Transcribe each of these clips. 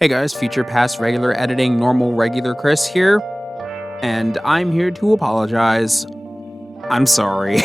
Hey guys, future, past, regular, editing, normal, regular Chris here, and I'm here to apologize. I'm sorry.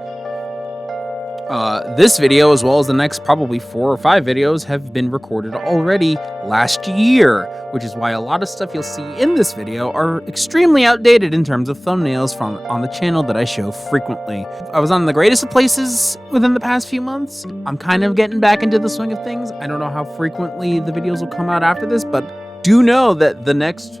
This video, as well as the next probably 4 or 5 videos, have been recorded already last year, which is why a lot of stuff you'll see in this video are extremely outdated in terms of thumbnails on the channel that I show frequently. I was on the greatest of places within the past few months. I'm kind of getting back into the swing of things. I don't know how frequently the videos will come out after this, but do know that the next,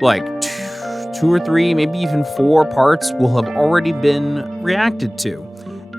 like, 2 or 3, maybe even 4 parts will have already been reacted to.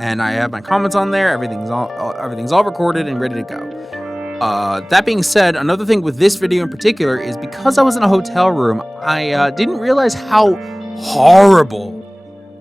And I have my comments on there. Everything's all recorded and ready to go. That being said, another thing with this video in particular is because I was in a hotel room, I didn't realize how horrible,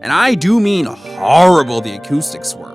and I do mean horrible, the acoustics were.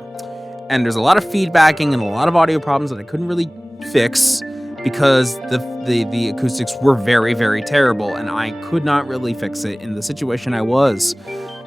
And there's a lot of feedbacking and a lot of audio problems that I couldn't really fix because the acoustics were very, very terrible, and I could not really fix it in the situation I was.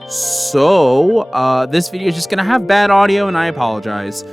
So, this video is just gonna have bad audio, and I apologize.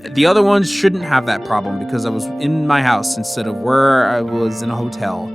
The other ones shouldn't have that problem because I was in my house instead of where I was in a hotel.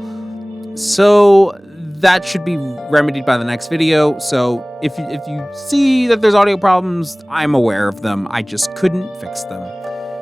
So, that should be remedied by the next video. So, if you see that there's audio problems, I'm aware of them. I just couldn't fix them.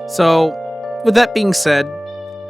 So, with that being said,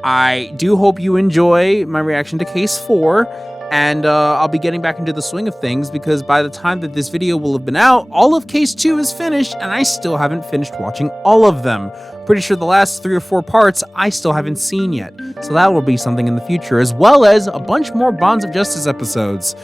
I do hope you enjoy my reaction to Case 4. And I'll be getting back into the swing of things because by the time that this video will have been out, all of Case 2 is finished, and I still haven't finished watching all of them. Pretty sure the last 3 or 4 parts I still haven't seen yet. So that will be something in the future, as well as a bunch more Bonds of Justice episodes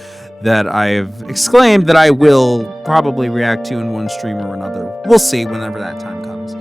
that I've exclaimed that I will probably react to in one stream or another. We'll see whenever that time comes.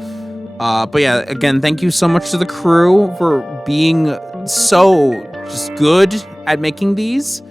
But yeah, again, thank you so much to the crew for being so just good at making these,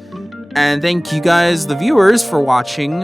and thank you guys, the viewers, for watching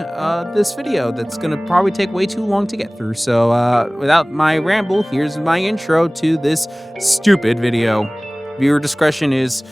this video that's gonna probably take way too long to get through. So without my ramble, here's my intro to this stupid video. Viewer discretion is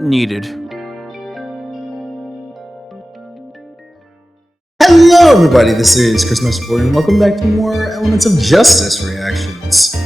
needed. Hello everybody, this is KrisMaster4's and welcome back to more Elements of Justice reactions.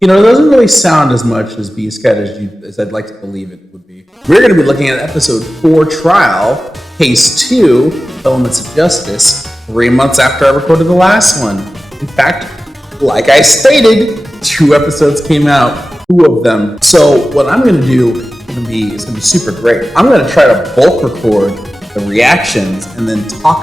You know, it doesn't really sound as much as Beastcat as I'd like to believe it would be. We're going to be looking at episode 4 Trial, Case 2, Elements of Justice, 3 months after I recorded the last one. In fact, like I stated, 2 episodes came out, 2 of them. So what I'm going to do is going to be super great. I'm going to try to bulk record the reactions and then talk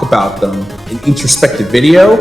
about them in each respective video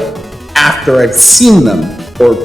after I've seen them, or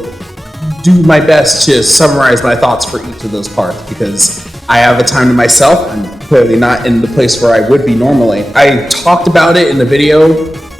do my best to summarize my thoughts for each of those parts because I have the time to myself. I'm clearly not in the place where I would be normally. I talked about it in the video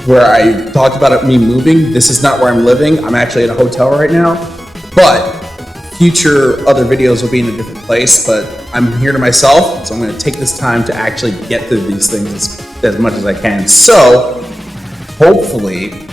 where I talked about me moving. This is not where I'm living. I'm actually in a hotel right now, but future other videos will be in a different place, but I'm here to myself, so I'm going to take this time to actually get through these things as much as I can. So hopefully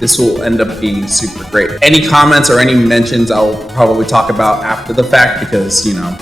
this will end up being super great. Any comments or any mentions I'll probably talk about after the fact because, you know,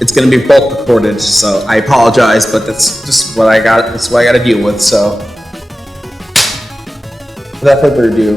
it's going to be bulk recorded, so I apologize, but that's just what I got. That's what I got to deal with. So without further ado,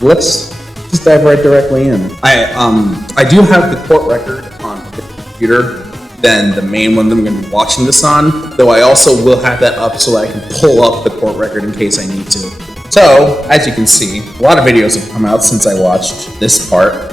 let's just dive right directly in. I do have the court record on a different computer than the main one that I'm going to be watching this on, though I also will have that up so I can pull up the court record in case I need to. So, as you can see, a lot of videos have come out since I watched this part.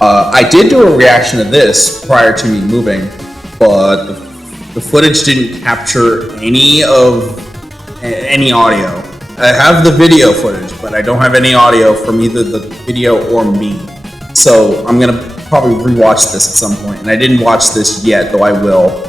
I did do a reaction to this prior to me moving, but the footage didn't capture any audio. I have the video footage, but I don't have any audio from either the video or me. So I'm gonna probably rewatch this at some point, and I didn't watch this yet, though I will.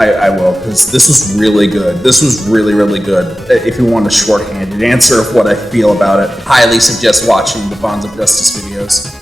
I will, because this was really good. This was really, really good. If you want a shorthanded answer of what I feel about it, highly suggest watching the Bonds of Justice videos.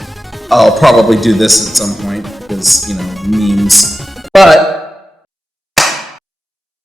I'll probably do this at some point, because, you know, memes. But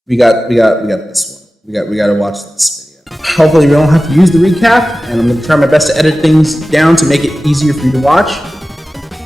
we got this one. We got to watch this video. Hopefully we don't have to use the recap, and I'm going to try my best to edit things down to make it easier for you to watch.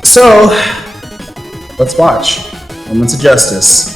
So, let's watch Elements of Justice,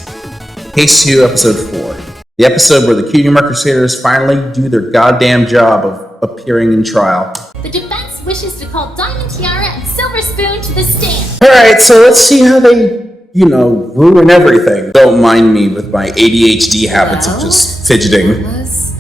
Case 2, Episode 4. The episode where the Cutie Mark Crusaders finally do their goddamn job of appearing in trial. The defense wishes to call Diamond Tiara and Silver Spoon spoon to the stand. Alright, so let's see how they, ruin everything. Don't mind me with my ADHD habits of just fidgeting. That was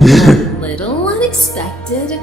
a little unexpected.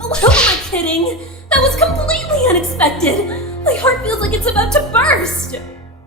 Oh, who am I kidding? That was completely unexpected. My heart feels like it's about to burst.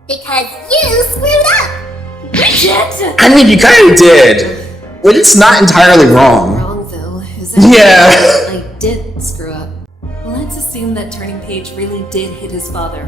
Because you screwed up. Bridget! I mean, you kind of did. But it's not entirely wrong. Wrong though, is it? Yeah. I did screw up. Let's assume that turning page really did hit his father,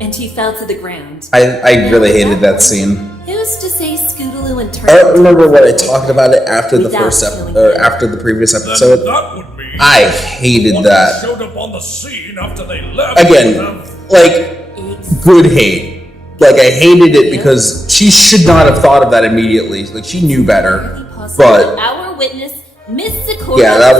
and he fell to the ground. I really hated that scene. Who's to say Scootaloo and I Turtle? don't remember what I talked about it after the Without first feeling episode, or bad. after the previous episode. That would be I hated one that. showed up on the scene after they left. Again, like, good hate. Like, I hated it because she should not have thought of that immediately. Like, she knew better. But, Our witness, Miss Sakura. yeah, that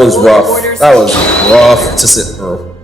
was rough. orders- That was rough to sit through.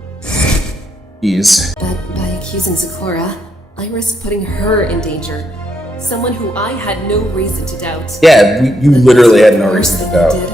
Jeez. But by accusing Sakura, I risked putting her in danger. Someone who I had no reason to doubt. Yeah, you But literally that's had no the worst reason to thing I doubt.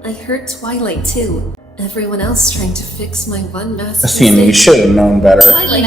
did. I hurt Twilight too. Everyone else trying to fix my one massive Athena, you mistake. should have known better. Twilight,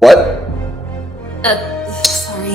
What? sorry.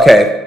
Okay.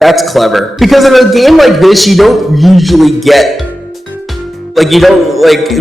That's clever. Because in a game like this, you don't usually get...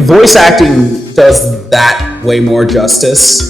voice acting does that way more justice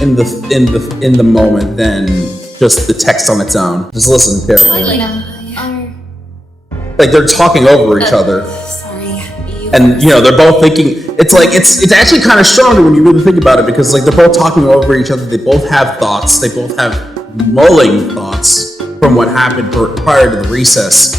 in the moment than just the text on its own. Just listen carefully. Like, they're talking over each other. Sorry. And, they're both thinking... It's actually kind of stronger when you really think about it, because, like, they're both talking over each other. They both have thoughts. They both have mulling thoughts from what happened prior to the recess.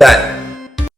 That...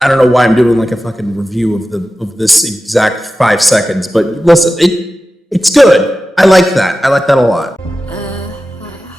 I don't know why I'm doing, like, a fucking review of this exact 5 seconds, but listen, it's good. I like that. I like that a lot.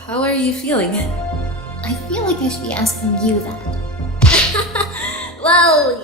How are you feeling? I feel like I should be asking you that. Well,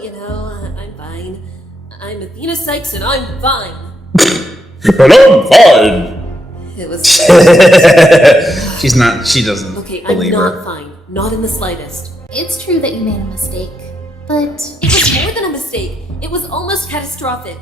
I'm fine. I'm Athena Sykes and I'm fine. But I'm fine. It was... She doesn't Okay, I'm believe not her. fine. Not in the slightest. It's true that you made a mistake, but It was more than a mistake. It was almost catastrophic.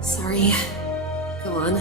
Sorry. Go on.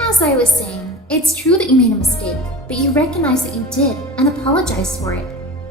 as I was saying, it's true that you made a mistake, but you recognize that you did and apologized for it.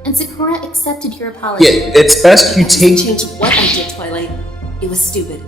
And Sakura accepted your apology. Yeah, it's best you take... Change what I did, Twilight. It was stupid.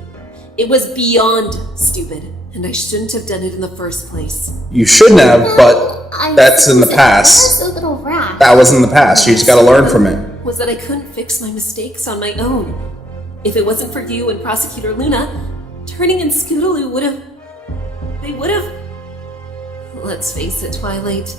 It was beyond stupid. And I shouldn't have done it in the first place. You shouldn't have, but I that's in the suppose it past. was a little rash. That was in the past. You just gotta learn from it. Was that I couldn't fix my mistakes on my own. If it wasn't for you and Prosecutor Luna, Turning and Scootaloo would have... They would have... Let's face it, Twilight.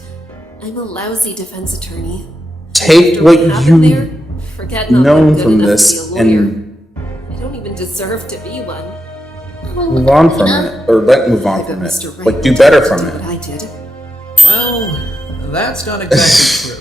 I'm a lousy defense attorney. Take After what happened you there, forget not known being good from enough this to be a lawyer. and I don't even deserve to be one. Oh, move on from Luna. it. Or let move on I from got it. Mr. Right Like, do better from What it. I did. Well, that's not exactly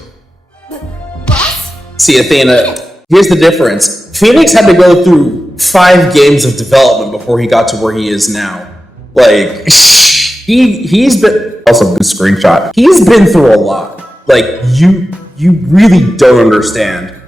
true. Boss? See, Athena, here's the difference. Phoenix had to go through 5 games of development before he got to where he is now. Like, he's been... Also, good screenshot. He's been through a lot. Like, you really don't understand.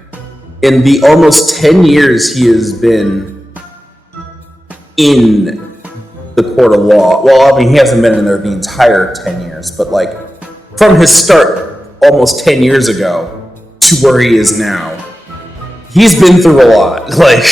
In the almost 10 years he has been in the court of law. Well, I mean, he hasn't been in there the entire 10 years, but like, from his start almost 10 years ago to where he is now, he's been through a lot. Like,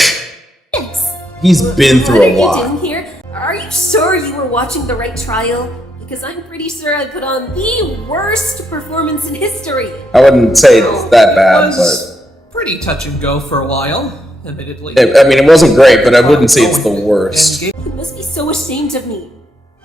he's been through What a are lot. you doing here? Are you sure you were watching the right trial? Because I'm pretty sure I put on the worst performance in history. I wouldn't say it's that It bad, was pretty touch and go for a while, admittedly. but I mean, it wasn't great, but I wouldn't say it's the worst. And You must be so ashamed of me.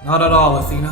Not at all, Athena.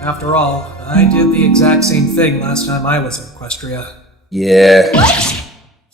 After all, I did the exact same thing last time I was in Equestria. Yeah, What?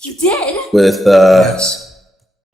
You did? with Yes.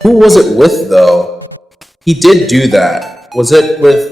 who was it with though? He did do that. Was it with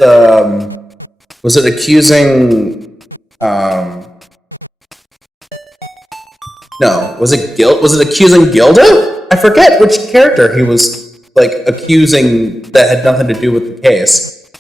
was it accusing no, was it accusing Gilda? I forget which character he was like accusing that had nothing to do with the case.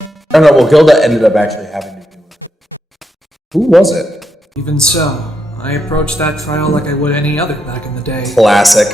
I don't know, well Gilda ended up actually having to do with it. Who was it? Even so, I approached that trial like I would any other back in the day. Classic.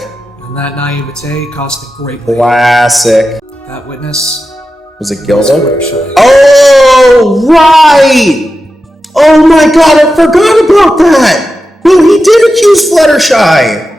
And that naivete cost me greatly. Classic. That witness... Was it Gilda? Fluttershy. Oh, right! Oh my god, I forgot about that! No, he did accuse Fluttershy!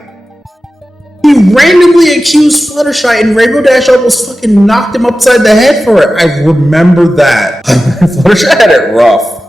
He randomly accused Fluttershy and Rainbow Dash almost fucking knocked him upside the head for it. I remember that. Fluttershy had it rough.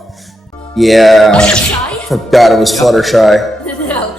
Yeah. Fluttershy? Forgot it was Fluttershy. No,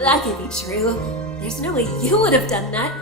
that can't be true. There's no way you would have done that.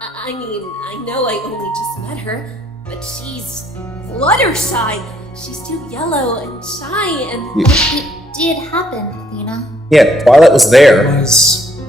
I mean, I know I only just met her, but she's Fluttershy. She's too yellow and shy and... It did happen, Athena. Yeah, Twilight was there. I was...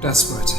desperate.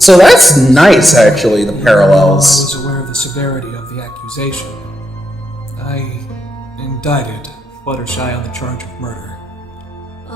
So that's nice, actually, the I parallels. was aware of the severity of the accusation. I indicted Fluttershy on the charge of murder.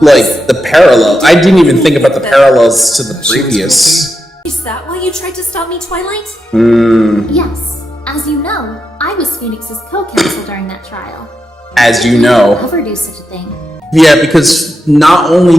Like, the parallel. I didn't even think about the parallels to the She was previous. Is that why you tried to stop me, Twilight? Yes. As you know, I was Phoenix's co-counsel during that trial. As you know. I'll ever do such a thing. Yeah, because not only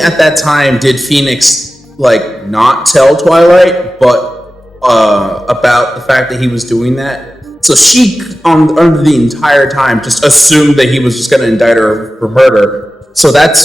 at that time did Phoenix like not tell Twilight, but about the fact that he was doing that. So she, under the entire time, just assumed that he was just going to indict her for murder. So that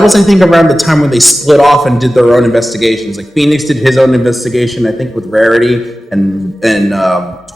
was, I think, around the time when they split off and did their own investigations. Like Phoenix did his own investigation, I think, with Rarity, and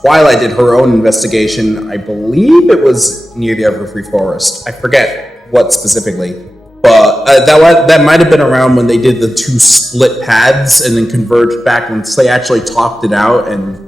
Twilight did her own investigation. I believe it was near the Everfree Forest. I forget what specifically. But that might have been around when they did the two split paths and then converged back once they actually talked it out and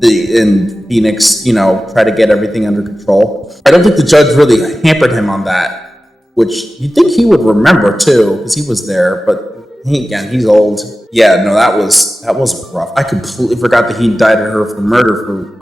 Phoenix, tried to get everything under control. I don't think the judge really hampered him on that, which you'd think he would remember too, because he was there, but he's old. Yeah, no, that was rough. I completely forgot that he indicted her for murder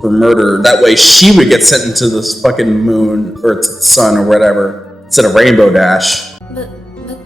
for murder. That way she would get sent into this fucking moon or to the sun or whatever instead of Rainbow Dash. But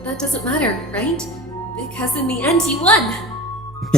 that doesn't matter, right? Because in the end, you won.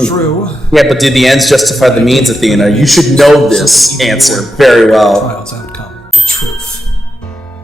True. Yeah, but did the ends justify the means, Athena? You should know this answer very well. Trial's outcome. The truth.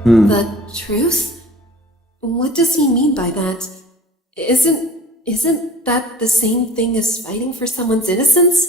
The truth? What does he mean by that? Isn't that the same thing as fighting for someone's innocence?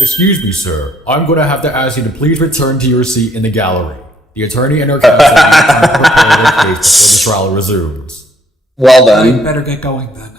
Excuse me, sir. I'm going to have to ask you to please return to your seat in the gallery. The attorney and her counsel need time to prepare their case before the trial resumes. Well We done. better get going then.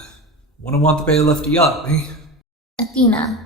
Wouldn't want the bailiff to yell at me. Athena,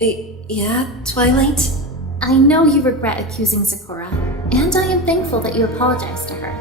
Yeah, Twilight? I know you regret accusing Sakura, and I am thankful that you apologized to her.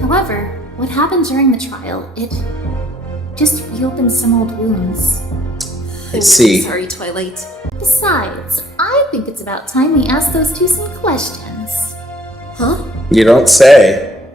However, what happened during the trial, it just reopened some old wounds. I see. Sorry, Twilight. Besides, I think it's about time we ask those two some questions. Huh? You don't say.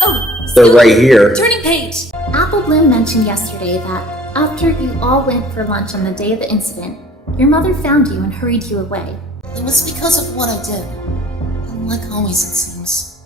Oh, They're Sylvie, right here. Turning page! Apple Bloom mentioned yesterday that after you all went for lunch on the day of the incident, your mother found you and hurried you away. It was because of what I did. Like always, it seems.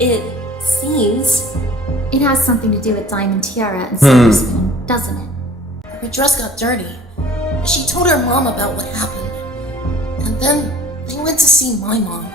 It seems... It has something to do with Diamond Tiara and Silver Spoon, doesn't it? Her dress got dirty. She told her mom about what happened. And then they went to see my mom.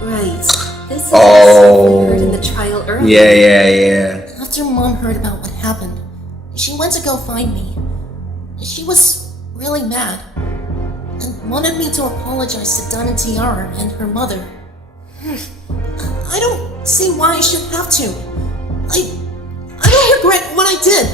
Right. This is Oh. what we heard in the trial earlier. Yeah. After mom heard about what happened, she went to go find me. She was really mad and wanted me to apologize to Diamond Tiara and her mother. I don't see why I should have to. I don't regret what I did.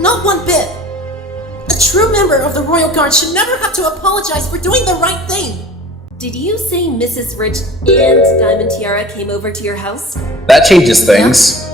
Not one bit. A true member of the Royal Guard should never have to apologize for doing the right thing. Did you say Mrs. Rich and Diamond Tiara came over to your house? That changes things.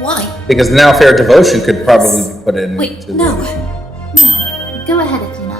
Why? Because now Fair Devotion could probably be put in. Wait, to no. No. Go ahead, Athena.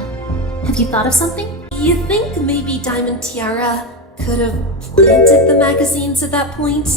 Have you thought of something? You think maybe Diamond Tiara could have planted the magazines at that point?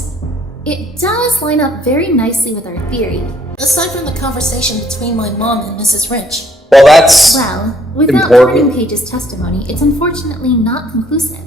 It does line up very nicely with our theory. Aside from the conversation between my mom and Mrs. Rich. Well, that's Well, without important. Turning Page's testimony, it's unfortunately not conclusive.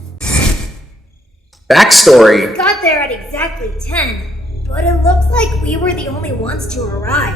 Backstory. Got there at exactly 10, but it looks like we were the only ones to arrive.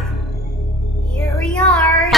Here we are.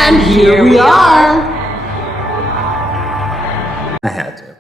I had to.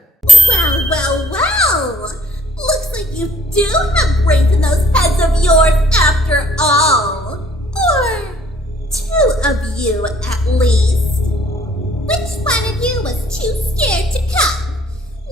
Well, well, well! do have brains in those heads of yours after all. Or 2 of you at least. Which one of you was too scared to come?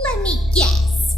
Let me guess.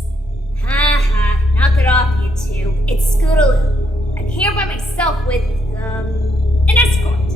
Knock it off, you two. It's Scootaloo. I'm here by myself with, an escort.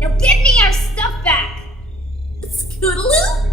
Now get me our stuff back! Scootaloo?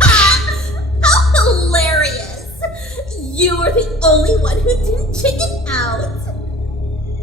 How hilarious! You were the only one who didn't chicken out.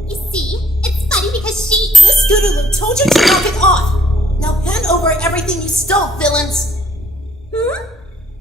You see, it's funny because Miss Scootaloo told you to knock it off. Now hand over everything you stole, villains.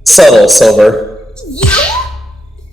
Subtle, Silver. You?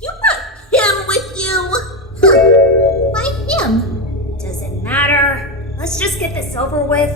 You brought him with you? Why him? Does it matter? Let's just get this over with.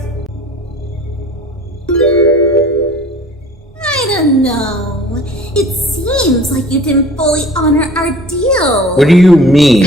I don't know. It seems like you didn't fully honor our deal. What do you mean?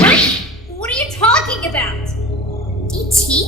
What are you talking about? DT?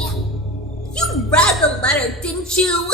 You read the letter, didn't you?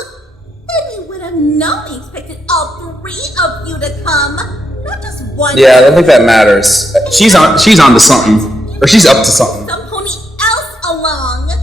Then you would have known we expected all 3 of you to come, not just one. Yeah, I don't think that matters. She's on to something. Or she's up to something. Some pony else along. That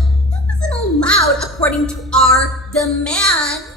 wasn't allowed according to our demands.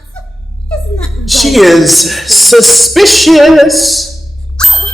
Isn't that right? She is suspicious. Oh,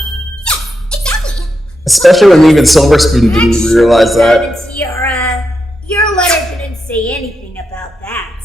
yeah, exactly. Especially when even Silver Spoon didn't realize that. Tiara, your letter didn't say anything about that.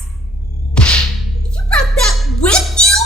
You brought that with you?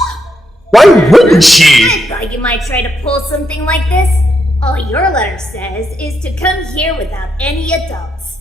Why wouldn't she? I thought you might try to pull something like this. All your letter says is to come here without any adults.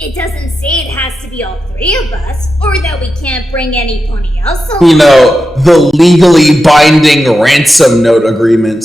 It doesn't say it has to be all 3 of us, or that we can't bring any pony else along. You know, the legally binding ransom note agreement.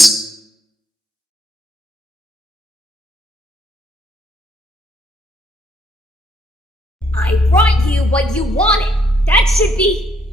I brought you what you wanted. That should be...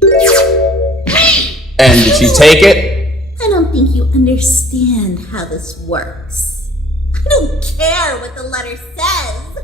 Hey! And did she take it? I don't think you understand how this works. I don't care what the letter says.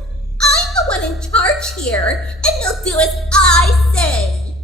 I'm the one in charge here, and you'll do as I say.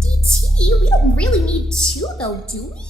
DT, we don't really need 2 though, do we?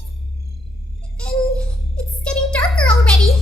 And it's getting darker already.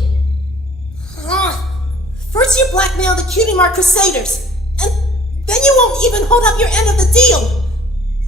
First you blackmail the Cutie Mark Crusaders, and then you won't even hold up your end of the deal.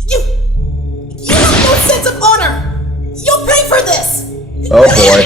You have no sense of honor. You'll pay for this. Oh boy.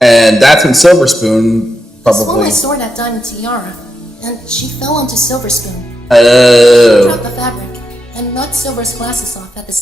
And that's when Silver Spoon I swung probably... my sword at Diamond Tiara, and she fell onto Silver Spoon. Oh. Dropped the fabric, and knocked Silver's glasses off at the...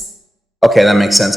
Okay, that makes sense.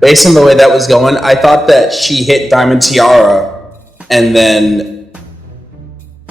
Based on the way that was going, I thought that she hit Diamond Tiara, and then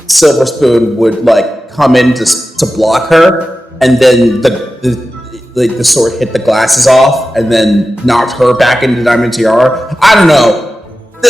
Silver Spoon would like come in to block her, and then the sword hit the glasses off, and then knocked her back into Diamond Tiara. I don't know.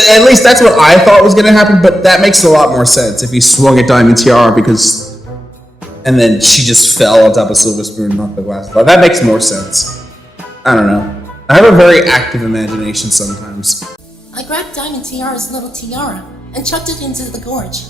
At least that's what I thought was going to happen, but that makes a lot more sense if he swung at Diamond Tiara because... And then she just fell on top of Silver Spoon and knocked the glass off. That makes more sense. I don't know. I have a very active imagination sometimes. I grabbed Diamond Tiara's little tiara and chucked it into the gorge.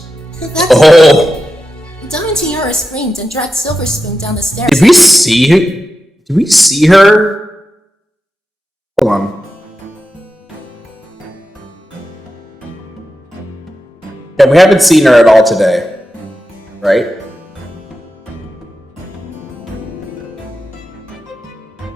Diamond Tiara screamed and dragged Silver Spoon down the stairs. Did we see her? Did we see her? Hold on. Yeah, we haven't seen her at all today, right?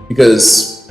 Because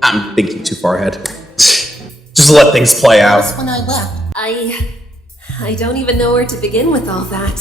I'm thinking too far ahead. Just let things play out. That's when I left. I don't even know where to begin with all that.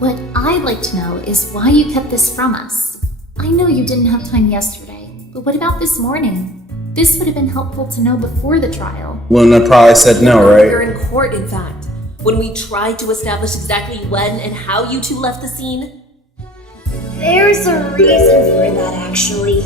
What I'd like to know is why you kept this from us. I know you didn't have time yesterday, but what about this morning? This would have been helpful to know before the trial. Luna probably said no, You're right? in court, in fact. When we tried to establish exactly when and how you 2 left the scene. There's a reason for that, actually.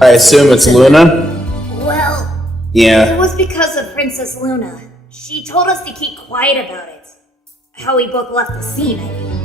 I assume it's Luna? Well, Yeah. it was because of Princess Luna. She told us to keep quiet about it. How we both left the scene, I mean.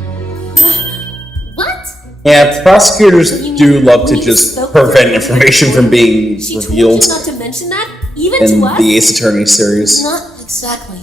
What? Yeah, prosecutors do love to just prevent information from being She told revealed you not to mention that, even in to us. the Ace Attorney series. Not exactly.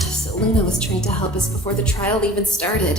So Luna was trying to help us before the trial even started.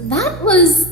That was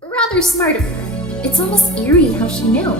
rather smart of her. It's almost eerie how she knew.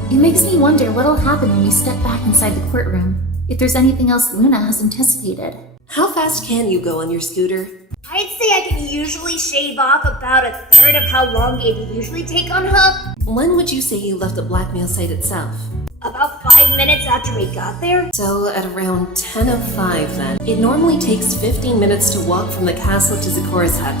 It makes me wonder what'll happen when we step back inside the courtroom. if there's anything else Luna has anticipated. How fast can you go on your scooter? I'd say I can usually shave off about a third of how long it'd usually take on Hub. When would you say you left the blackmail site itself? About 5 minutes after we got there. So at around 10:05 then. It normally takes 15 minutes to walk from the castle to Zikora's hut,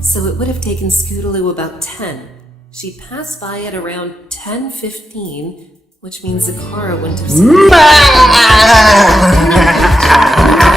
so it would have taken Scootaloo about 10. She passed by at around 10:15, which means Zikora wouldn't have seen her.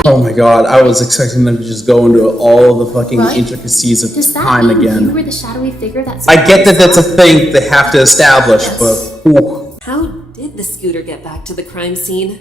Oh my god, I was expecting them to just go into all the fucking What? intricacies of Does that time mean again. you were the shadowy figure that I get that that's a thing they have to establish, Yes. but ooh. How did the scooter get back to the crime scene?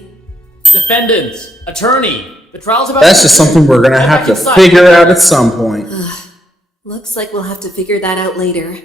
Defendant, attorney, the trial's about. That's just something we're gonna have to figure out at some point. Looks like we'll have to figure that out later.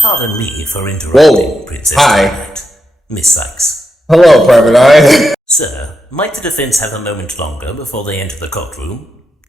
Pardon me for interrupting, Whoa. Princess Hi. Twilight. Miss Sykes. Hello, Private Eye. Sir, might the defense have a moment longer before they enter the courtroom?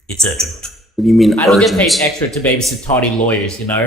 It's urgent. What do you mean I don't urgent? get paid extra to babysit toddy lawyers, you know?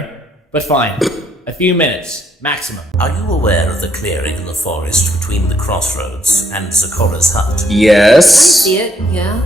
But fine. A few minutes, maximum. Are you aware of the clearing in the forest between the crossroads and Zikora's hut? I Yes. see it, yeah.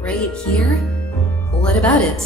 Right here. What about it?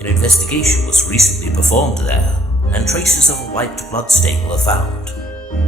An investigation was recently performed there, and traces of a wiped bloodstain were found.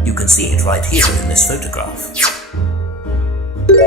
You can see it right here in this photograph.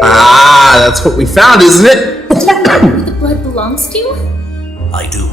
Ah, that's what we found, isn't it? who the blood belongs to? I do.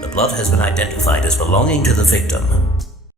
The blood has been identified as belonging to the victim.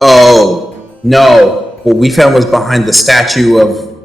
Oh, no. What we found was behind the statue of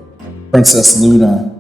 Princess Luna.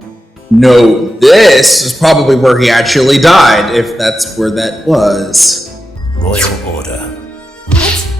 No, this is probably where he actually died, if that's where that was. Royal order.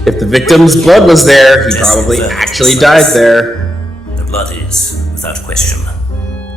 If the victim's blood was there, he Yes, probably confirmed, actually Miss died Sykes. there. The blood is, without question,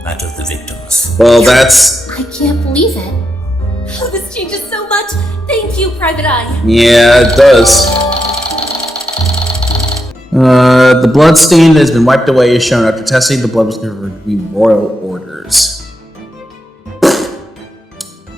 that of the victims. Well, that's... I can't believe it. Oh, this changes so much. Thank you, Private Eye. Yeah, it does. The blood stain has been wiped away as shown. After testing, the blood was considered to be royal orders.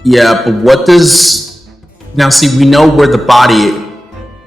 Yeah, but what does... Now, see, we know where the body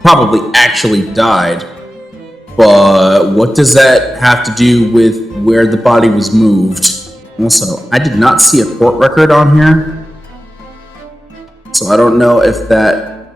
probably actually died, but what does that have to do with where the body was moved? Also, I did not see a court record on here, so I don't know if that...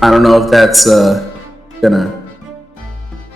I don't know if that's gonna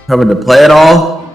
come into play at all.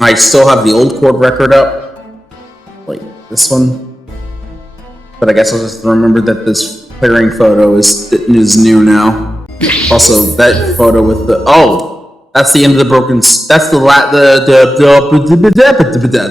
I still have the old court record up, like this one. But I guess I'll just remember that this clearing photo is new now. Also, that photo with the that's the end of the broken. That's the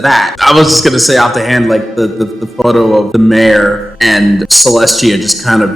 that. I was just gonna say off the hand, like the photo of the mayor and Celestia just kind of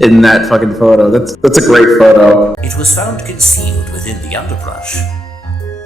in that fucking photo. That's a great photo. It was found concealed within the underbrush.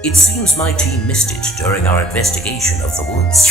It seems my team missed it during our investigation of the woods.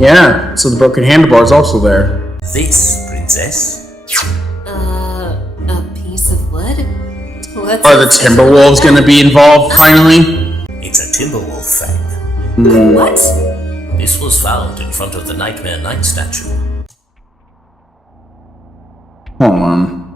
Yeah, so the broken handlebar is also there. This, Princess, A piece of wood? What's Are the Timberwolves gonna be involved finally? it's a Timberwolf fang. What? This was found in front of the Nightmare Knight statue. Hold on.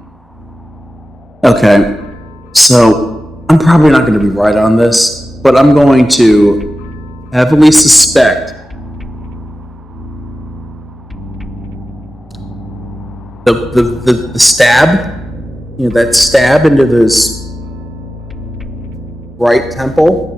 Okay, so I'm probably not going to be right on this, but I'm going to heavily suspect the stab, you know, that stab into this right temple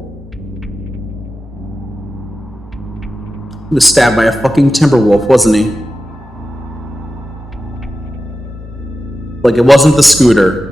he was stabbed by a fucking Timberwolf, wasn't he? Like, it wasn't the scooter.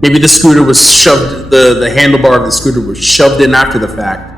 Maybe the scooter was shoved, the handlebar of the scooter was shoved in after the fact.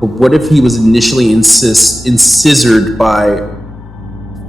But what if he was initially incissored by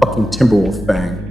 fucking Timberwolf fang?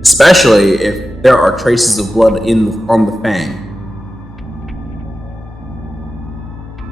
Especially if there are traces of blood on the fang.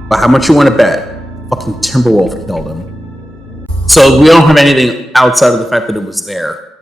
But how much you want to bet? Fucking Timberwolf killed him. So we don't have anything outside of the fact that it was there.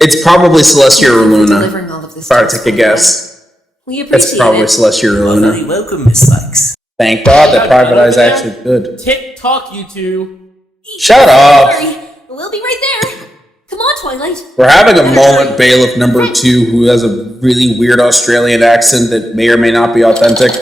It's probably Celestia or Luna. Delivering all of this If I were to take a guess, We appreciate it's probably it. Celestia or You are Luna. very welcome, Miss Sykes. Thank God that Private Eye's actually good. TikTok, you two. Shut up! Sorry, we'll be right there. Come on, Twilight. We're having a moment, bailiff number 2, who has a really weird Australian accent that may or may not be authentic.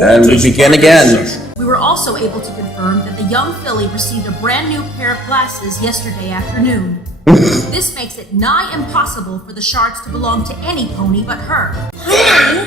And we begin again. We were also able to confirm that the young filly received a brand new pair of glasses yesterday afternoon. This makes it nigh impossible for the shards to belong to any pony but her. Hi.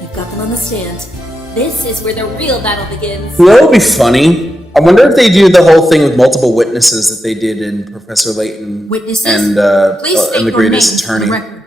You've got them on the stand. This is where the real battle begins. You know what would be funny? I wonder if they do the whole thing with multiple witnesses that they did in Professor Layton Witnesses? and Please state and the your Greatest names for Attorney. the record.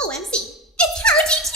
OMC, it's her DT!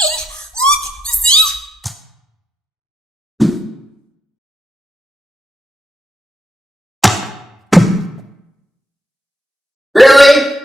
Really?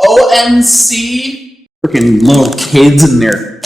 OMC? Freaking little kids in their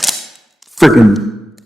freaking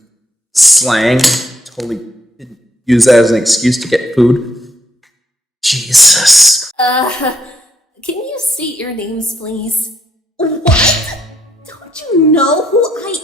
slang. Totally didn't use that as an excuse to get food. Jesus. Can you state your names, please? What? Don't you know who I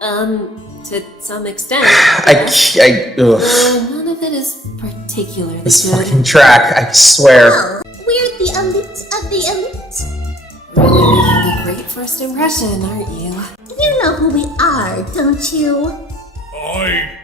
am? To some extent. Ugh. None of it is particularly This good. fucking track, I swear. Oh, we're the elite of the elite. Really making a great first impression, aren't you? You know who we are, don't you? I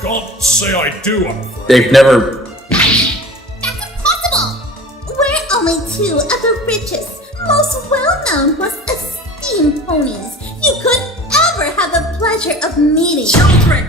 can't say I do, I'm afraid. They've never... That's impossible! We're only 2 of the richest, most well-known, most esteemed ponies you could ever have the pleasure of meeting. Children!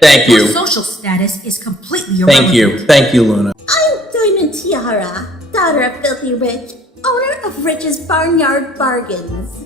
Thank you. Your social status is completely irrelevant. Thank you, Luna. I'm Diamond Tiara, daughter of Filthy Rich, owner of Rich's Barnyard Bargains.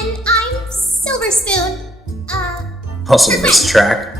And I'm Silver Spoon, Also this track.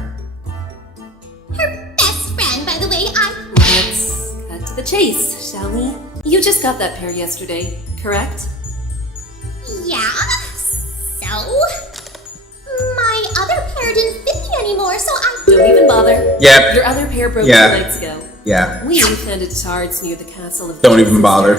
her best friend, by the way. Let's cut to the chase, shall we? You just got that pair yesterday, correct? Yeah, so? My other pair didn't fit me anymore, so I... Don't even bother. Yep. Your other pair broke Yeah. 2 nights ago. Yeah. We found it shards near the castle of... Don't even bother.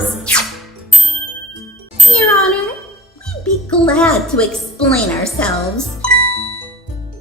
Your Honor, we'd be glad to explain ourselves.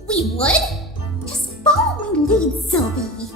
We would? Just follow my lead, Sylvie.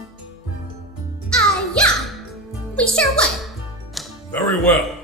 Yeah. We sure would. Very well.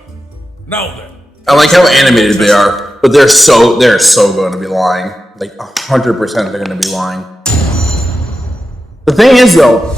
Now then. I like how animated they are, but they're so going to be lying. Like 100% they're going to be lying. The thing is though,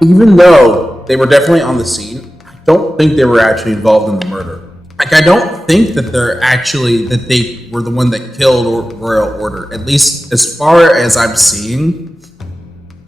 even though they were definitely on the scene, I don't think they were actually involved in the murder. Like I don't think that they were the one that killed Royal Order. At least as far as I'm seeing,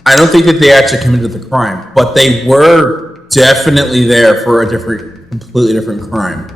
I don't think that they actually committed the crime, but they were definitely there for a completely different crime.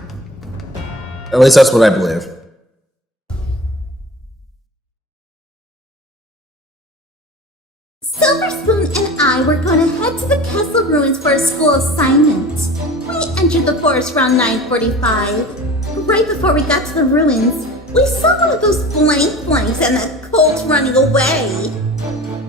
At least that's what I believe. Silver Spoon and I were going to head to the castle ruins for a school assignment. We entered the forest around 9:45. Right before we got to the ruins, we saw one of those blanks and the colt running away.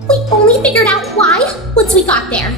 We only figured out why once we got there.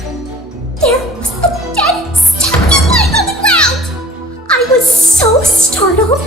There was a dead, stabbed leg on the ground! I was so startled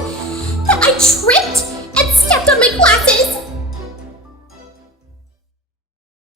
that I tripped and stepped on my glasses.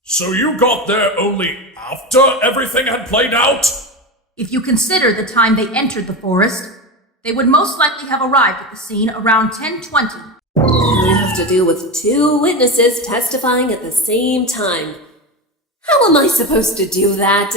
So you got there only after everything had played out? If you consider the time they entered the forest, they would most likely have arrived at the scene around 10:20. You have to deal with 2 witnesses testifying at the same time. How am I supposed to do that?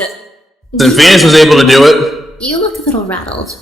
Since Venus was able to do it. You look a little rattled.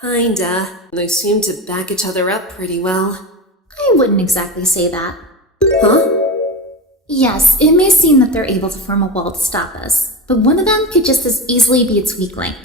Kinda. They seem to back each other up pretty well. I wouldn't exactly say that. Huh? Yes, it may seem that they're able to form a wall to stop us, but one of them could just as easily be its weak link.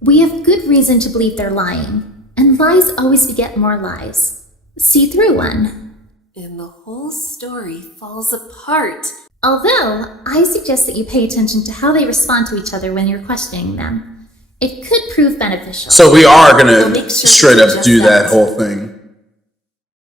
We have good reason to believe they're lying, and lies always beget more lies. See through one. And the whole story falls apart. Although, I suggest that you pay attention to how they respond to each other when you're questioning them. It could prove beneficial. So we are I'll gonna make sure straight to up suggest do that that. whole thing.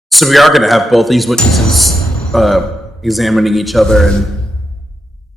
So we are gonna have both these witnesses examining each other and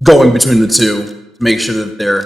going between the 2 to make sure that they're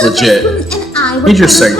legit. Silver Spoon and I were Interesting.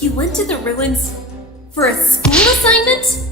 You went to the ruins for a school assignment?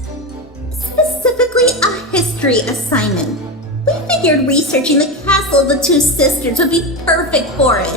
specifically a history assignment. We figured figured researching the castle of the two sisters would be perfect for it.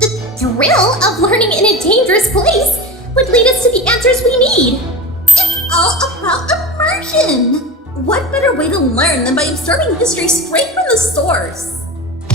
The thrill of learning in a dangerous place would lead us to the answers we need. It's all about immersion. What better way to learn than by absorbing history straight from the source?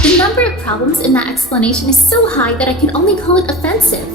The number of problems in that explanation is so high that I can only call it offensive.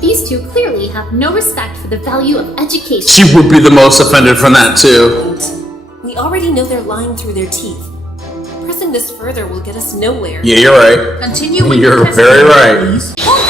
These two clearly have no respect for the value of education. She would be the most offended from that, too. We already know they're lying through their teeth. Pressing this further will get us nowhere. Yeah, you're right. Continue with You're your very right. please. Hold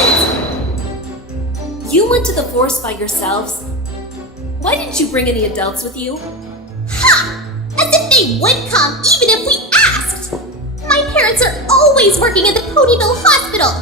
it! You went to the forest by yourselves. Why didn't you bring any adults with you? Ha! As if they would come even if we asked! My parents are always working at the Ponyville Hospital.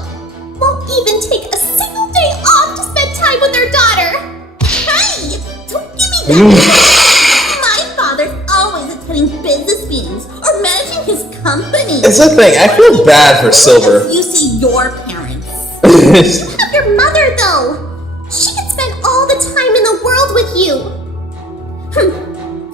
Won't even take a single day off to spend time with their daughter. Hey! Don't give me that! My father's always attending business meetings or managing his company. It's the thing, I feel bad for Silver. You see your parents. You have your mother, though. She could spend all the time in the world with you.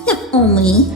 If only.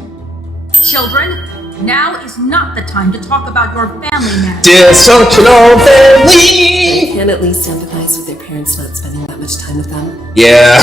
Children, now is not the time to talk about your family matters. Dysfunctional family! I can at least empathize with their parents not spending that much time with them. Yeah.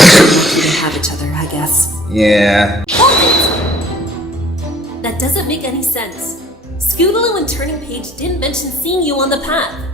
They have each other, I guess. Yeah. Hold it! That doesn't make any sense. Scootaloo and Turning Page didn't mention seeing you on the path.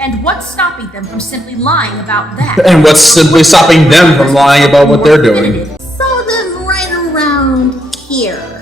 And what's stopping them from simply lying about that? And what's simply stopping them from lying about what they're doing? Saw them right around here.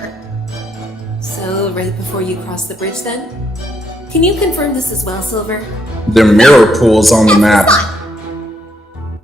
So, right before you crossed the bridge then? Can you confirm this as well, Silver? The mirror pool's on the map.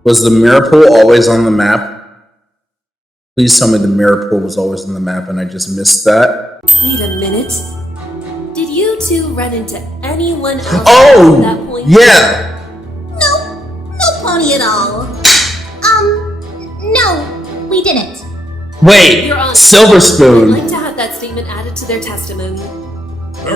Was the mirror pool always on the map? Please tell me the mirror pool was always on the map and I just missed that. Wait a minute. Did you two run into anyone else at that point? Yeah! No pony at all. No, we didn't. Wait, Your Honor, Silver I'd Spoon. like to have that statement added to their testimony.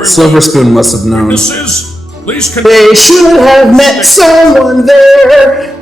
Silver Spoon must have known. Witnesses, please They should have met someone there.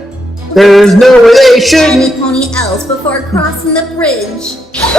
There's no way they Any shouldn't. pony else before crossing the bridge.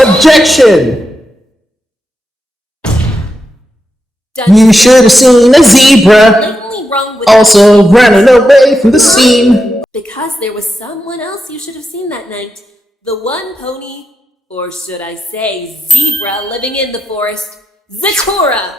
Objection! You should have seen a zebra. Blatantly wrong with Also running away from the scene. because there was someone else you should have seen that night. The one pony, or should I say zebra, living in the forest, Zakura!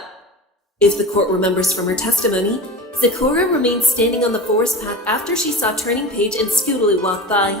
If the court remembers from her testimony, Zakura remained standing on the forest path after she saw Turning Page and Scootaloo walk by.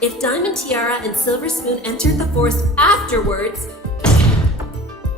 If Diamond Tiara and Silver Spoon entered the forest afterwards,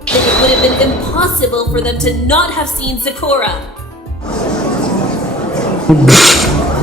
then it would have been impossible for them to not have seen Zakura.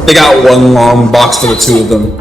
They got one long box for the two of them.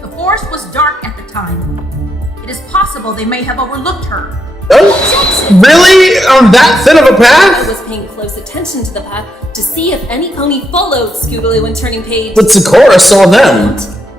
The forest was dark at the time. It is possible they may have overlooked her. Oh, really? On that thin of a I path? was paying close attention to the path to see if any pony followed Scootaloo and Turning Page. But Sakura saw them.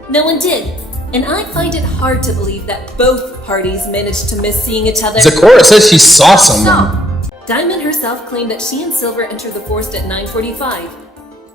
No one did, and I find it hard to believe that both parties managed to miss seeing each other. Sakura says she saw someone. Diamond herself claimed that she and Silver entered the forest at 9:45.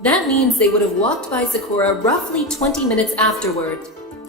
That means they would have walked by Sakura roughly 20 minutes afterward.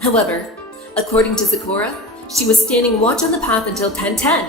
However, according to Sakura, she was standing watch on the path until 10:10.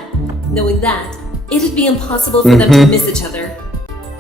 Knowing that, it'd be impossible for them to miss each other.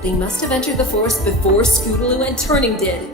They must have entered the forest before Scootaloo and Turning did.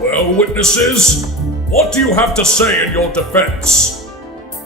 Well, witnesses, what do you have to say in your defense?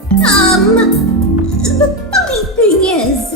The funny thing is,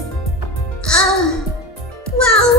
well,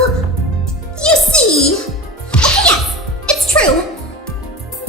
you see. Okay, yes, it's true.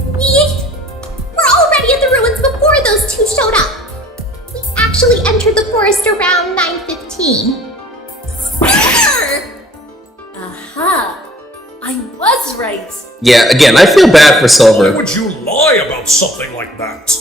We were already at the ruins before those two showed up. We actually entered the forest around 9:15. Aha! I was right! Yeah, again, I feel bad for Why Silver. would you lie about something like that?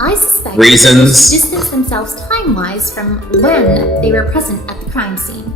I suspect Reasons. they distance themselves time-wise from when they were present at the crime scene.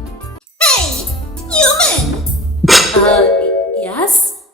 Hey, human! Yes?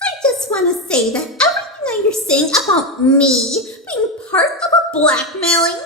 I just want to say that everything that you're saying about me being part of a blackmailing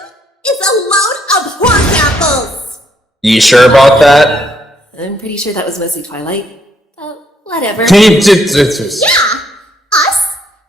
is a load of horse apples! You sure about that? I'm pretty sure that was mostly Twilight. Whatever. Yeah, us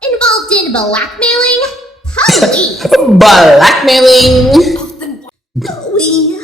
involved in blackmailing? Huh? Blackmailing. We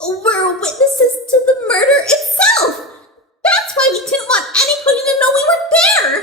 were witnesses to the murder itself. That's why we didn't want anybody to know we were there.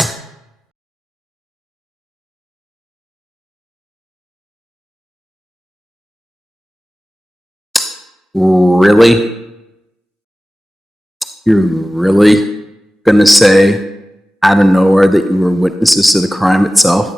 Really? You're really gonna say out of nowhere that you were witnesses to the crime itself?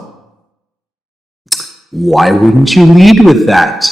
Why wouldn't you lead with that?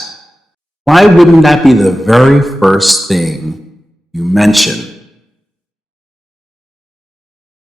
Why wouldn't that be the very first thing you mention?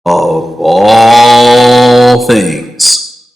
Of all things.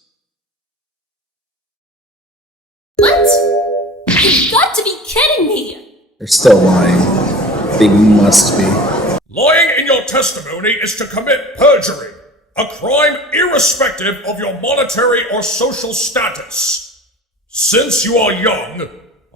What? You've got to be kidding me! They're still lying. They must be. Lying in your testimony is to commit perjury, a crime irrespective of your monetary or social status. Since you are young,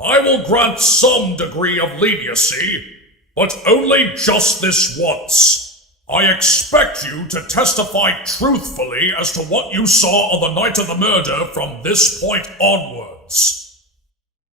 I will grant some degree of leniency, but only just this once. I expect you to testify truthfully as to what you saw on the night of the murder from this point onwards.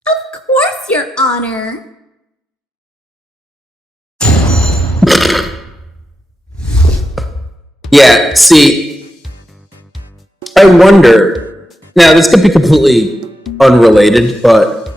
Of course, Your Honor. Yeah, see, I wonder, now this could be completely unrelated, but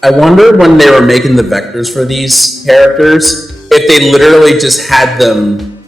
I wonder when they were making the vectors for these characters, if they literally just had them,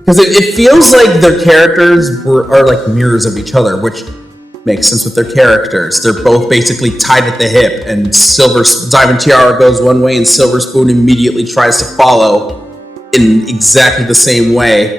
because it feels like their characters are like mirrors of each other, which makes sense with their characters. They're both basically tied at the hip, and Diamond Tiara goes one way and Silver Spoon immediately tries to follow in exactly the same way.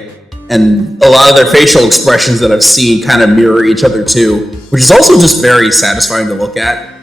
And a lot of their facial expressions that I've seen kind of mirror each other too, which is also just very satisfying to look at.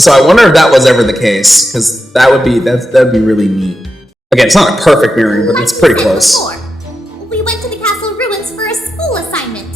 So I wonder if that was ever the case, because that'd be really neat. Again, it's not a perfect mirroring, but it's pretty close. We went to the castle ruins for a school assignment.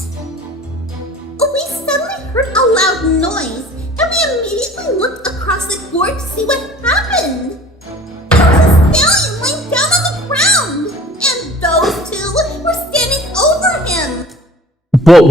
We suddenly heard a loud noise, and we immediately looked across the gorge to see what happened. There was a stallion laying down on the ground, and those two were standing over him. But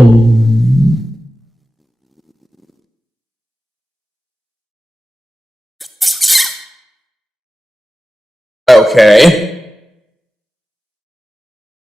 okay.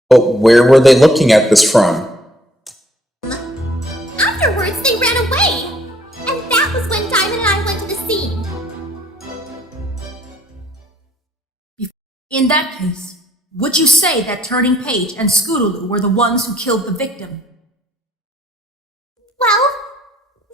But where were they looking at this from? Afterwards, they ran away, and that was when Diamond and I went to the scene. In that case, would you say that Turning Page and Scootaloo were the ones who killed the victim? Well,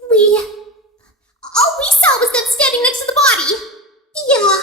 all we saw was them standing next to the body. Yeah,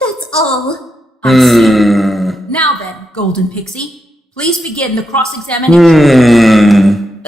that's all. I see. Now then, Golden Pixie, please begin the cross-examination.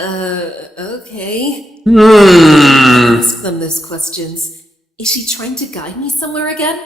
Okay. Ask them those questions. Is she trying to guide me somewhere again?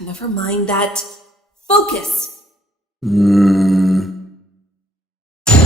Never mind that. Focus!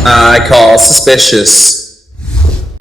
I call suspicious.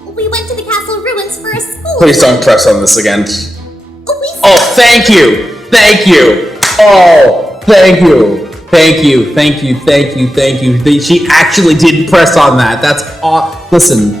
We went to the castle ruins for a school. Please don't press on this again. Oh, thank you! Thank you! Oh, thank you! Thank you, thank you, thank you, thank you. She actually didn't press on that. That's all. Listen.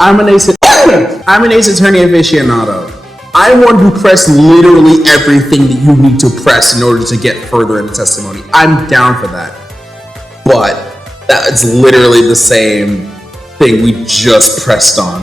I'm an ace attorney aficionado. I'm one who pressed literally everything that you need to press in order to get further into testimony. I'm down for that. But that's literally the same thing we just pressed on.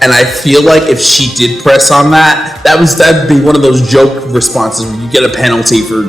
And I feel like if she did press on that, that'd be one of those joke responses where you get a penalty for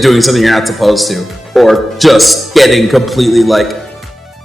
doing something you're not supposed to, or just getting completely like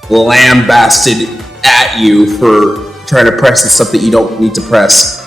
lambasted at you for trying to press the stuff that you don't need to press.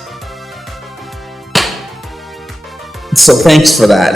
So thanks for that.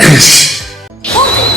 Hold it!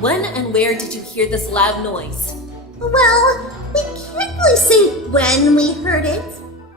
When and where did you hear this loud noise? Well, we can't really say when we heard it,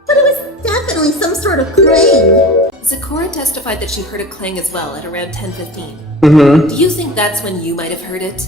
but it was definitely some sort of clang. Zecora testified that she heard a clang as well at around 10:15. Mm-hmm. Do you think that's when you might have heard it?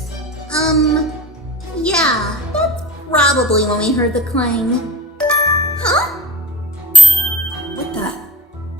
Yeah, that's probably when we heard the clang. Huh?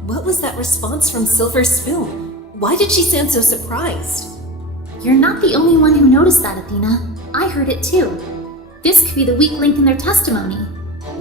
What was that response from Silver Spoon? Why did she sound so surprised? You're not the only one who noticed that, Athena. I heard it too. This could be the weak link in their testimony.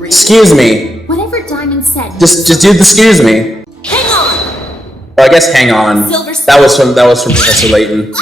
Excuse me. Whatever Diamond said. Just do the excuse me. Hang on! Well, I guess hang on. Silver That was from Professor Layton.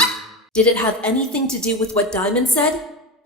Did it have anything to do with what Diamond said?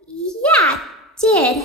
Yeah, it did.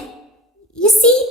You see,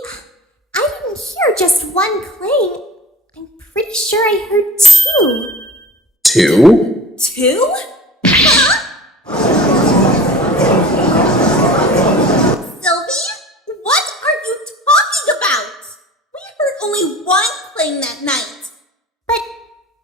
I didn't hear just one clang. I'm pretty sure I heard two. Two? Two? Sylvie, what are you talking about? We heard only one clang that night. But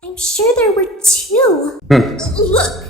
I'm sure there were two. Look,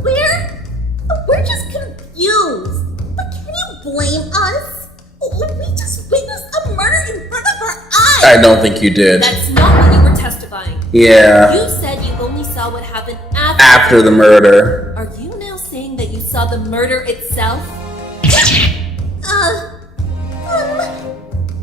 we're just confused. But can you blame us? We just witnessed a murder in front of our eyes. I don't think you did. That's not what you were testifying. Yeah. You said you only saw what happened After the murder. Are you now saying that you saw the murder itself?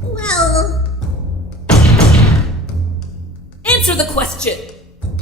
Well... Answer the question!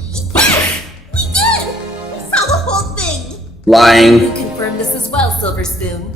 Yes! We did! We saw the whole thing! Lying. You confirm this as well, Silver Spoon.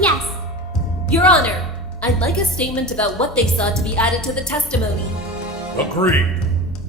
Yes. Your Honor, I'd like a statement about what they saw to be added to the testimony. Agreed.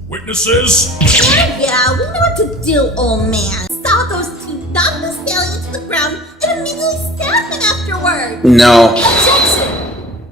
Witnesses? Yeah, we know what to do, old man. Saw those two knock the stallion to the ground and immediately stab him afterward. No. Objection!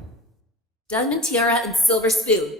Diamond Tiara and Silver Spoon,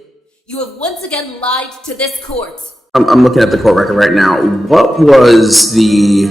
you have once again lied to this court. I'm looking at the court record right now. What was the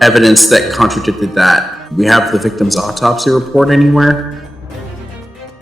evidence that contradicted that? We have the victim's autopsy report anywhere?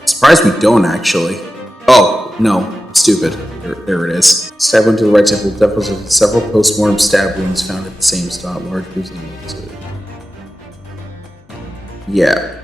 Surprised we don't, actually. Oh, no. Stupid. There it is. Stab wound to the right temple, deposited with several post-mortem stab wounds found at the same spot. Large bruises on the left side. Yeah.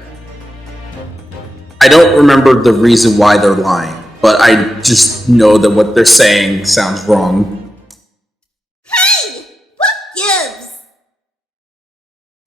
I don't remember the reason why they're lying, but I just know that what they're saying sounds wrong. Hey! What gives?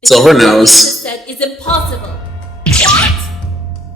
Silver knows. This said is impossible. What?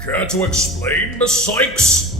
Care to explain, Miss Sykes?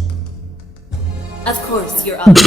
Of course, Your Honor.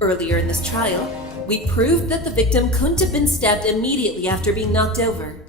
Earlier in this trial, we proved that the victim couldn't have been stabbed immediately after being knocked over.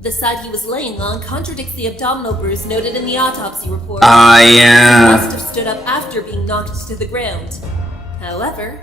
The side he was laying on contradicts the abdominal bruise noted in the autopsy report. Yeah. He must have stood up after being knocked to the ground. However,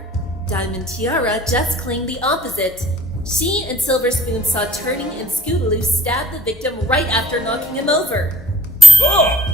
Diamond Tiara just claimed the opposite. She and Silver Spoon saw Turning and Scootaloo stab the victim right after knocking him over. Ah!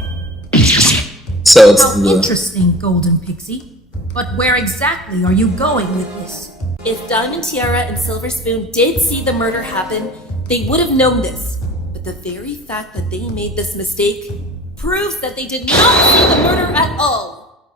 So it's How interesting, Golden Pixie. But where exactly are you going with this? If Diamond Tiara and Silver Spoon did see the murder happen, they would have known this. But the very fact that they made this mistake proves that they did not see the murder at all.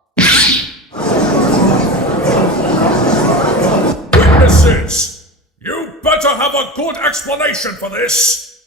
Witnesses, you better have a good explanation for this.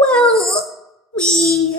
Well, we...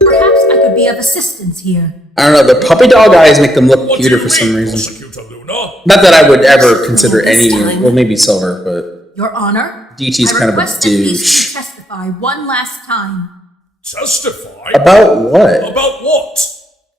Perhaps I could be of assistance here. I don't know, the puppy dog eyes make them look What cuter do you for some mean, reason. Prosecutor Luna? Not that I would ever consider any, time. well, maybe Silver, but Your Honor, DT's I kind of a request that these douche. two testify one last time. Testify? About what? About what?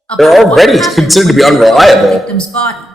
About They're what already happened considered to be when you found the unreliable. victim's body.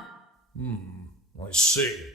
I see.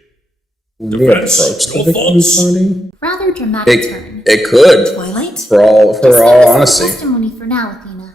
We approach Defense, the your victim's thoughts? body? Rather dramatic turn. It could, Twilight? for all Just leave all us with honesty. testimony for now, Athena.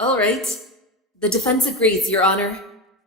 All right. The defense agrees, Your Honor.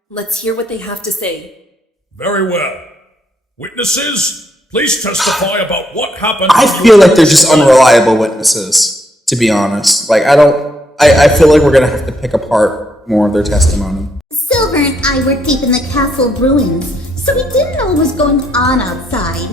Let's hear what they have to say. Very well. Witnesses, please testify about what happened. I feel like they're just unreliable witnesses, to be honest. Like, I feel like we're gonna have to pick apart more of their testimony. Silver and I were deep in the castle ruins, so we didn't know what was going on outside.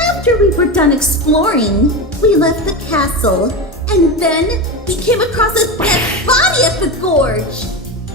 After we were done exploring, we left the castle, and then we came across a dead body at the gorge.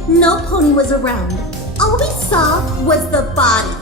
No pony was around. All we saw was the body.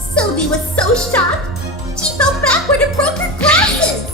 Sylvie was so shocked, she fell backward and broke her glasses.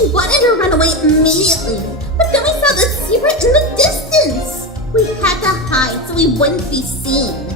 We wanted to run away immediately, but then we saw the secret in the distance. We had to hide so we wouldn't be seen.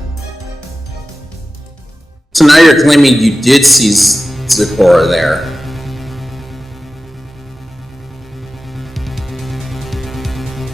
So now you're claiming you did see Zecora there.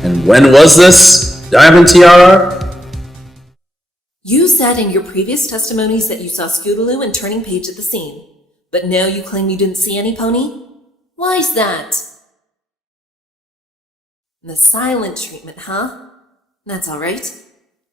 And when was this, Diamond Tiara? You said in your previous testimonies that you saw Scootaloo and Turning Page at the scene, but now you claim you didn't see any pony? Why's that? The silent treatment, huh? That's alright.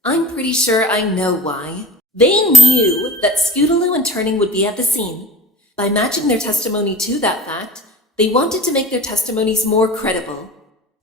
I'm pretty sure I know why. They knew that Scootaloo and Turning would be at the scene. By matching their testimony to that fact, they wanted to make their testimonies more credible.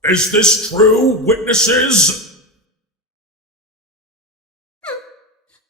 Is this true, witnesses?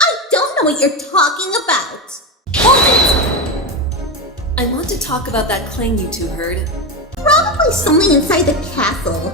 I don't know what you're talking about. Hold it! I want to talk about that clang you two heard. Probably something inside the castle.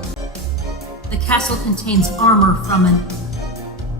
The castle contains armor from an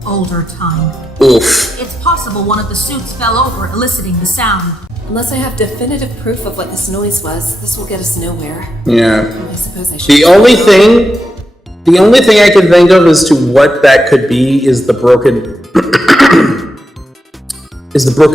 older time. Oof. It's possible one of the suits fell over, eliciting the sound. Unless I have definitive proof of what this noise was, this will get us nowhere. Yeah. I suppose I should. The only thing I can think of as to what that could be is the broken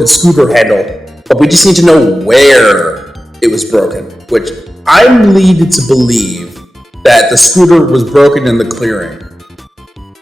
scooter handle. But we just need to know where it was broken, which I'm leaded to believe that the scooter was broken in the clearing.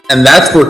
And that's where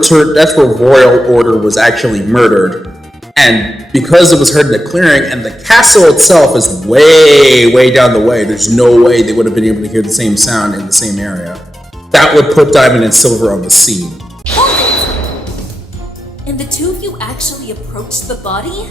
Royal Order was actually murdered. And because it was heard in the clearing, and the castle itself is way, way down the way, there's no way they would have been able to hear the same sound in the same area. That would put Diamond and Silver on the scene. Hold it! And the two of you actually approached the body?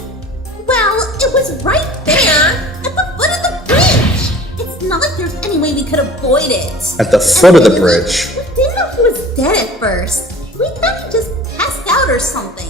Well, it was right there, at the foot of the bridge. It's not like there's any way we could avoid it. At the foot of the bridge. We didn't know he was dead at first. We thought he just passed out or something.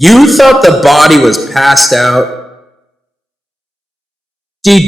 You thought the body was passed out? You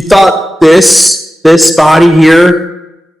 thought this body here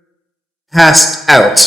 passed out?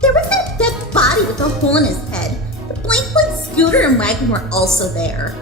There was that dead body with a hole in his head. The blank scooter and wagon were also there.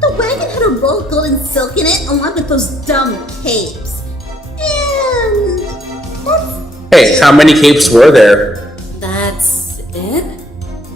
The wagon had a roll of gold and silk in it, along with those dumb capes. And that's Hey, how many capes were there? That's it?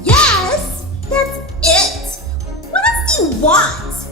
Yes, that's it. What else do you want?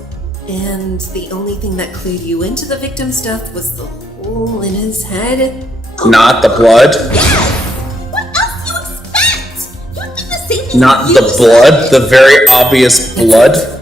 And the only thing that clued you into the victim's death was the hole in his head? Not the blood? Yes. What else do you expect? You think the same thing? Not the blood? The very obvious blood?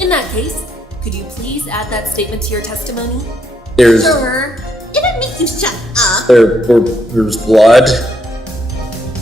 In that case, could you please add that statement to your testimony? There's Sure. If it makes you shut up. there's blood.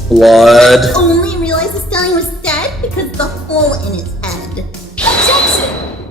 Blood. Only realized Stelling was dead because of the hole in his head. Objection!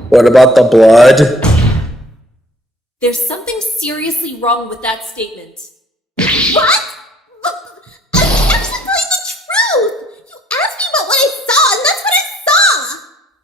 What about the blood? There's something seriously wrong with that statement. What? I'm actually telling the truth. You asked me about what I saw, and that's what I saw.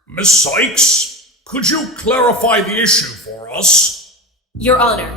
Miss Sykes, could you clarify the issue for us? Your Honor,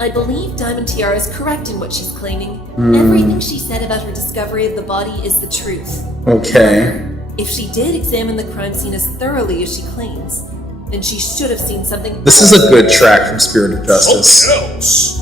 I believe Diamond Tiara is correct in what she's claiming. Everything she said about her discovery of the body is the truth. Okay. If she did examine the crime scene as thoroughly as she claims, then she should have seen something. This is a good track from Spirit of Justice. Something else.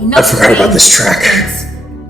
Enough I forgot about this track.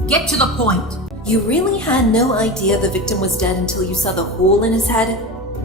Get to the point. You really had no idea the victim was dead until you saw the hole in his head?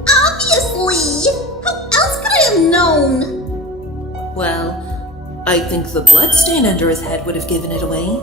Obviously. How else could I have known? Well, I think the bloodstain under his head would have given it away.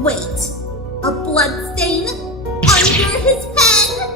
Wait. A blood stain? Under his head?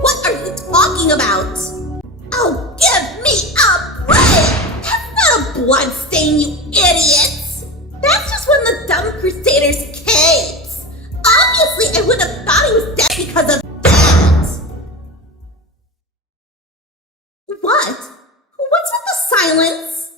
What are you talking about? Oh, give me a break! That's not a blood stain, you idiots! That's just one of the dumb crusaders' capes! Obviously, I wouldn't have thought he was dead because of that! What? What's with the silence?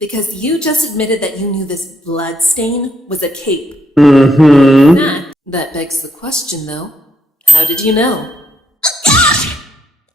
Because you just admitted that you knew this blood stain was a cape. Mm-hmm. That begs the question, though. How did you know?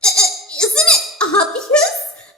Isn't it obvious?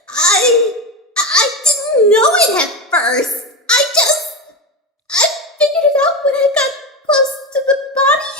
I didn't know it at first. I figured it out when I got close to the body.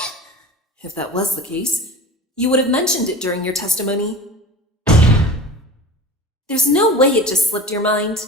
If that was the case, you would have mentioned it during your testimony. There's no way it just slipped your mind.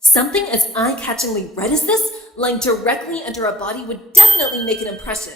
Something as eye-catchingly red as this, lying directly under a body would definitely make an impression.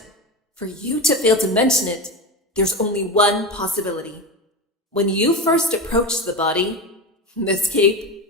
For you to fail to mention it, there's only one possibility. When you first approached the body, this cape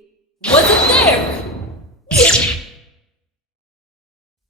wasn't there!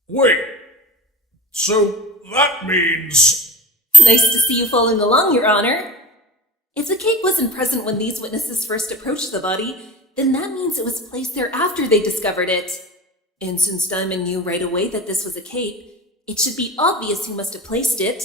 Wait. So that means... Nice to see you following along, Your Honor. If the cape wasn't present when these witnesses first approached the body, then that means it was placed there after they discovered it. And since Diamond knew right away that this was a cape, it should be obvious who must have placed it.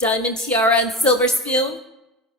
Diamond, Tiara, and Silver Spoon?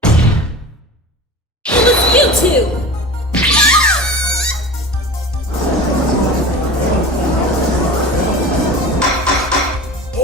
It was you two!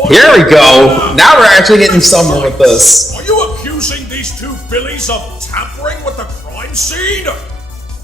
Here we go. Now we're actually getting somewhere with this. Are you accusing these two fillies of tampering with the crime scene?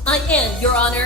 I am, Your Honor.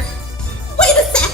Wait a sec!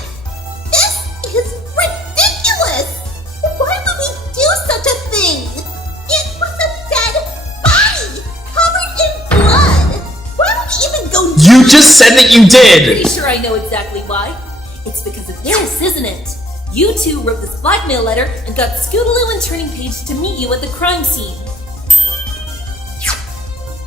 This is ridiculous! Why would we do such a thing? It was a dead body, covered in blood! Why would we even go You just said that you did! Pretty sure I know exactly why. It's because of this, isn't it? You two wrote this blackmail letter and got Scootaloo and Turning Page to meet you at the crime scene.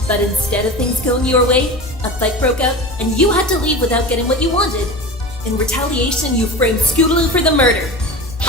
But instead of things going your way, a fight broke out and you had to leave without getting what you wanted. In retaliation, you framed Scootaloo for the murder.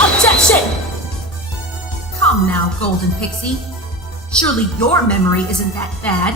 Objection! Come now, Golden Pixie. Surely your memory isn't that bad.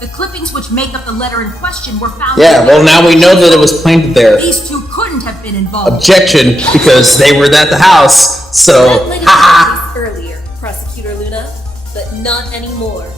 The clippings which make up the letter in question were found. Yeah, well now we know that it was planted there. These two couldn't have been involved. Objection, because they were at the house, so That might have been the case earlier, Prosecutor Luna, but not anymore.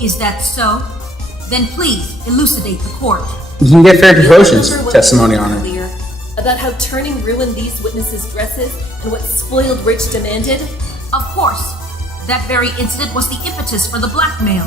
Is that so? Then please elucidate the court. you can get fair You devotions remember what testimony I on said it. earlier about how Turning ruined these witnesses' dresses and what Spoiled Rich demanded? Of course. That very incident was the impetus for the blackmail.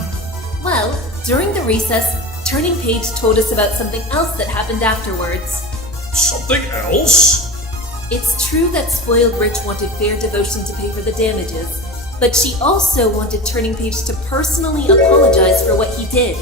Well, during the recess, Turning Page told us about something else that happened afterwards. Something else? It's true that Spoiled Rich wanted Fair Devotion to pay for the damages, but she also wanted Turning Page to personally apologize for what he did,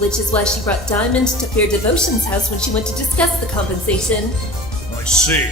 which is why she brought Diamond to Fair Devotion's house when she went to discuss the compensation. I see.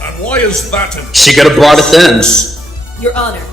And why is that in She could have brought it then. Your Honor,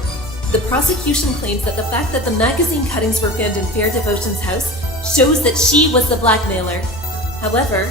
the prosecution claims that the fact that the magazine cuttings were found in Fair Devotion's house shows that she was the blackmailer. However,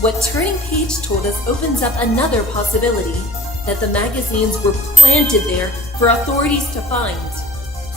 what Turning Page told us opens up another possibility, that the magazines were planted there for authorities to find.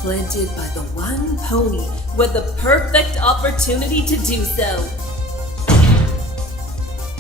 Planted by the one pony with the perfect opportunity to do so.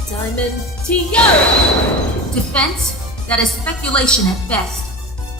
Diamond Tiara! Defense? That is speculation at best,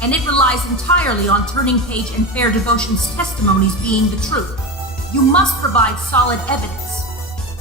and it relies entirely on Turning Page and Fair Devotion's testimonies being the truth. You must provide solid evidence.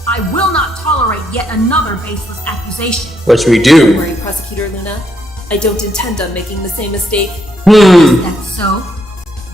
I will not tolerate yet another baseless accusation. Which we Don't do. worry, Prosecutor Luna. I don't intend on making the same mistake. Is that so?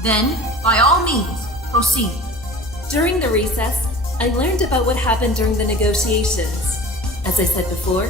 Then, by all means, proceed. During the recess, I learned about what happened during the negotiations. As I said before,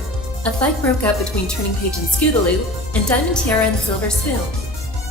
a fight broke out between Turning Page and Scootaloo, and Diamond Tiara and Silver Spoon.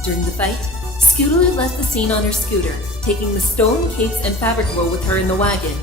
During the fight, Scootaloo left the scene on her scooter, taking the stolen capes and fabric roll with her in the wagon.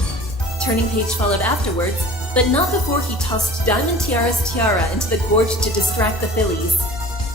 Turning Page followed afterwards, but not before he tossed Diamond Tiara's tiara into the gorge to distract the fillies.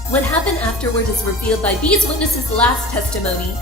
What happened afterward is revealed by these witnesses' last testimony.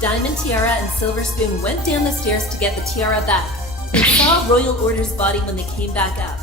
Diamond Tiara and Silver Spoon went down the stairs to get the tiara back, and saw Royal Order's body when they came back up.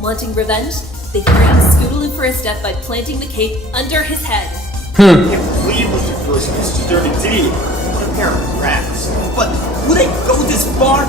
Wanting revenge, they framed Scootaloo for his death by planting the cape under his head. I can't believe Mr. First is a dirty deed. What a pair of rats. But would they go this far?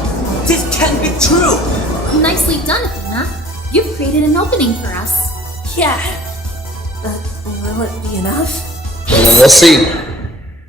This can't be true. Nicely done, Athena. You've created an opening for us. Yeah. But will it be enough? Well, we'll see.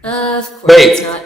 Of course Wait. it's not.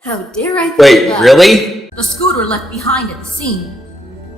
How dare I think Wait, that? really? The scooter left behind at the scene.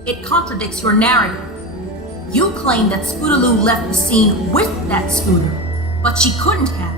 It contradicts your narrative. You claim that Scootaloo left the scene with that scooter, but she couldn't have.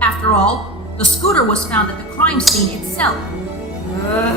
After all, the scooter was found at the crime scene itself.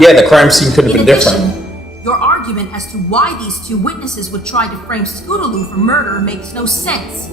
Yeah, the crime scene could have In been different. addition, your argument as to why these two witnesses would try to frame Scootaloo for murder makes no sense.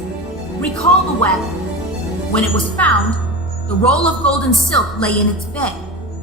Recall the wagon. When it was found, the roll of golden silk lay in its bed,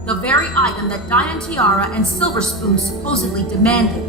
the very item that Diamond Tiara and Silver Spoon supposedly demanded.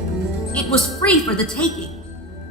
It was free for the taking.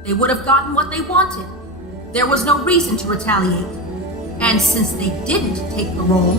They would have gotten what they wanted. There was no reason to retaliate. And since they didn't take the roll,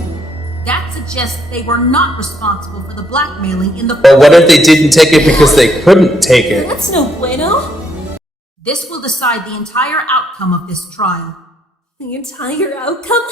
that suggests they were not responsible for the blackmailing in the... But what if they didn't take it because they couldn't take it? That's no bueno. This will decide the entire outcome of this trial. The entire outcome?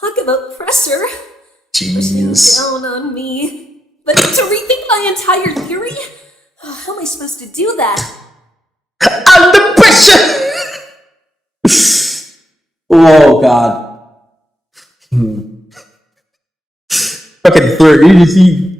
Talk about pressure. Jeez. Down on me. But to rethink my entire theory? How am I supposed to do that? Under pressure! Oh, God. Fucking threw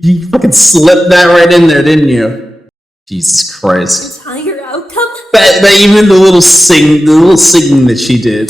you fucking slipped that right in there, didn't you? Jesus Christ. Entire outcome? But even the little singing that she did.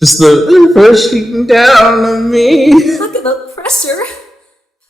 Just the pushing down on me. Talk about pressure.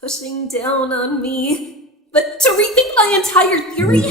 Pushing down on me. But to rethink my entire theory?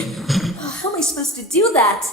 How am I supposed to do that?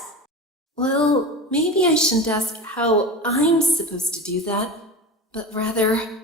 Well, maybe I shouldn't ask how I'm supposed to do that, but rather...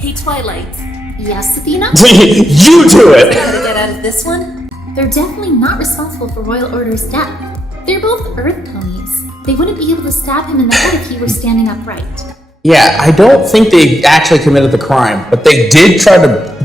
Hey, Twilight. Yes, Athena? You do it! Gotta get out of this one? They're definitely not responsible for Royal Order's death. They're both Earth ponies. They wouldn't be able to stab him in the head if he were standing upright. Yeah, I don't think they actually committed the crime, but they did try to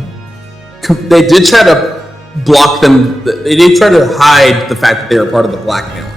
block them. They did try to hide the fact that they were part of the blackmailing.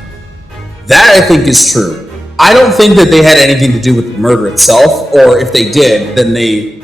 That I think is true. I don't think that they had anything to do with the murder itself, or if they did, then they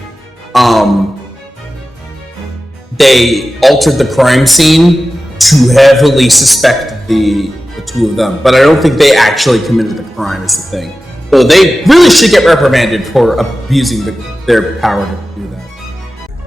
altered the crime scene to heavily suspect the two of them. But I don't think they actually committed the crime is the thing. So they really should get reprimanded for abusing their power to do that.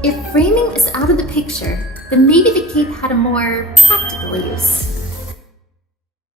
If framing is out of the picture, then maybe the cape had a more practical use.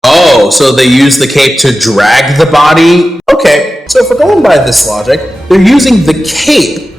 Oh, so they use the cape to drag the body? Okay, so if we're going by this logic, they're using the cape,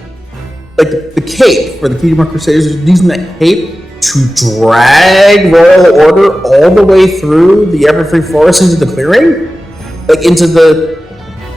like the cape for the Kingdom of Crusaders, they're using that cape to drag Royal Order all the way through the Everfree Forest into the clearing? Like into the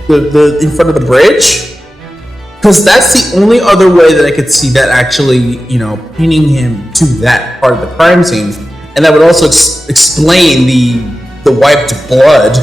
in front of the bridge? Because that's the only other way that I could see that actually, pinning him to that part of the crime scene. And that would also explain the wiped blood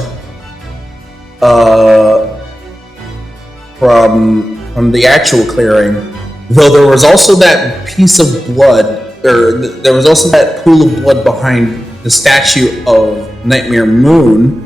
from the actual clearing. Though there was also that piece of blood, or there was also that pool of blood behind the statue of Nightmare Moon.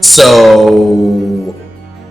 So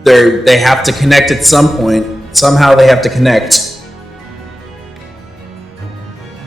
they have to connect at some point. Somehow they have to connect.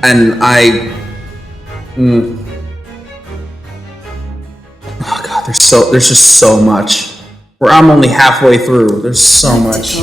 And oh god, there's just so much. I'm only halfway through. There's so much.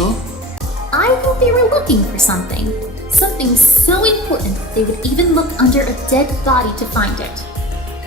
I think they were looking for something. Something so important they would even look under a dead body to find it.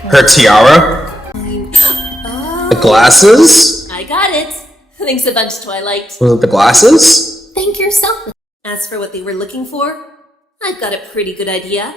Her tiara? The glasses? I got it. Thanks a bunch, Twilight. Was it the glasses? Thank yourself. As for what they were looking for, I've got a pretty good idea.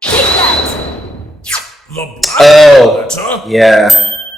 Take that! The black letter? Yeah,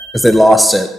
because they lost it.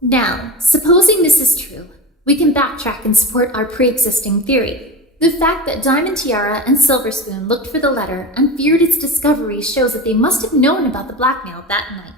Now, supposing this is true, we can backtrack and support our pre-existing theory. The fact that Diamond Tiara and Silver Spoon looked for the letter and feared its discovery shows that they must have known about the blackmail that night.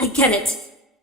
I get it.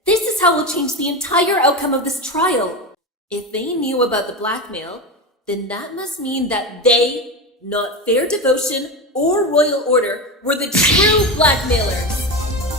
This is how we'll change the entire outcome of this trial. If they knew about the blackmail, then that must mean that they, not Fair Devotion or Royal Order, were the true blackmailers.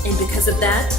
And because of that,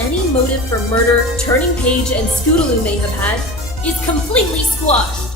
any motive for murder Turning Page and Scootaloo may have had is completely squashed.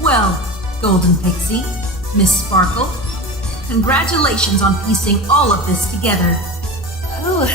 Well, Golden Pixie, Miss Sparkle, congratulations on piecing all of this together. Oh,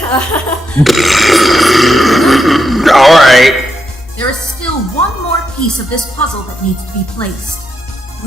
Alright. There is still one more piece of this puzzle that needs to be placed.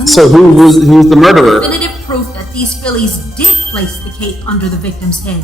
So who's the murderer? Definitive proof that these fillies did place the cape under the victim's head.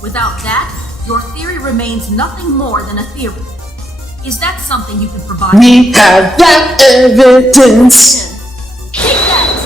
Without that, your theory remains nothing more than a theory. Is that something you can provide? We have that evidence. Take that!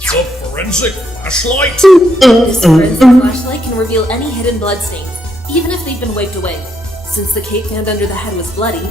The forensic flashlight? This forensic flashlight can reveal any hidden bloodstains, even if they've been wiped away. Since the cape found under the head was bloody,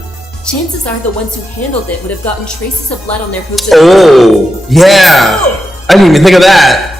chances are the ones who handled it would have gotten traces of blood on their hooves. Oh, yeah. I didn't even think of that.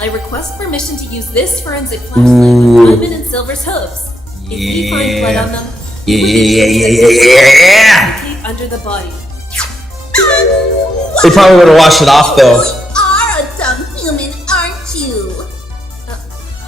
I request permission to use this forensic flashlight on Diamond and Silver's hooves. If we find blood on them, Yeah. cape under the body. They probably would have washed it off though. You are a dumb human, aren't you?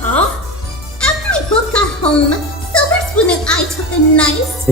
Huh? After I both got home, Silver Spoon and I took a nice,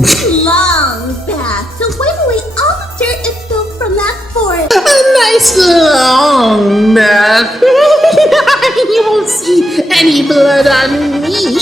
long bath to wipe away all the dirt and filth from that forest. A nice long You won't see any blood on me.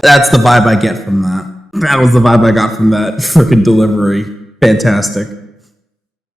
That's the vibe I get from that. That was the vibe I got from that freaking delivery. Fantastic.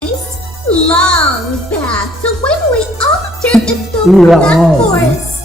Nice long bath to wipe away all the dirt and filth from that forest.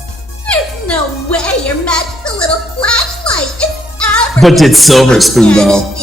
There's no way your magical little flashlight is ever. But did Silver Spoon though?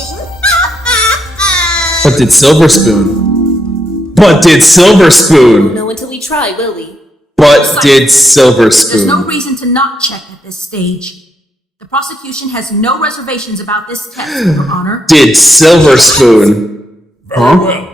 But did Silver Spoon? No, until we try, will we? But did Silver There's no Spoon? reason to not check at this stage. The prosecution has no reservations about this test, Your Honor. Did Silver Spoon? Very well.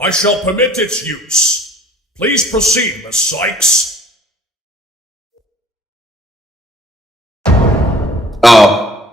I shall permit its use. Please proceed, Miss Sykes. Oh.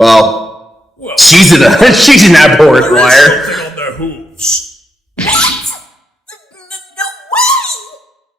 Well, she's an abhorrent There is liar. something on their hooves.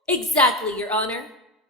Exactly, Your Honor.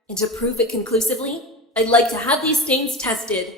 And to prove it conclusively, I'd like to have these stains tested.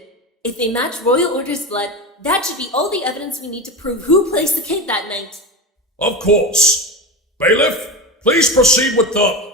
If they match Royal Order's blood, that should be all the evidence we need to prove who placed the cake that night. Of course. Bailiff, please proceed with the...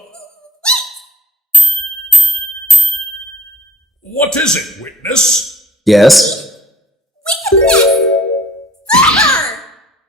What is it, witness? Yes.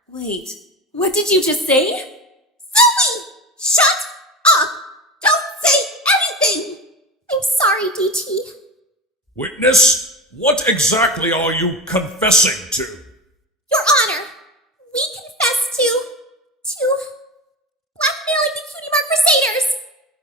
Wait, what did you just say? Sylvie! Shut up! Don't say anything! I'm sorry, DT. Witness, what exactly are you confessing to? Your Honor, we confess to blackmailing the Cutie Mark Crusaders.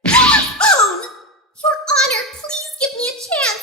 Spoon! Your Honor, please give me a chance.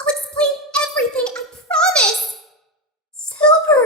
I'll explain everything, I promise. Silver.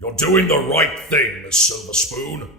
You're doing the right thing, Miss Silver Spoon.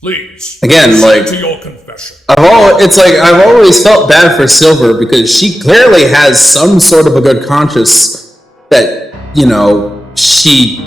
Please, Again, proceed like- to your confession. I've always felt bad for Silver because she clearly has some sort of a good conscience that, you know, she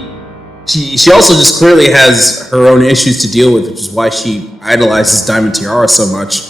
also just clearly has her own issues to deal with, which is why she idolizes Diamond Tiara so much.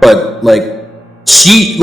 But she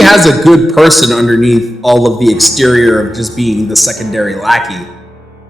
has a good person underneath all of the exterior of just being the secondary lackey,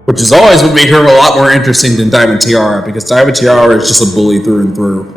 which is always what made her a lot more interesting than Diamond Tiara, because Diamond Tiara is just a bully through and through.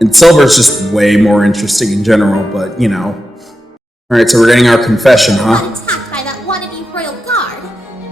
And Silver's just way more interesting in general, but you know. Alright, so we're getting our confession, huh? Attacked by that wannabe royal guard.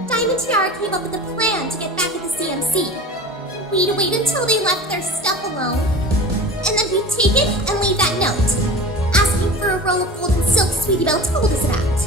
Diamond Tiara came up with a plan to get back at the CMC. We'd wait until they left their stuff alone, and then we'd take it and leave that note, asking for a roll of gold and silk Sweetie Belle told us about.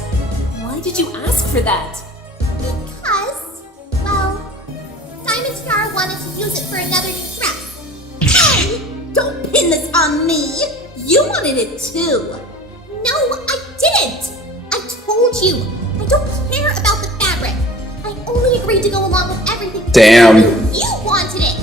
Why did you ask for that? Because, well, Diamond Tiara wanted to use it for another new dress. Hey! Don't pin this on me! You wanted it too! No, I didn't! I told you! I don't care about the fabric! I only agreed to go along with everything because Damn. you wanted it!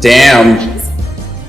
Damn.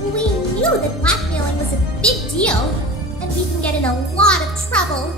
We knew that blackmailing was a big deal, and we can get in a lot of trouble.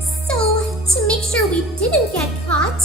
So, to make sure we didn't get caught,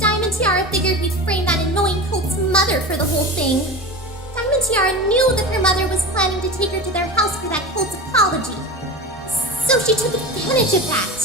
Diamond Tiara figured we'd frame that annoying cult's mother for the whole thing. Diamond Tiara knew that her mother was planning to take her to their house for that cult's apology. So she took advantage of that,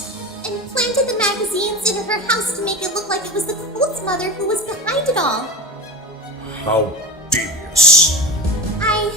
and planted the magazines in her house to make it look like it was the cult's mother who was behind it all. How devious. I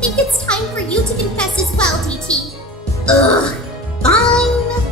think it's time for you to confess as well, DT. Ugh, fine.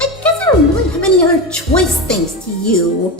I guess I don't really have any other choice thanks to you.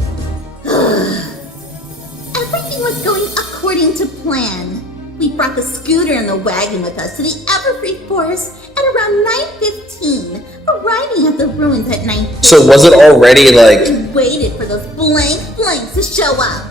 Everything was going according to plan. We brought the scooter and the wagon with us to the Everfree Forest at around 9:15, arriving at the ruins at 9:50. So was it already like... We waited for those blanks to show up,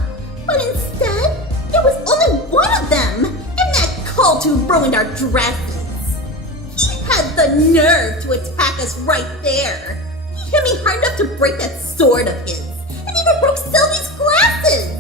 but instead, it was only one of them, and that cult who ruined our dresses. He had the nerve to attack us right there. He hit me hard enough to break that sword of his, and even broke Sylvie's glasses.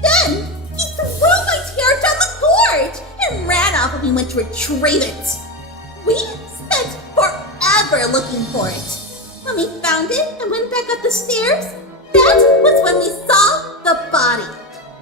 Then, he threw my tiara down the gorge and ran off when we went to retrieve it. We spent forever looking for it. When we found it and went back up the stairs, that was when we saw the body.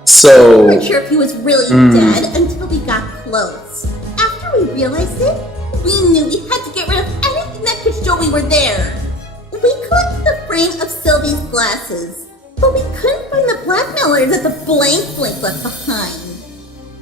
So... We weren't sure if he was really dead until we got close. After we realized it, we knew we had to get rid of anything that could show we were there. We collected the frame of Sylvie's glasses, but we couldn't find the blackmailer that the blank left behind.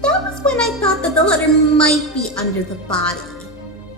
That was when I thought that the letter might be under the body.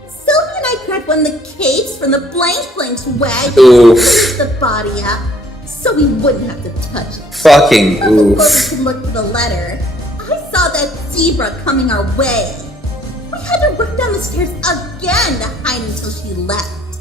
Sylvia and I grabbed one of the capes from the blank's wagon and lifted the body up so we wouldn't have to touch it. Fucking oof. Before we could look for the letter, I saw that zebra coming our way. We had to run down the stairs again to hide until she left.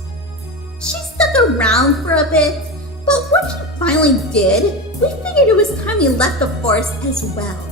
She stuck around for a bit, but when she finally did, we figured it was time we left the forest as well.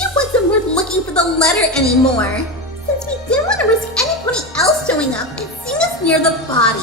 It wasn't worth looking for the letter anymore, since we didn't want to risk anybody else showing up and seeing us near the body.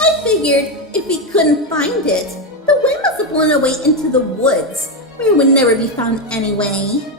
I figured if we couldn't find it, the wind must have blown away into the woods, where it would never be found anyway.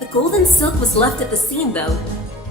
The golden silk was left at the scene, though.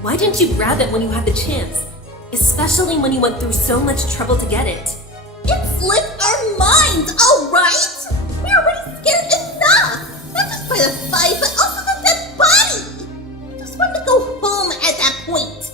Why didn't you grab it when you had the chance? Especially when you went through so much trouble to get it. It slipped our minds, alright? We were already scared enough! Not just by the fight, but also the dead body! Just wanted to go home at that point.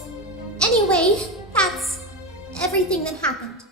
Anyway, that's everything that happened.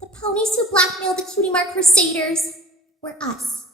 The ponies who blackmailed the Cutie Mark Crusaders were us.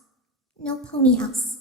No pony house.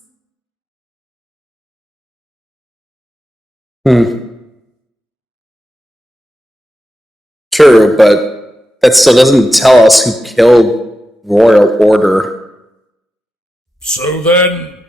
True, but that still doesn't tell us who killed Royal Order. So then,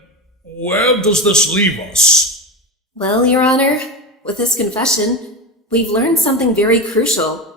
where does this leave us? Well, Your Honor, with this confession, we've learned something very crucial.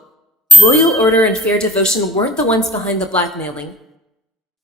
Royal Order and Fair Devotion weren't the ones behind the blackmailing.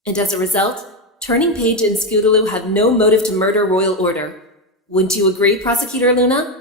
And as a result, Turning Page and Scootaloo have no motive to murder Royal Order. Wouldn't you agree, Prosecutor Luna?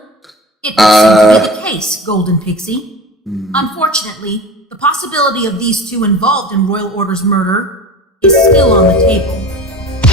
It would seem to be the case, Golden Pixie. Unfortunately, the possibility of these two involved in Royal Order's murder is still on the table.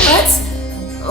What?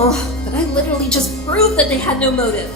Oh, but I literally just proved that they had no motive.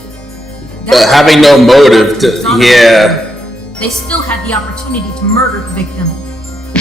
Having no motive yeah. They still had the opportunity to murder the victim.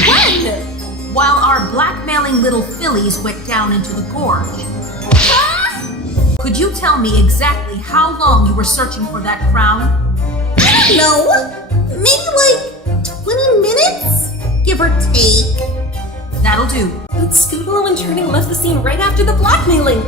When? While our blackmailing little fillies went down into the gorge. Could you tell me exactly how long you were searching for that crown? I don't know. Maybe like 20 minutes? Give or take. That'll do. But Scootaloo and Turning left the scene right after the blackmailing.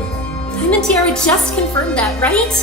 Diamond Tiara just confirmed that, right?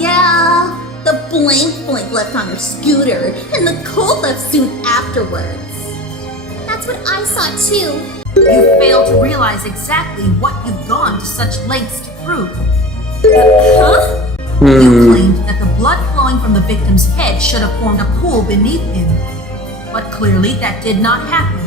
Yeah. The blank left on her scooter, and the Colt left soon afterwards. That's what I saw too. You fail to realize exactly what you've gone to such lengths to prove. You claimed that the blood flowing from the victim's head should have formed a pool beneath him. But clearly that did not happen.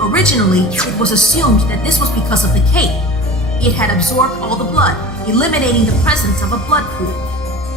Originally, it was assumed that this was because of the cape. It had absorbed all the blood, eliminating the presence of a blood pool.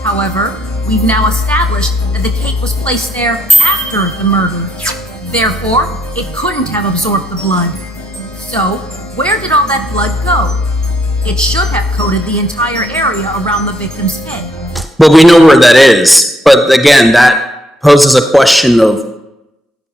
However, we've now established that the cape was placed there after the murder. Therefore, it couldn't have absorbed the blood. So, where did all that blood go? It should have coated the entire area around the victim's head. Well, we know where that is, but again, that poses a question of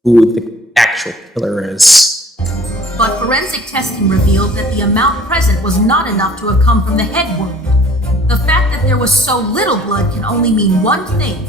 who the actual killer is. But forensic testing revealed that the amount present was not enough to have come from the head wound. The fact that there was so little blood can only mean one thing.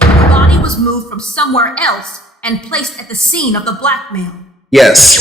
The body was moved from somewhere else and placed at the scene of the blackmail. Yes.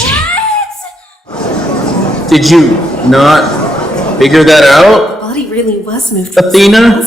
Did you not figure that out? The body really was moved. Athena?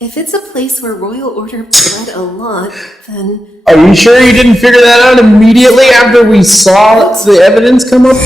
If it's a place where Royal Order bled a lot, then... Are you sure you didn't figure that out immediately after we saw the evidence come up?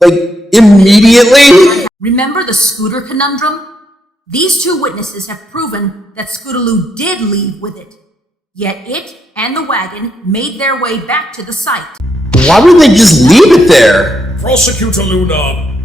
Like, immediately? Remember the scooter conundrum? These two witnesses have proven that Scootaloo did leave with it. Yet it and the wagon made their way back to the site. Why would they just leave it there? Prosecutor Luna,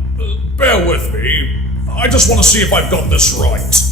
bear with me. I just want to see if I've got this right.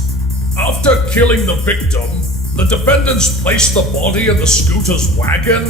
After killing the victim, the defendants placed the body in the scooter's wagon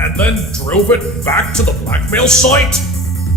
and then drove it back to the blackmail site?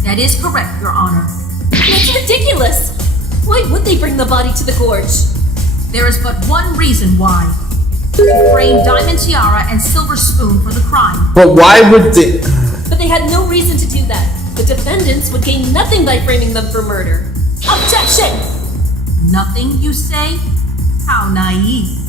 That is correct, Your Honor. That's ridiculous! Why would they bring the body to the gorge? There is but one reason why. To frame Diamond Tiara and Silver Spoon for the crime. But why would they... But they had no reason to do that. The defendants would gain nothing by framing them for murder. Objection! Nothing, you say? How naive.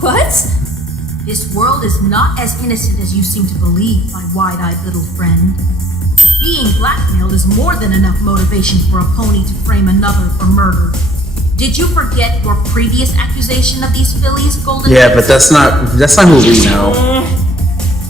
What? This world is not as innocent as you seem to believe, my wide-eyed little friend. Be being blackmailed is more than enough motivation for a pony to frame another for murder. Did you forget your previous accusation of these fillies, Golden? Yeah, but that's not who we know.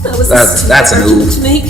That was That's an argument oof. to make.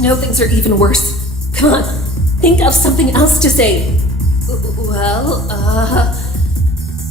Now things are even worse. Come on, think of something else to say. Well,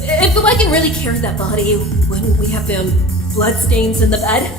if the wagon really carried that body, wouldn't we have found bloodstains in the bed?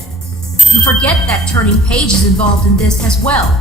You forget that Turning Page is involved in this as well.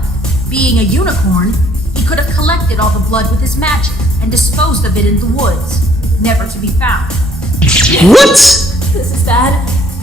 Being a unicorn, he could have collected all the blood with his magic and disposed of it in the woods, never to be found. What? This is bad.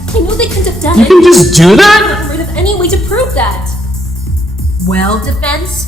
I know they couldn't have done You it. can just do that? I've never heard of any way to prove that. Well, Defense?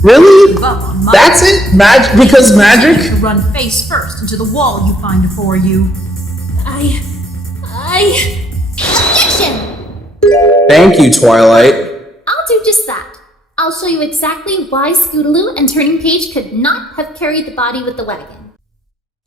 Really? Give up on my That's it? Because magic? To run face first into the wall you find before you. Objection! Thank you, Twilight. I'll do just that. I'll show you exactly why Scootaloo and Turning Page could not have carried the body with the wagon.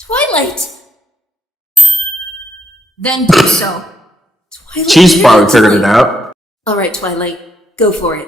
Twilight! Then do so. Twilight, She's probably figured it out. Alright, Twilight, go for it.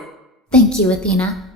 Thank you, Athena.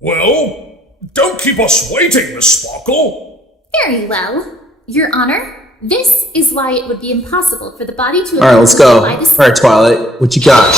Well, don't keep us waiting, Miss Sparkle. Very well. Your Honor, this is why it would be impossible for the body to Alright, let's go. by the Alright, Twilight, what you got?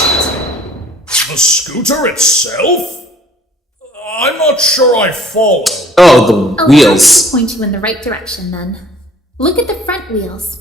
The scooter itself? I'm not sure I follow. Oh, the Allow wheels. me to point you in the right direction, then. Look at the front wheels.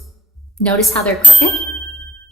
Notice how they're crooked?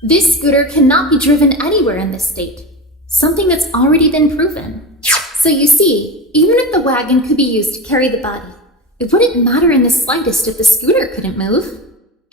This scooter cannot be driven anywhere in this state. Something that's already been proven. So you see, even if the wagon could be used to carry the body, it wouldn't matter in the slightest if the scooter couldn't move.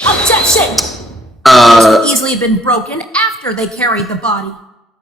Objection! It could easily have been broken after they carried the body.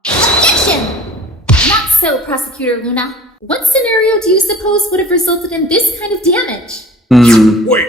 Objection! Not so, Prosecutor Luna. What scenario do you suppose would have resulted in this kind of damage? Wait,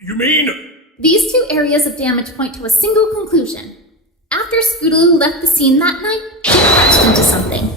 you mean... These two areas of damage point to a single conclusion. After Scootaloo left the scene that night, he crashed into something.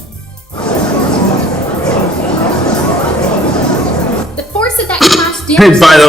The force of that crash damaged... By the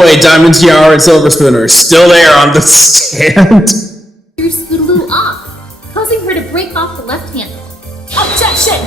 way, Diamond Tiara and Silver Spooner are still there on the stand. threw Scootaloo off, causing her to break off the left handle. Objection!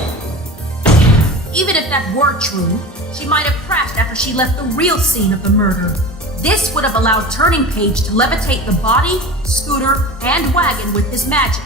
Even if that were true, she might have crashed after she left the real scene of the murder. This would have allowed Turning Page to levitate the body, scooter, and wagon with his magic.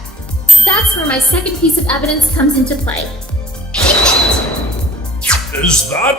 That's where my second piece of evidence comes into play. Is that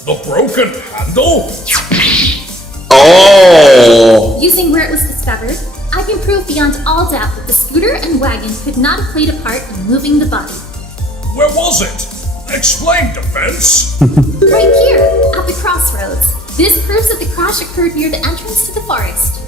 the broken handle? Oh! Using where it was discovered, I can prove beyond all doubt that the scooter and wagon could not have played a part in moving the body. Where was it? Explain, Defense. Right here, at the crossroads. This proves that the crash occurred near the entrance to the forest.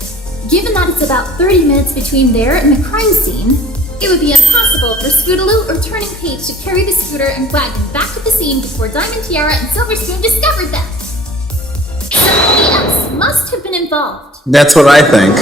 Given that it's about 30 minutes between there and the crime scene, it would be impossible for Scootaloo or Turning Page to carry the scooter and wagon back to the scene before Diamond Tiara and Silver Spoon discovered them. Somebody else must have been involved. That's what I think.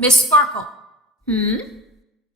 Miss Sparkle.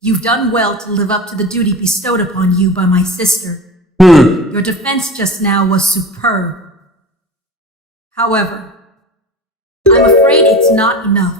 You've done well to live up to the duty bestowed upon you by my sister. Your defense just now was superb. However, I'm afraid it's not enough.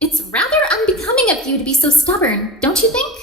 It's rather unbecoming of you to be so stubborn, don't you think?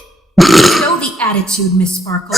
Show the attitude, Miss Sparkle.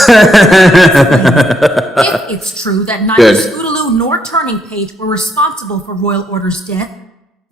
If it's true that neither Scootaloo nor Turning Page were responsible for Royal Order's death,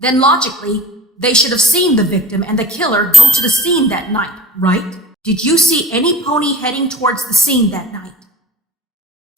then logically, they should have seen the victim and the killer go to the scene that night, right? Did you see any pony heading towards the scene that night?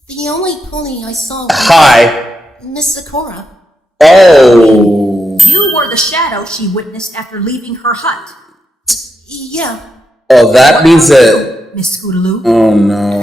The only pony I saw was Hi. Miss Sakura. Oh. You were the shadow she witnessed after leaving her hut. Yeah. Oh, that means that... Miss Scootaloo. Oh, no.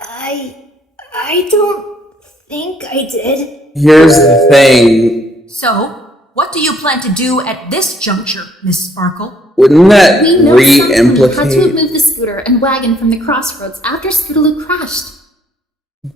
I don't think I did. Here's the thing. So, what do you plan to do at this juncture, Miss Sparkle? Wouldn't that We know someone had to have re-implicate... moved the scooter and wagon from the crossroads after Scootaloo crashed.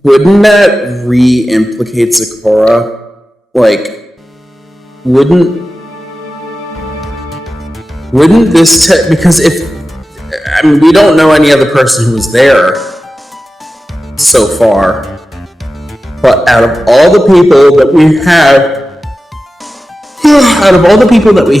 Wouldn't that re-implicate Sakura? Like, wouldn't this because if I mean we don't know any other person who was there so far, but out of all the people that we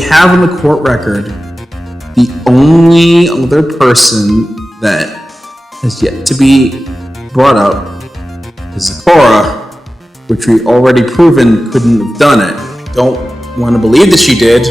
have in the court record, the only other person that has yet to be brought up is Zecora, which we already proven couldn't have done it. Don't want to believe that she did.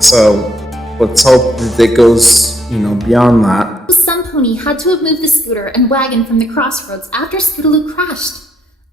So let's hope that it goes, beyond that. Some pony had to have moved the scooter and wagon from the crossroads after Scootaloo crashed.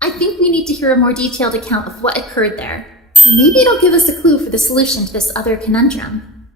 I think we need to hear a more detailed account of what occurred there. Maybe it'll give us a clue for the solution to this other conundrum.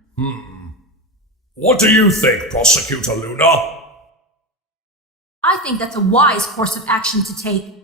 What do you think, Prosecutor Luna? I think that's a wise course of action to take.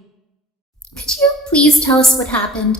Could you please tell us what happened?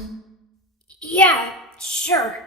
Yeah, sure.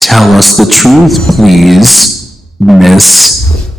Tell us the truth, please, miss.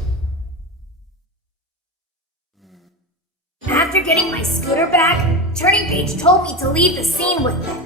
After getting my scooter back, Turning Page told me to leave the scene with it.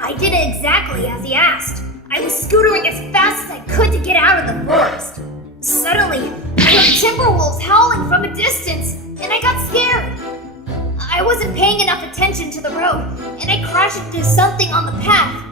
I did it exactly as he asked. I was scootering as fast as I could to get out of the forest. Suddenly, I heard timber wolves howling from a distance, and I got scared. I wasn't paying enough attention to the road, and I crashed into something on the path.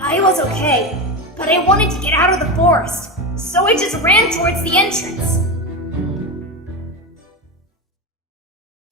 I was okay, but I wanted to get out of the forest, so I just ran towards the entrance.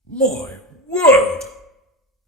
My word!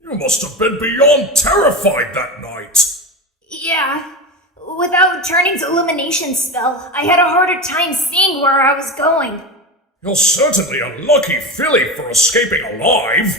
You must have been beyond terrified that night! Yeah. Without Turning's illumination spell, I had a harder time seeing where I was going. You're certainly a lucky filly for escaping alive!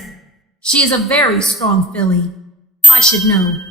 She is a very strong filly. I should know.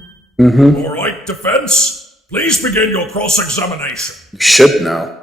All right, defense. Please begin your cross-examination. You should know.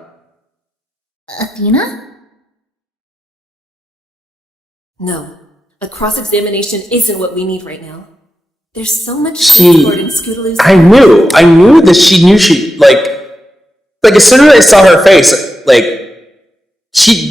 Athena? No, a cross-examination isn't what we need right now. There's so much discord in Scootaloo's... I knew that she knew as soon as I saw her face,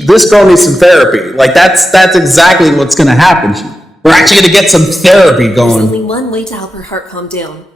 this girl needs some therapy. That's exactly what's gonna happen. We're actually gonna get some therapy going. There's only one way to help her heart calm down.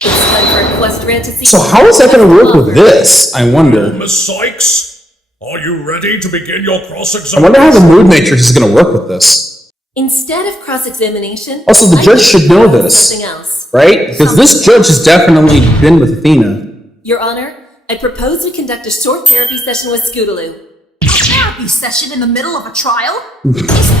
It's time for Equestria to see... So how is that gonna work with this, I wonder? Miss Sykes, are you ready to begin your I cross-examination? wonder how the mood matrix is gonna work with this. Instead of cross-examination... Also, the judge should know this, something else. right? Because this judge has definitely been with Athena. Your Honor, I propose we conduct a short therapy session with Scootaloo. A therapy session in the middle of a trial? Is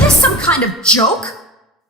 this some kind of joke?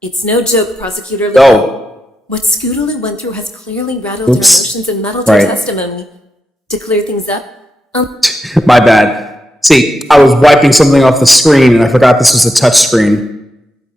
It's no joke, Prosecutor Luna. Oh. What Scootaloo went through has clearly rattled her emotions and muddled her testimony. To clear things up, My bad. See, I was wiping something off the screen and I forgot this was a touch screen.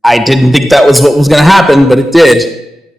I didn't think that was what was going to happen, but it did.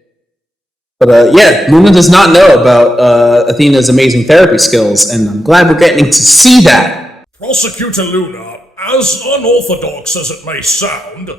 But yeah, Luna does not know about Athena's amazing therapy skills, and I'm glad we're getting to see that. Prosecutor Luna, as unorthodox as it may sound,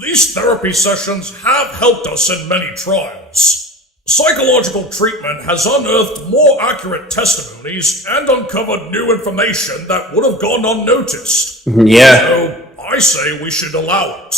these therapy sessions have helped us in many trials. Psychological treatment has unearthed more accurate testimonies and uncovered new information that would have gone unnoticed. Yeah. So I say we should allow it.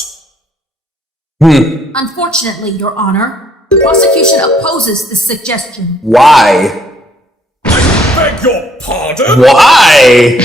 Unfortunately, Your Honor, the prosecution opposes this suggestion. Why? Beg your pardon? Why?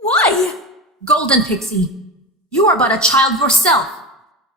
Why? Golden Pixie, you are but a child yourself.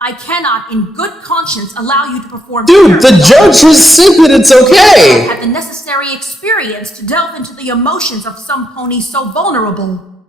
I cannot, in good conscience, allow you to perform... Dude, the judge has said that it's okay! ...had the necessary experience to delve into the emotions of some ponies so vulnerable.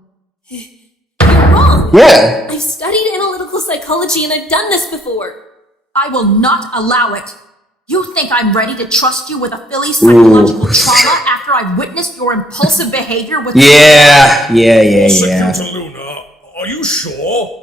You're wrong! Yeah. I've studied analytical psychology and I've done this before. I will not allow it. You think I'm ready to trust you with a filly's psychological trauma after I've witnessed your impulsive behavior with... Yeah. Prosecutor Luna, are you sure?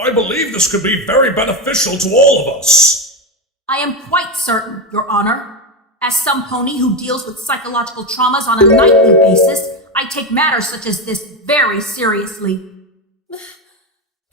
I believe this could be very beneficial to all of us. I am quite certain, Your Honor. As some pony who deals with psychological traumas on a nightly basis, I take matters such as this very seriously.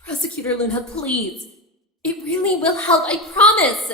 Prosecutor Luna, please. It really will help, I promise.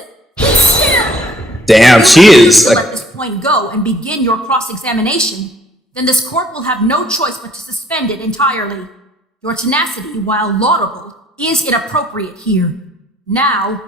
Damn, she is... Let this point go and begin your cross-examination. Then this court will have no choice but to suspend it entirely. Your tenacity, while laudable, is inappropriate here. Now,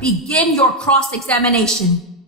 begin your cross-examination.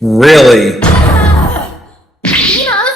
Really? Nina!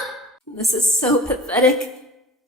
This is so pathetic.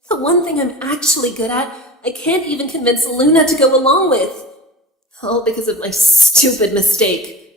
The one thing I'm actually good at, I can't even convince Luna to go along with. All because of my stupid mistake.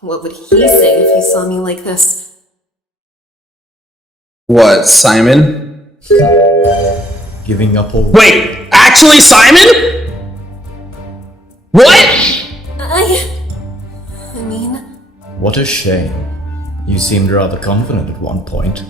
What would he say if he saw me like this? What, Simon? Giving up all. Wait, actually Simon? What? I mean... What a shame. You seemed rather confident at one point.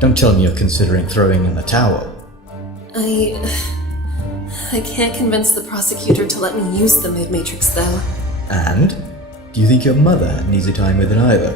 Don't tell me you're considering throwing in the towel. I can't convince the prosecutor to let me use the Mood Matrix, though. And? Do you think your mother had an easy time with it either?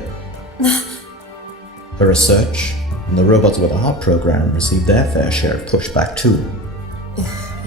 Her research and the Robots with a Heart program received their fair share of pushback too.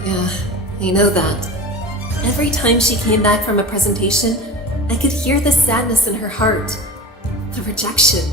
Yeah, I know that. Every time she came back from a presentation, I could hear the sadness in her heart. The rejection.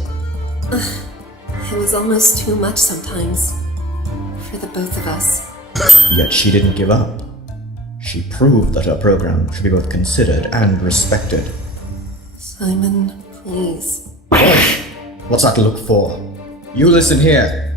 It was almost too much sometimes. For the both of us. Yet she didn't give up. She proved that her program should be both considered and respected. Simon, please. What's that to look for? You listen here.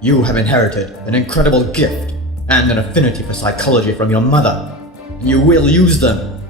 You have inherited an incredible gift and an affinity for psychology from your mother, and you will use them.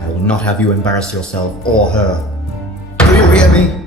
I will not have you embarrass yourself or her. Do you hear me?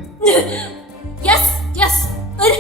Yes, but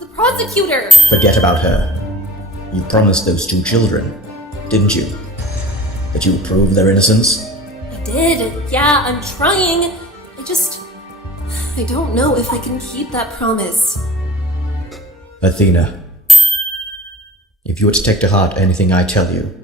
the prosecutor. Forget about her. You promised those two children, didn't you? That you would prove their innocence? I did. Yeah, I'm trying. I don't know if I can keep that promise. Athena, if you were to take to heart anything I tell you,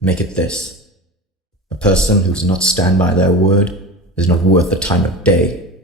make it this. A person who does not stand by their word is not worth the time of day.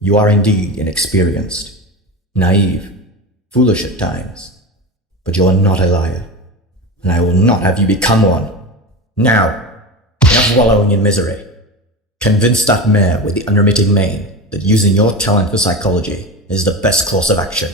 You are indeed inexperienced, naive, foolish at times, but you are not a liar, and I will not have you become one. Now, enough wallowing in misery. Convince that mare with the unremitting mane that using your talent for psychology is the best course of action.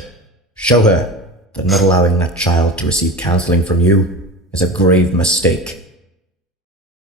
Show her that not allowing that child to receive counseling from you is a grave mistake.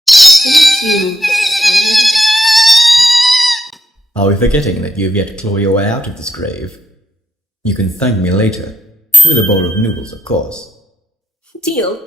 Thank you, Simon. Are we forgetting that you have yet to claw your way out of this grave? You can thank me later, with a bowl of noodles, of course. Deal.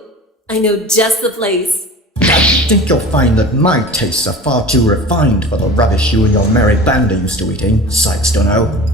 I know just the place. I think you'll find that my tastes are far too refined for the rubbish you and your merry band are used to eating, Sykes Dunno.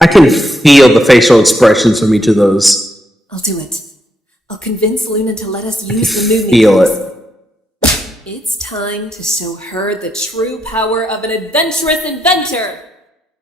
I can feel the facial expressions from each of those. I'll do it. I'll convince Luna to let us use the Mood Feel Matrix. it. It's time to show her the true power of an adventurous inventor!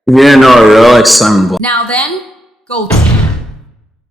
If you didn't know, I really like Simon Blunt. Now then, Golden.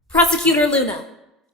Prosecutor Luna,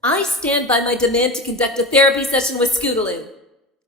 I stand by my demand to conduct a therapy session with Scootaloo.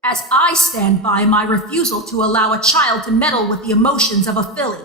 As I stand by my refusal to allow a child to meddle with the emotions of a filly.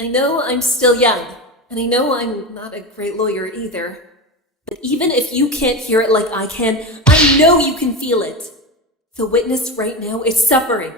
I know I'm still young, and I know I'm not a great lawyer either. But even if you can't hear it like I can, I know you can feel it. The witness right now is suffering,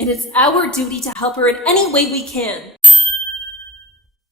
and it's our duty to help her in any way we can.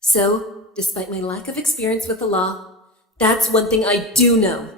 So, despite my lack of experience with the law, that's one thing I do know.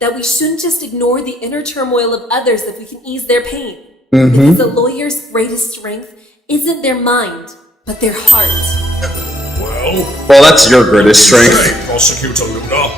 That we shouldn't just ignore the inner turmoil of others if we can ease their pain. Because a lawyer's greatest strength isn't their mind, but their heart. Well, that's your greatest strength. Say, Prosecutor Luna.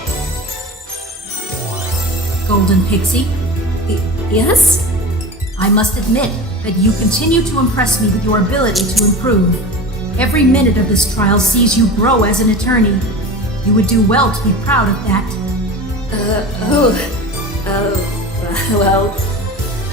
Golden Pixie. Yes? I must admit that you continue to impress me with your ability to improve. Every minute of this trial sees you grow as an attorney. You would do well to be proud of that. Well,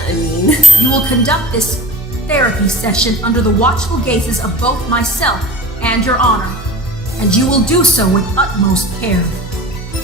I mean... You will conduct this therapy session under the watchful gazes of both myself and your honor, and you will do so with utmost care.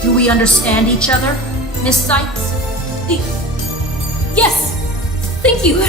Do we understand each other, Miss Sykes? Yes! Thank you!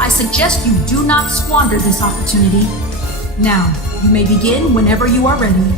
I suggest you do not squander this opportunity. Now, you may begin whenever you are ready.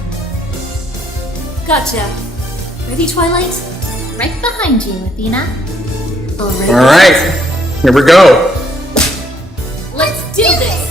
Gotcha. Ready, Twilight? Right behind you, Athena. Alright, here we go. Let's do this!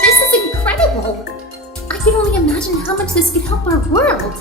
This is incredible! I can only imagine how much this could help our world.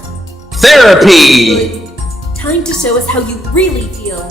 Therapy! Time to show us how you really feel.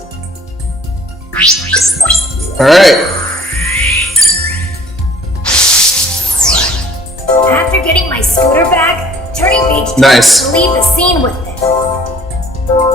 Alright. After getting my scooter back, turning page Nice. to leave the scene with it.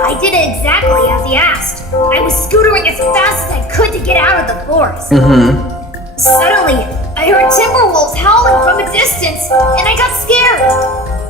I did it exactly as he asked. I was scootering as fast as I could to get out of the forest. Suddenly, I heard timber wolves howling from a distance, and I got scared.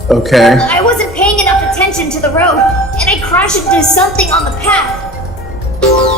Okay. I wasn't paying enough attention to the road, and I crashed into something on the path.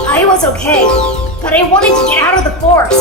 I was okay, but I wanted to get out of the forest,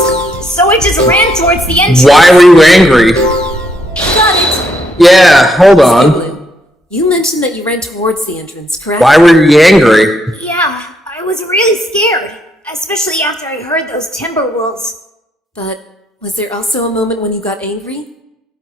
so I just ran towards the entrance. Why were you angry? Got it. Yeah, hold on. You mentioned that you ran towards the entrance, correct? Why were you angry? Yeah, I was really scared, especially after I heard those timber wolves. But was there also a moment when you got angry?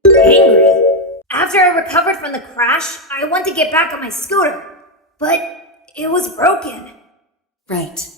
Angry? After I recovered from the crash, I went to get back on my scooter, but it was broken. Right.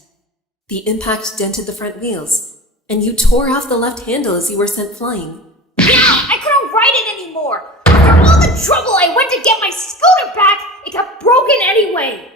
The impact dented the front wheels, and you tore off the left handle as you were sent flying. Yeah, I couldn't ride it anymore. After all the trouble I went to get my scooter back, it got broken anyway.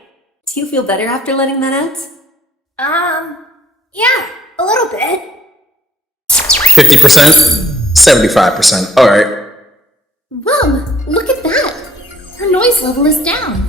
Do you feel better after letting that out? Yeah, a little bit. 50%? 75%. Alright. Whoa, look at that. Her noise level is down.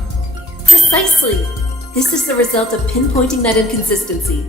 Precisely. This is the result of pinpointing that inconsistency.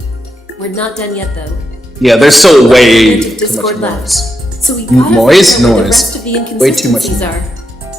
We're not done yet, though. Yeah, there's still way too much left. noise. So we gotta Noise? find out where the Noise. rest of the Way too much inconsistencies are.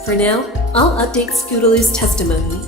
For now, I'll update Scootaloo's testimony.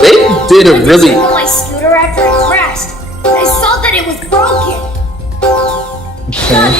They did a really... I took my scooter after I crashed. I saw that it was broken. Okay.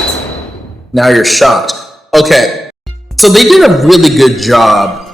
Now you're shocked. Okay. So they did a really good job,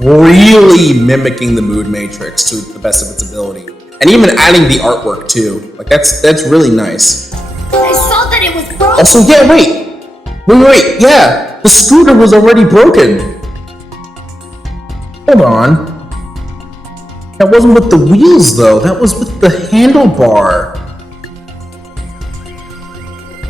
really mimicking the mood matrix to the best of its ability. And even adding the artwork too. Like that's really nice. I saw that it was broken. Also, yeah, wait, yeah. The scooter was already broken. Hold on. That wasn't with the wheels though, that was with the handlebar.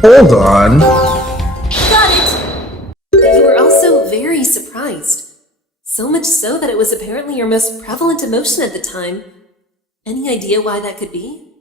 Hold on. Got it! But you were also very surprised. So much so that it was apparently your most prevalent emotion at the time. Any idea why that could be?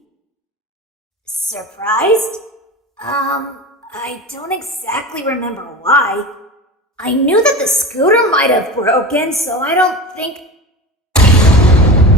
Surprised? I don't exactly remember why. I knew that the scooter might have broken, so I don't think...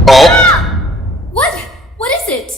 Oh. Ah! What? What is it?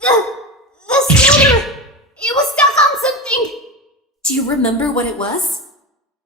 The scooter! It was stuck on something! Do you remember what it was?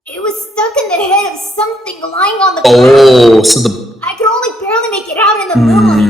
It was stuck in the head of something lying on the Oh, ground. so the... I could only barely make it out in the moonlight.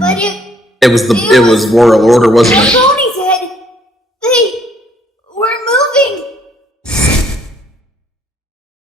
But It was Royal Order, wasn't the it? pony's head. They were moving.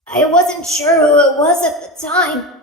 I wasn't sure who it was at the time,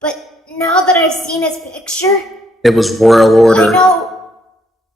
but now that I've seen his picture, It was Royal Order. I know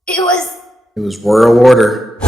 it was It was Royal Order.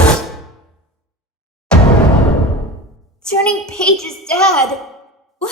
Turning Page's dad. What?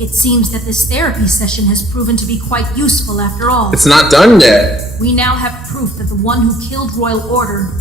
It seems that this therapy session has proven to be quite useful after all. It's not done yet. We now have proof that the one who killed Royal Order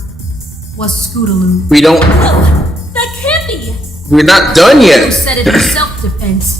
was Scootaloo. We don't... That can't be! We're not done Scootaloo yet. said it in self-defense.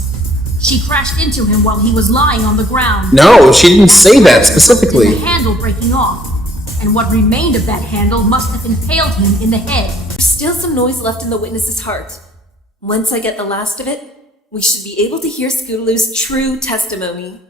She crashed into him while he was lying on the ground. No, she didn't say that The specifically. handle breaking off, and what remained of that handle must have impaled him in the head. There's still some noise left in the witness's heart. Once I get the last of it, we should be able to hear Scootaloo's true testimony.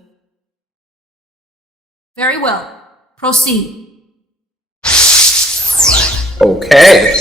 Very well. Proceed. Okay.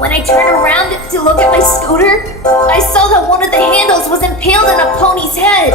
When I turned around to look at my scooter, I saw that one of the handles was impaled in a pony's head.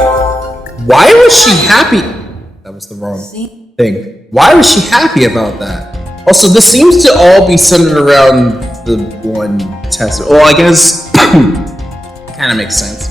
Why was she happy? That was the wrong thing. Why was she happy about that? Also, this seems to all be centered around the one test. Well, I guess kind of makes sense.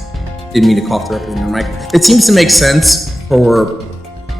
Didn't mean to cough directly in the mic. It seems to make sense for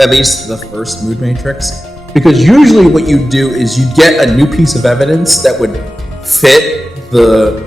at least the first mood matrix, because usually what you do is you get a new piece of evidence that would fit the,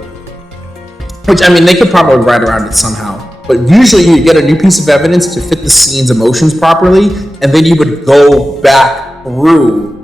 which I mean they could probably write around it somehow, but usually you get a new piece of evidence to fit the scene's emotions properly, and then you would go back through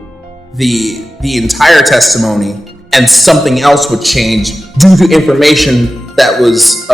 the entire testimony and something else would change due to information that was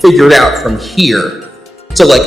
figured out from here. So like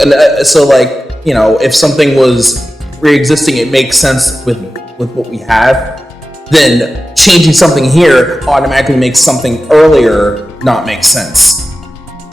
you know, if something was pre-existing, it makes sense with what we have, then changing something here automatically makes something earlier not make sense.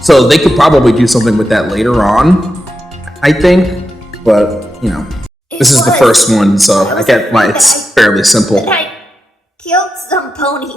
So they could probably do something with that later on, I think, but, you know, this is the first one, so I get why it's fairly simple. I killed some pony.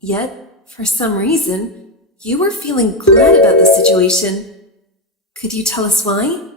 Yet, for some reason, you were feeling glad about the situation. Could you tell us why?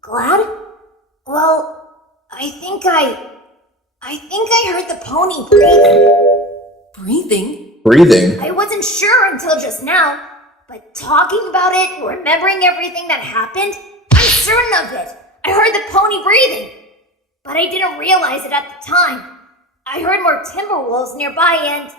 Glad? Well, I think I heard the pony breathing. Breathing? I wasn't sure until just now, but talking about it, remembering everything that happened, I'm certain of it. I heard the pony breathing, but I didn't realize it at the time. I heard more timber wolves nearby and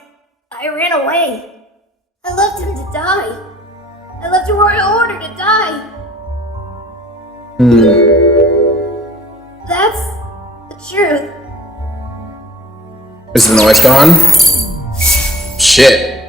I ran away. I left him to die. I left a royal order to die. That's the truth. Is the noise gone? Shit.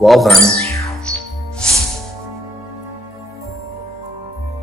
Well done.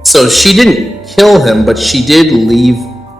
So she didn't kill him, but she did leave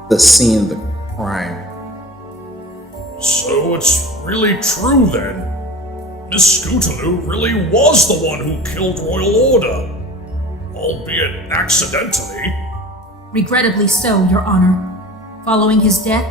the scene of the crime. So it's really true then. Miss Scootaloo really was the one who killed Royal Order. Albeit accidentally. Regrettably so, Your Honor. Following his death,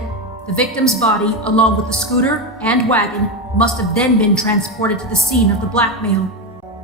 the victim's body, along with the scooter and wagon, must have then been transported to the scene of the blackmail.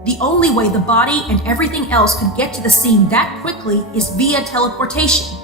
The only way the body and everything else could get to the scene that quickly is via teleportation.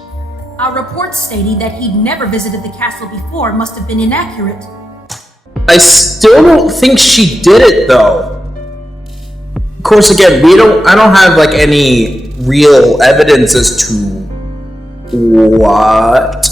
Our reports stating that he'd never visited the castle before must have been inaccurate. I still don't think she did it though. Of course, again, I don't have like any real evidence as to what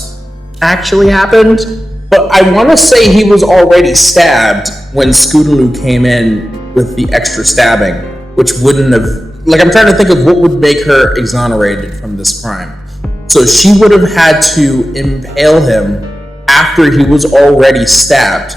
actually happened, but I want to say he was already stabbed when Scootaloo came in with the extra stabbing, which wouldn't have, like, I'm trying to think of what would make her exonerated from this crime. So she would have had to impale him after he was already stabbed.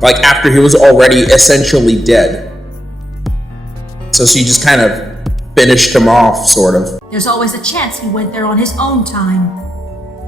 Like, after he was already essentially dead. So she just kind of finished him off, sort of. There's always a chance he went there on his own time.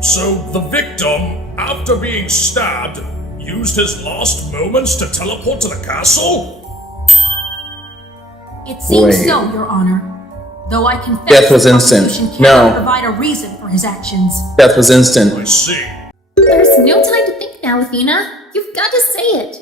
So the victim, after being stabbed, used his last moments to teleport to the castle? It seems Wait. so, Your Honor. Though I confess Death was the instant. Constitution No. cannot provide a reason for his actions. Death was instant. I see. There's no time to think now, Athena. You've got to say it.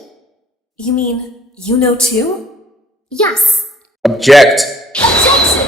You mean, you know too? Yes. Object. Objection!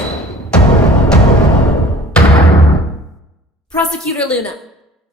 Prosecutor Luna,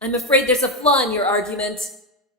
I'm afraid there's a flaw in your argument.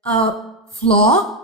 Flaw?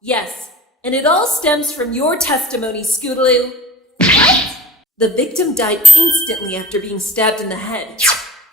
Yes, and it all stems from your testimony, Scootaloo. What? The victim died instantly after being stabbed in the head.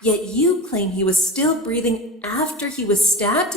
Yet you claim he was still breathing after he was stabbed?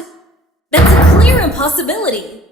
That's a clear impossibility.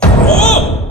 What?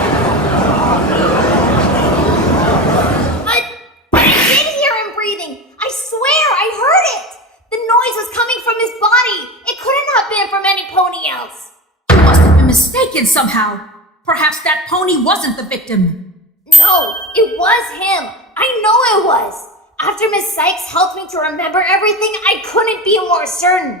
But I did hear him breathing. I swear, I heard it. The noise was coming from his body. It couldn't have been from any pony else. You must have been mistaken somehow. Perhaps that pony wasn't the victim. No, it was him. I know it was. After Miss Sykes helped me to remember everything, I couldn't be more certain.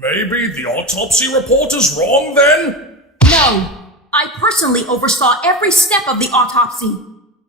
Maybe the autopsy report is wrong then? No. I personally oversaw every step of the autopsy.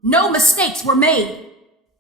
No mistakes were made.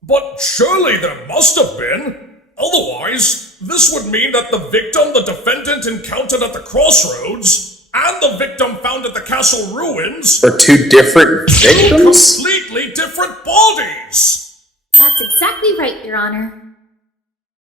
But surely there must have been. Otherwise, this would mean that the victim the defendant encountered at the crossroads and the victim found at the castle ruins For two different victims? completely different bodies. That's exactly right, Your Honor.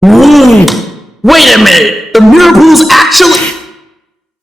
Wait a minute! The mirror pool's actually...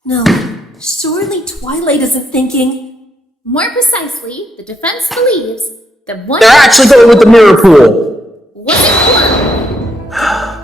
No, surely Twilight isn't thinking. More precisely, the defense believes that one They're actually going with the mirror pool. wasn't clone.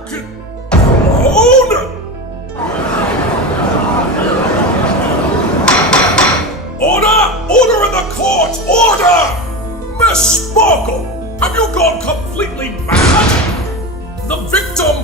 Order in the court! Order! Miss Sparkle, have you gone completely mad? The victim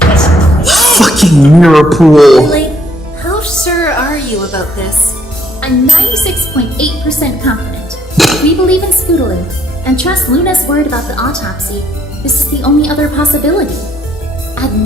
was Fucking mirror pool. Twilight, how sure are you about this? I'm 96.8% confident. We believe in Scootaloo, And trust Luna's word about the autopsy. This is the only other possibility.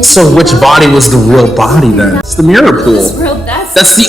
So which body was the real body then? It's the mirror pool. That's the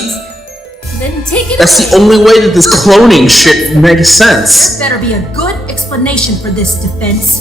only way that this cloning shit makes sense. There better be a good explanation for this, Defense.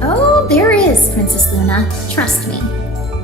Oh, there is, Princess Luna. Trust me.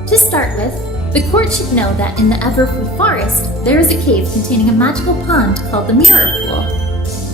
To start with, the court should know that in the Everfree Forest, there is a cave containing a magical pond called the Mirror Pool.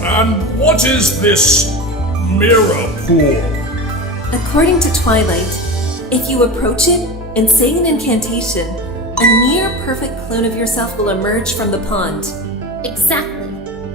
And what is this mirror pool? According to Twilight, if you approach it and say an incantation, a near-perfect clone of yourself will emerge from the pond. Exactly.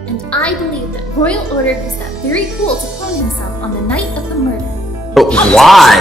And I believe that Royal Order used that very pool to clone himself on the night of the murder. But why?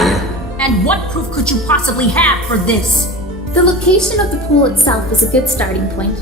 And what proof could you possibly have for this? The location of the pool itself is a good starting point.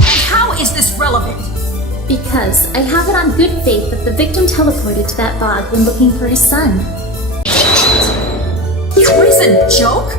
How is this relevant? Because I have it on good faith that the victim teleported to that bog when looking for his son. What is a joke?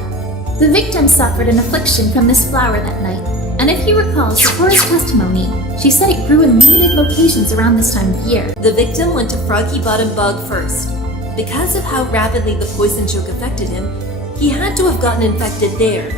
The victim suffered an affliction from this flower that night, and if you recall Sephira's testimony, she said it grew in limited locations around this time of year. The victim went to Froggy Bottom Bog first. Because of how rapidly the poison joke affected him, he had to have gotten infected there.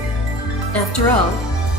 After all,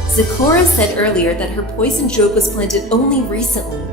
Zecora said earlier that her poison joke was planted only recently,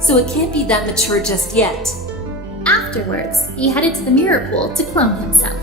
so it can't be that mature just yet. Afterwards, he headed to the mirror pool to clone himself.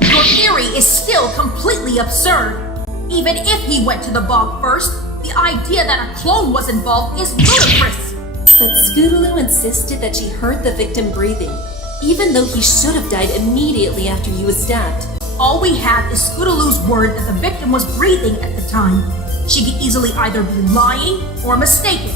Your theory is still completely absurd. Even if he went to the bog first, the idea that a clone was involved is ludicrous. But Scootaloo insisted that she heard the victim breathing, even though he should have died immediately after he was stabbed. All we have is Scootaloo's word that the victim was breathing at the time. She could easily either be lying or mistaken.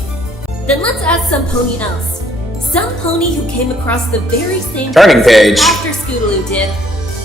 Then let's ask some pony else. Some pony who came across the very same Turning page after Scootaloo did.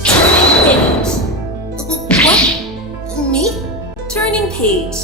Turning page. What? Me? Turning page.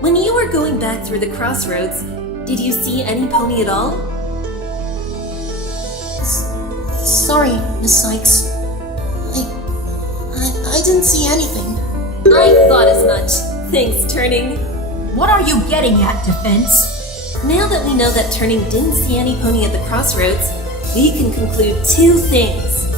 When you were going back through the crossroads, did you see any pony at all? Sorry, Miss Sykes. I didn't see anything. I thought as much. Thanks, Turning. What are you getting at, Defense? Now that we know that Turning didn't see any pony at the crossroads, we can conclude two things.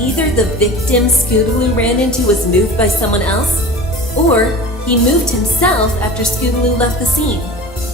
Either the victim Scootaloo ran into was moved by someone else, or he moved himself after Scootaloo left the scene.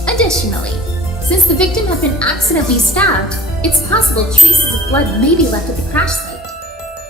Additionally, since the victim had been accidentally stabbed, it's possible traces of blood may be left at the crash site.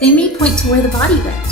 They may point to where the body went.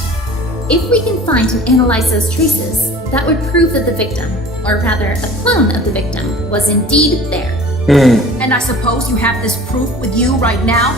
If we can find and analyze those traces, that would prove that the victim, or rather a clone of the victim, was indeed there. And I suppose you have this proof with you right now?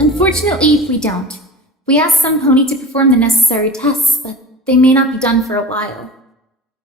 Unfortunately, we don't. We asked some pony to perform the necessary tests, but they may not be done for a while.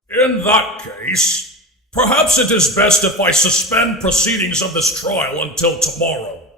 In that case, perhaps it is best if I suspend proceedings of this trial until tomorrow.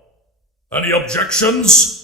Any objections?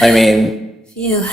I mean... Phew.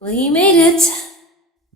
We made it.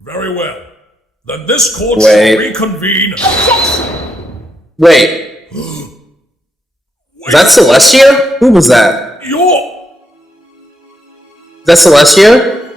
Very well. Then this court shall reconvene... Wait. Is that Celestia? Who was that? Is that Celestia?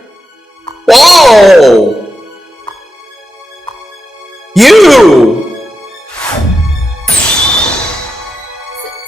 Whoa! You!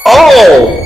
Oh!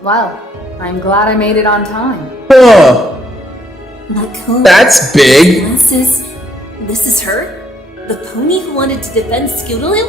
Well, I'm glad I made it on time. That's big. Glasses. This is her? The pony who wanted to defend Scootaloo?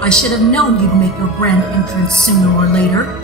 I should have known you'd make your grand entrance sooner or later.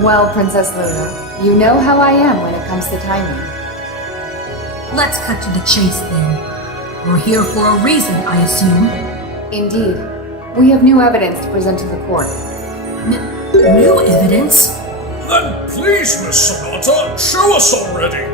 Well, Princess Luna, you know how I am when it comes to timing. Let's cut to the chase then. You're here for a reason, I assume. Indeed. We have new evidence to present to the court. New evidence? Then please, Miss Sonata, show us already.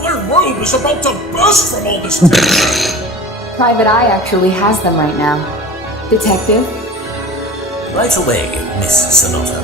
My robe is about to burst from all this tension. Private Eye actually has them right now. Detective? Right away, Miss Sonata.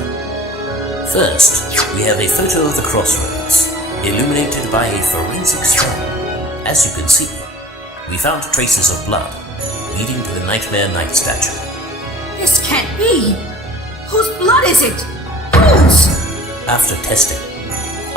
First, we have a photo of the crossroads, illuminated by a forensic stone. As you can see, we found traces of blood leading to the Nightmare Knight statue. This can't be! Whose blood is it? Whose? After testing,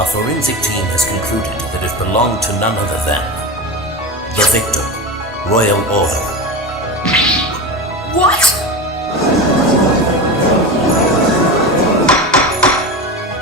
Our forensic team has concluded that it belonged to none other than the victim, Royal Order. What?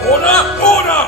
Order!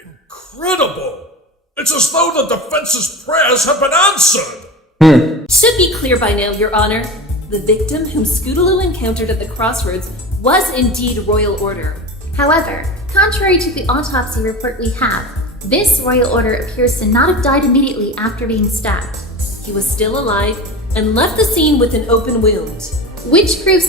Incredible! It's as though the defense's prayers have been answered! Should be clear by now, Your Honor. The victim whom Scootaloo encountered at the crossroads was indeed Royal Order. However, contrary to the autopsy report we have, this Royal Order appears to not have died immediately after being stabbed. He was still alive and left the scene with an open wound. Which proves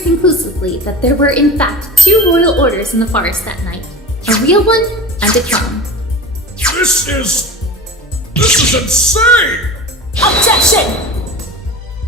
conclusively that there were in fact 2 Royal Orders in the forest that night. A real one and a clone. This is insane! Objection!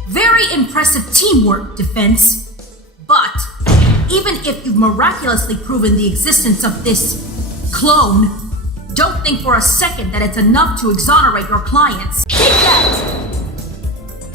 Very impressive teamwork, Defense. But even if you've miraculously proven the existence of this clone, don't think for a second that it's enough to exonerate your clients. Take that!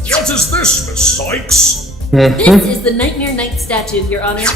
What is this, Miss Sykes? This is the Nightmare Knight statue, Your Honor.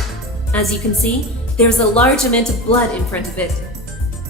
As you can see, there's a large amount of blood in front of it.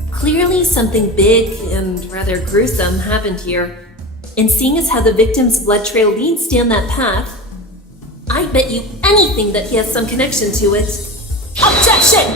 Clearly something big and rather gruesome happened here. And seeing as how the victim's blood trail leads down that path, I bet you anything that he has some connection to it. Objection!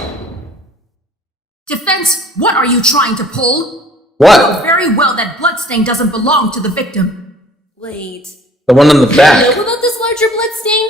Defense, what are you trying to pull? What? You know very well that bloodstain doesn't belong to the victim. Wait. The one on the Do back. you know about this larger bloodstain?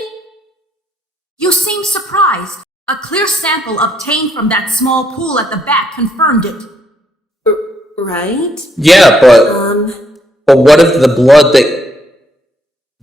You seem surprised. A clear sample obtained from that small pool at the back confirmed it. Right? Yeah, but what if the blood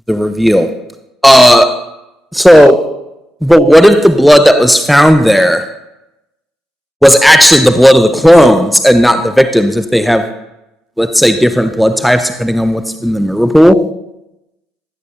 the reveal? But what if the blood that was found there was actually the blood of the clones and not the victims? If they have, let's say, different blood types depending on what's in the mirror pool,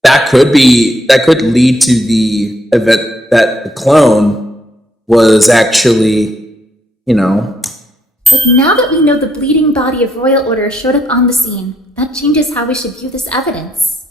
that could lead to the event that the clone was actually, But now that we know the bleeding body of Royal Order showed up on the scene, that changes how we should view this evidence.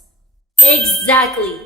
Exactly.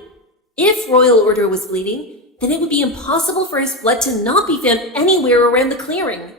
If Royal Order was bleeding, then it would be impossible for his blood to not be found anywhere around the clearing.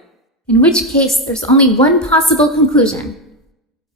In which case, there's only one possible conclusion.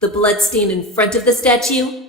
The blood stain in front of the statue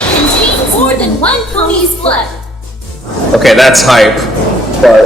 contains more than one pony's blood. Okay, that's hype. But,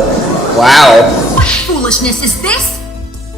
wow. What foolishness is this?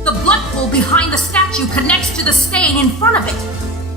The blood pool behind the statue connects to the stain in front of it.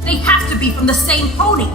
They have to be from the same pony.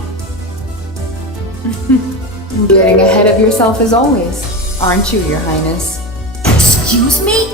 Getting ahead of yourself as always, aren't you, Your Highness? Excuse me?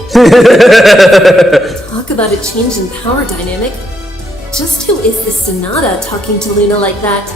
Talk about a change in power dynamic. Just who is this Sonata talking to Luna like that?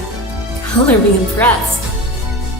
Color me impressed.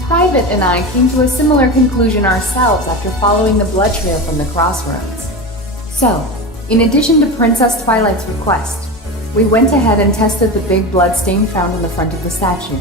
Private and I came to a similar conclusion ourselves after following the blood trail from the crossroads. So, in addition to Princess Twilight's request, we went ahead and tested the big blood stain found on the front of the statue.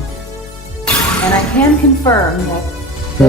And I can confirm that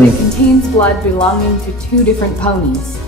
it contains blood belonging to 2 different ponies.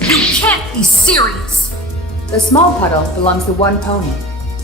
You can't be serious! The small puddle belongs to 1 pony,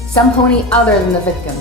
some pony other than the victim.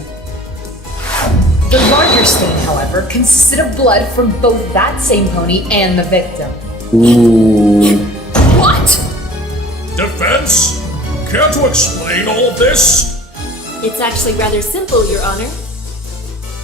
The larger stain, however, consisted of blood from both that same pony and the victim. Ooh. What? Defense? Care to explain all of this? It's actually rather simple, Your Honor.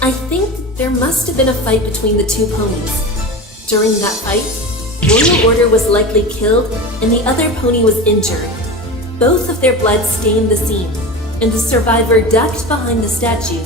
I think there must have been a fight between the 2 ponies. During that fight, Royal Order was likely killed and the other pony was injured. Both of their blood stained the scene, and the survivor ducked behind the statue.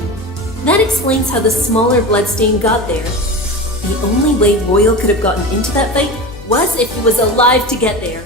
That explains how the smaller blood stain got there. The only way Royal could have gotten into that fight was if he was alive to get there.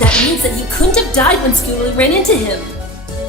That means that he couldn't have died when Scootaloo ran into him.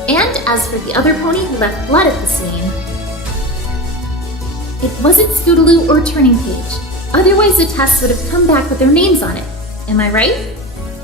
And as for the other pony who left blood at the scene, it wasn't Scootaloo or Turning Page. Otherwise the test would have come back with their names on it. Am I right?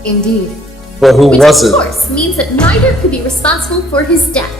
Indeed. But who was it? Which of course means that neither could be responsible for his death.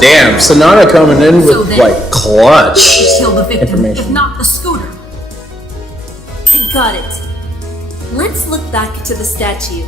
Damn, Sonata coming in So with, then, like, clutch Who killed the victim, if information. not the scooter? I got it. Let's look back to the statue.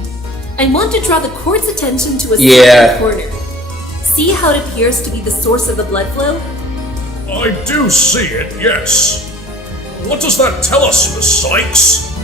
I want to draw the court's attention to a certain corner. See how it appears to be the source of the blood flow? I do see it, yes. What does that tell us, Miss Sykes?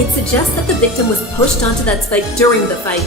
It suggests that the victim was pushed onto that spike during the fight.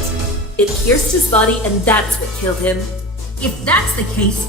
It pierced his body, and that's what killed him. If that's the case,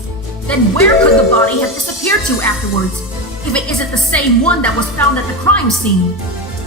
then where could the body have disappeared to afterwards, if it isn't the same one that was found at the crime scene?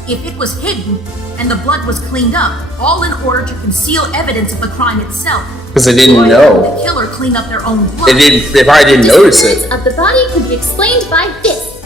If it was hidden, and the blood was cleaned up, all in order to conceal evidence of the crime itself. Because they didn't why know. didn't the killer clean up their own blood? They probably didn't notice it. Disappearance of the body could be explained by this.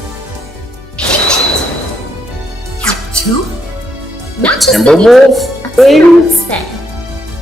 Two? Not just Timberwolf? a Timberwolf's fang.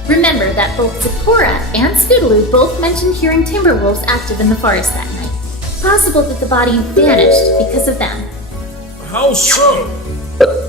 Remember that both Zipporah and Scootaloo both mentioned hearing Timberwolves active in the forest that night. Possible that the body vanished because of them. How so?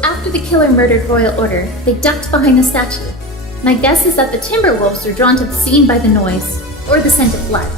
After the killer murdered Royal Order, they ducked behind the statue. My guess is that the Timberwolves were drawn to the scene by the noise, or the scent of blood.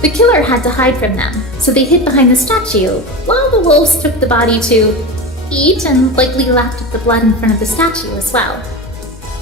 The killer had to hide from them, so they hid behind the statue, while the wolves took the body to eat and likely lapped up the blood in front of the statue as well.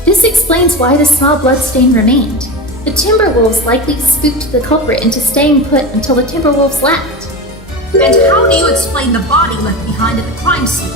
This explains why the small blood stain remained. The Timberwolves likely spooked the culprit into staying put until the Timberwolves left. And how do you explain the body left behind at the crime scene?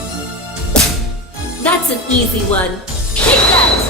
That's an easy one. Take that!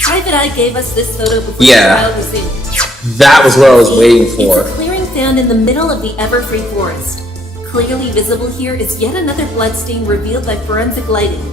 Private Eye gave us this photo before Yeah. the trial resumed. That was what I was waiting for. It's a clearing found in the middle of the Everfree Forest. Clearly visible here is yet another bloodstain revealed by forensic lighting.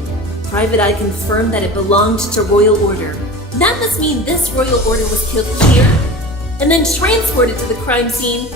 Private Eye confirmed that it belonged to Royal Order. That must mean this Royal Order was killed here, and then transported to the crime scene.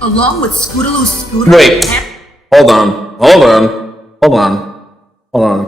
Along with Scootaloo's scooter. Wait. Hold on.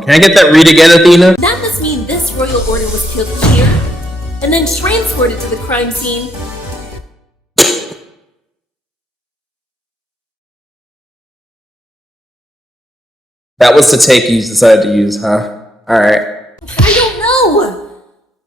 Can I get that read again, Athena? That must mean this Royal Order was killed here, and then transported to the crime scene. That was the take you decided to use, huh? Alright. I don't know!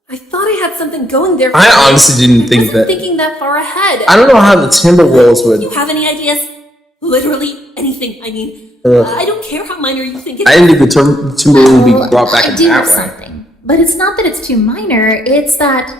I thought I had something going there. I honestly didn't think that. Thinking that far ahead. I don't know how the Timberwolves would. You have any ideas? Literally anything. I mean, I don't care how minor you think it is. I didn't think the Timberwolves would be brought back I in do that have way. something, but it's not that it's too minor, it's that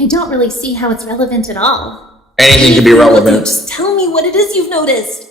I don't really see how it's relevant at all. Anything could be relevant. Just tell me what it is you've noticed.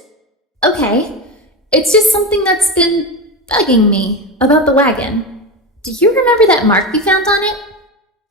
Okay, it's just something that's been bugging me about the wagon. Do you remember that mark we found on it?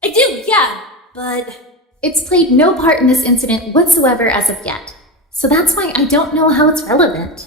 I do, yeah, but... It's played no part in this incident whatsoever as of yet, so that's why I don't know how it's relevant.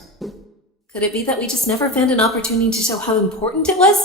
Could it be that we just never found an opportunity to show how important it was?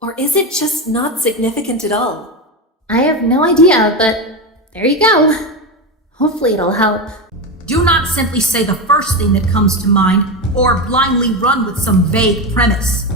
Or is it just not significant at all? I have no idea, but there you go. Hopefully it'll help. Do not simply say the first thing that comes to mind, or blindly run with some vague premise.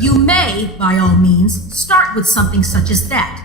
You may, by all means, start with something such as that.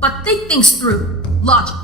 But think things through, logically.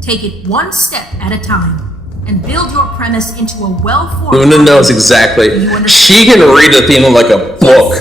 Take it one step at a time, and build your premise into a well-formed... Luna knows exactly. She can read Athena like a book.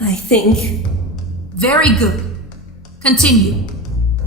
I think. Very good. Continue.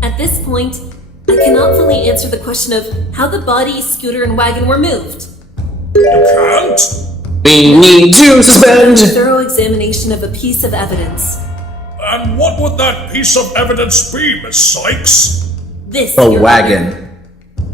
At this point, I cannot fully answer the question of how the body, scooter, and wagon were moved. You can't? We need to suspend A thorough examination of a piece of evidence. And what would that piece of evidence be, Miss Sykes? This. the Your wagon. Honor.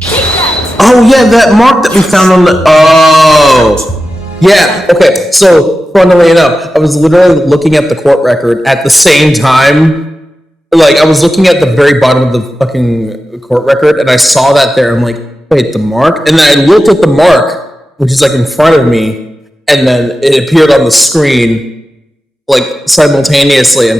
Take that! Oh yeah, that mark that we found on the. Oh. Yeah. Okay. So funnily enough, I was literally looking at the court record at the same time. Like I was looking at the very bottom of the fucking court record, and I saw that there. I'm like, wait, the mark? And then I looked at the mark, which is like in front of me. And then it appeared on the screen, like simultaneously. I'm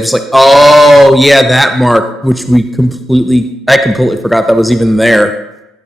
just like, oh yeah, that mark, which I completely forgot that was even there.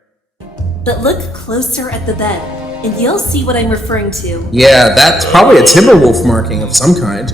But look closer at the bed, and you'll see what I'm referring to. Yeah, that's probably a Timberwolf marking of some kind.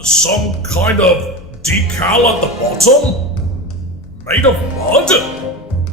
Some kind of decal at the bottom? Made of mud?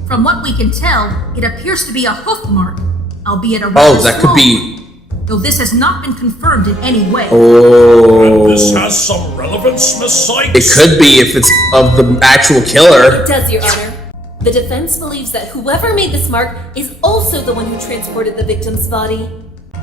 From what we can tell, it appears to be a hoof mark, albeit a Oh, rather that could small be. one, though this has not been confirmed in any way. Oh. And this has some relevance, Miss Sykes? It could be if it's of the actual killer. It does, Your Honor. The defense believes that whoever made this mark is also the one who transported the victim's body.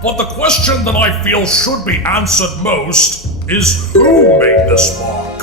But the question that I feel should be answered most is who made this mark?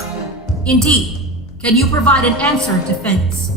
Indeed. Can you provide an answer, defense?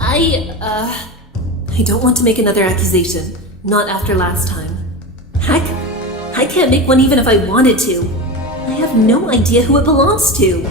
I don't want to make another accusation. Not after last time. Heck, I can't make one even if I wanted to. I have no idea who it belongs to.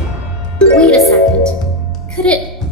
Wait a second. Could it...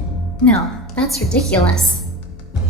No, that's ridiculous.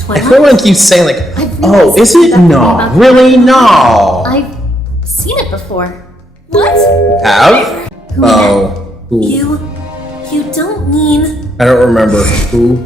I feel like you say like, oh, is it? No, really? No. I've seen it before. What? Have? Oh. Who? You don't mean... I don't remember. Who?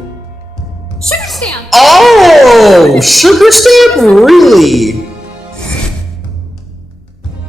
Sugar Stamp! Oh! Sugar Stamp? Really?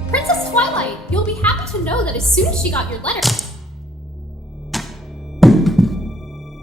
Princess Twilight, you'll be happy to know that as soon as she got your letter...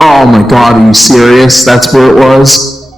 Oh my god, are you serious? That's where it was?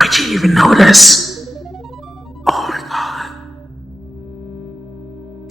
I didn't even notice. Oh my god.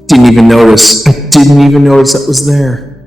Didn't even notice. I didn't even notice that was there.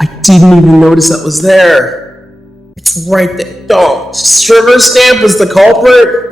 I didn't even notice that was there. It's right there. Oh, Sugar Stamp was the culprit?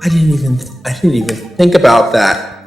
I didn't even think about that.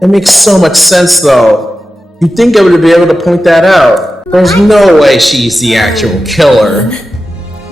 That makes so much sense though. You'd think I would be able to point that out. There's no way she's the actual killer.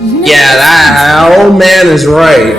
Yeah, that old man is right.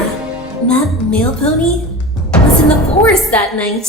That mail pony was in the forest that night.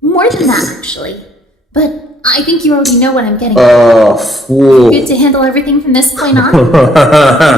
More than that, actually. But I think you already know what I'm getting Oh, at. fool. Good to handle everything from this point on?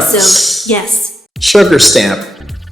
So, yes. Sugar Stamp.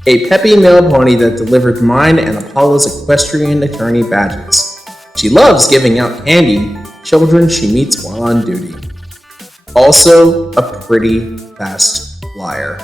A peppy mail pony that delivered mine and Apollo's equestrian attorney badges. She loves giving out candy to children she meets while on duty. Also, a pretty fast flyer.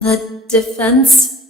The defense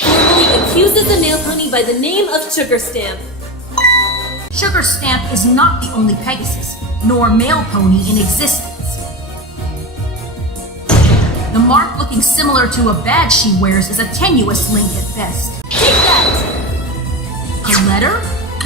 formally accuses a mail pony by the name of Sugar Stamp. Sugar Stamp is not the only Pegasus, nor mail pony in existence. The mark looking similar to a badge she wears is a tenuous link at best. Take that! A letter?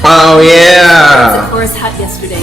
Oh, yeah! Sakura's hat yesterday.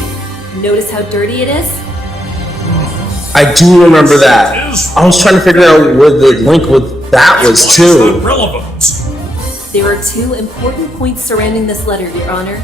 Notice how dirty it is? I do remember that. I was trying to figure out where the link with that was too. There are two important points surrounding this letter, Your Honor.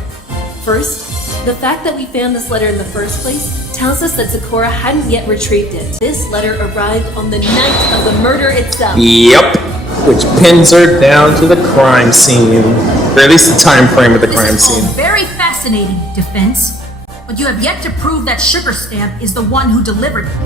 First, the fact that we found this letter in the first place tells us that Sakura hadn't yet retrieved it. This letter arrived on the night of the murder itself. Yep. Which pins her down to the crime scene. Or at least the time frame of the crime This is all scene. very fascinating, defense. But you have yet to prove that Sugar Stamp is the one who delivered it.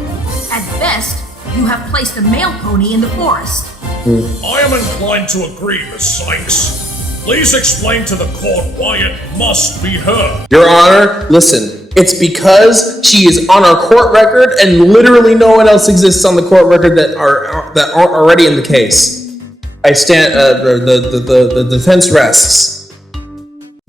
At best, you have placed a mail pony in the forest. I am inclined to agree, Miss Sykes. Please explain to the court why it must be her. Your Honor, listen. It's because she is on our court record, and literally no one else exists on the court record that aren't already in the case. I stand. The defense rests.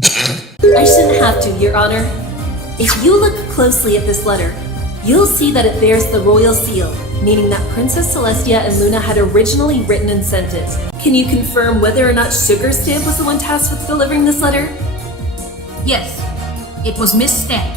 I shouldn't have to, Your Honor. If you look closely at this letter, you'll see that it bears the royal seal, meaning that Princess Celestia and Luna had originally written and sent it. Can you confirm whether or not Sugar Stamp was the one tasked with delivering this letter? Yes, it was Miss Stamp.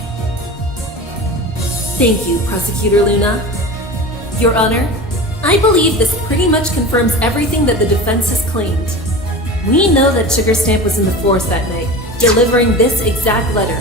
Thank you, Prosecutor Luna. Your Honor, I believe this pretty much confirms everything that the defense has claimed. We know that Sugar Stamp was in the forest that night, delivering this exact letter.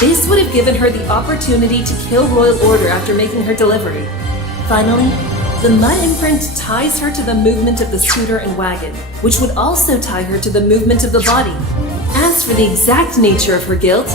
This would have given her the opportunity to kill Royal Order after making her delivery. Finally, the mud imprint ties her to the movement of the scooter and wagon, which would also tie her to the movement of the body. As for the exact nature of her guilt,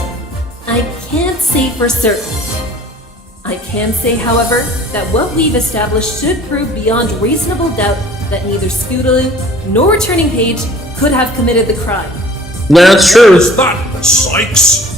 I can't say for certain. I can say, however, that what we've established should prove beyond reasonable doubt that neither Scootaloo nor Turning Page could have committed the crime. That's true. What is that, Miss Sykes?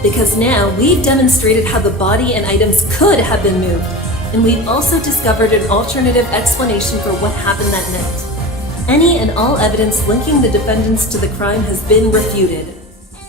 Because now we've demonstrated how the body and items could have been moved, and we've also discovered an alternative explanation for what happened that night. Any and all evidence linking the defendants to the crime has been refuted.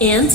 And,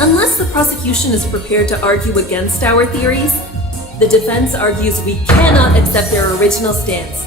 unless the prosecution is prepared to argue against our theories, the defense argues we cannot accept their original stance.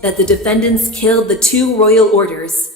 That the defendants killed the two royal orders.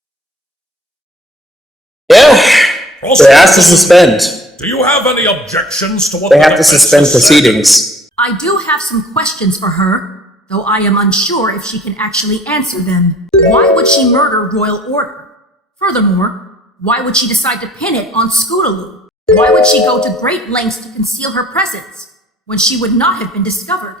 They have to suspend. Do you have any objections to what They the have to defense suspend has said? proceedings. I do have some questions for her, though I am unsure if she can actually answer them. Why would she murder Royal Order? Furthermore, why would she decide to pin it on Scootaloo? Why would she go to great lengths to conceal her presence when she would not have been discovered?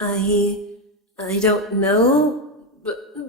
I don't know.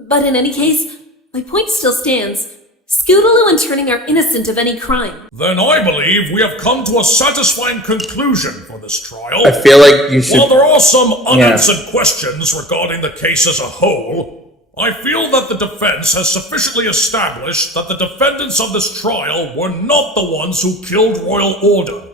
But in any case, my point still stands. Scootaloo and Turning are innocent of any crime. Then I believe we have come to a satisfying conclusion for this trial. I feel like you should... While there are some unanswered questions regarding the case as a whole, I feel that the defense has sufficiently established that the defendants of this trial were not the ones who killed Royal Order.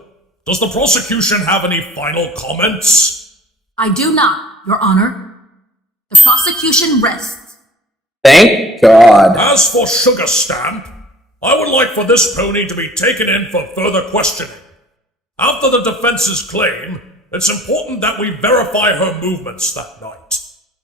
Does the prosecution have any final comments? I do not, Your Honor. The prosecution rests. Thank God. As for Sugar Stamp, I would like for this pony to be taken in for further questioning. After the defense's claim, it's important that we verify her movements that night.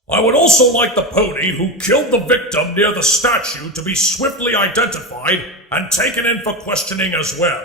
I would also like the pony who killed the victim near the statue to be swiftly identified and taken in for questioning as well.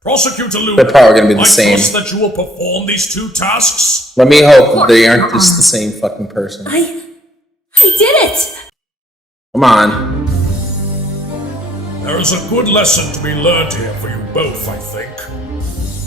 Prosecutor Luna, They're probably going to be the same. I trust that you will perform these two tasks. Let me hope that they aren't just the same fucking person. I did it! Come on. There is a good lesson to be learned here for you both, I think.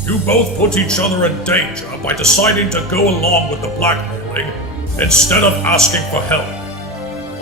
You both put each other in danger by deciding to go along with the blackmailing instead of asking for help.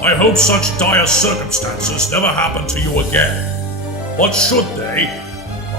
I hope such dire circumstances never happen to you again. But should they,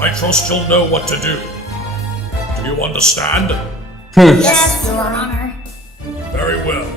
I trust you'll know what to do. Do you understand? Yes, Your Honor. Very well.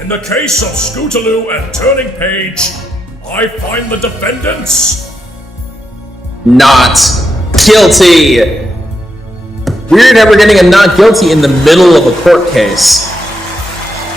In the case of Scootaloo and Turning Page, I find the defendants not guilty. We're never getting a not guilty in the middle of a court case.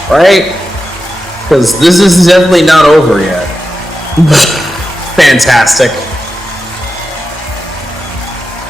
Right? Because this is definitely not over yet. Fantastic.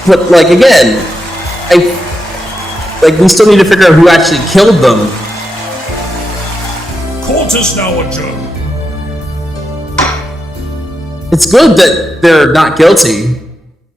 But, like, again, we still need to figure out who actually killed them. Court is now adjourned. It's good that they're not guilty,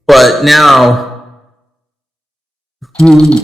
but now who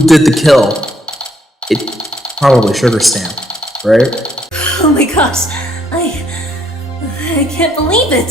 did the kill? It's probably Sugar Stamp, right? Oh my gosh, I can't believe it.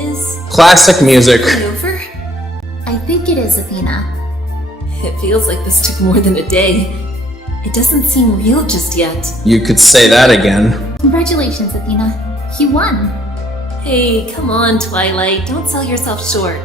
Is classic music. it over? I think it is, Athena. It feels like this took more than a day. It doesn't seem real just yet. You could say that again. Congratulations, Athena. You won. Hey, come on, Twilight. Don't sell yourself short.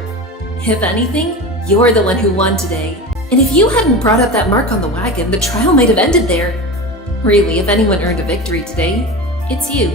If anything, you're the one who won today. And if you hadn't brought up that mark on the wagon, the trial might have ended there. Really, if anyone earned a victory today, it's you.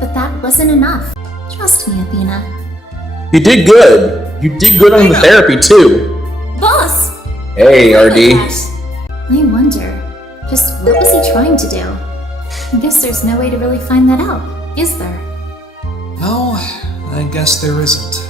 But that wasn't enough. Trust me, Athena. You did good. You did good on the therapy, too. Boss! Hey, RD. I wonder, just what was he trying to do? I guess there's no way to really find that out, is there? No, I guess there isn't.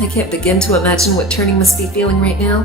I can't begin to imagine what Turning must be feeling right now.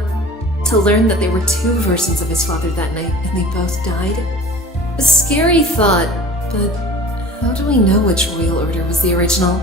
To learn that there were two versions of his father that night and they both died. A scary thought, but how do we know which royal order was the original?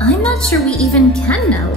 I'm not sure we even can know.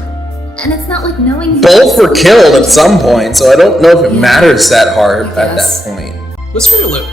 And it's not like knowing who Both were killed at some point, so I don't know if it matters that hard at that point. What's for the loot?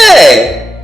Hey!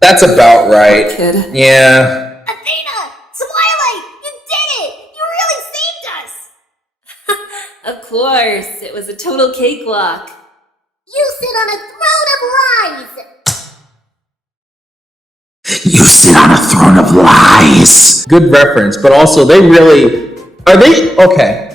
That's about right. Kid. Yeah. Athena! Twilight! You did it! You really saved us! Of course, it was a total cakewalk. You sit on a throne of lies! You sit on a throne of lies. Good reference, but also they really are they okay.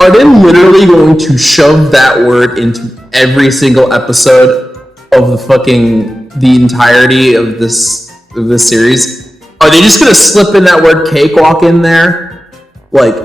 Are they literally going to shove that word into every single episode of the entirety of this series? Are they just gonna slip in that word cakewalk in there? Like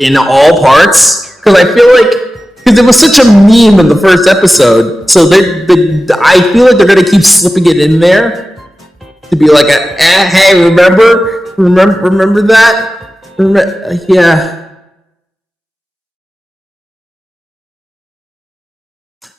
in all parts? Because I feel like because it was such a meme in the first episode, so I feel like they're gonna keep slipping it in there to be like, hey, remember that? Yeah.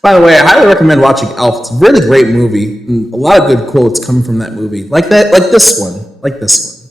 By the way, I highly recommend watching Elf. It's a really great movie. And a lot of good quotes coming from that movie, like this one.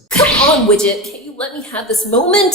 Come on, Widget, can't you let me have this moment?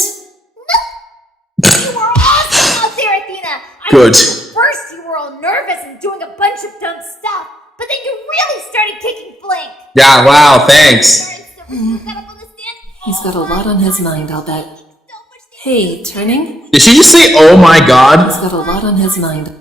You were awesome out there, Athena! Good. First, you were all nervous and doing a bunch of dumb stuff. but then you really started kicking Blink. Yeah, wow, thanks. He's got a lot on his mind, I'll bet. Hey, turning? Did she just say, oh my god? He's got a lot on his mind.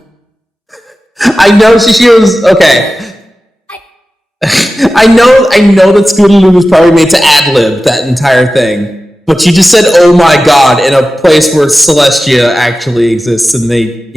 I know she was, okay. I know that Scootaloo was probably made to ad-lib that entire thing. But you just said, oh my god, in a place where Celestia actually exists, and they,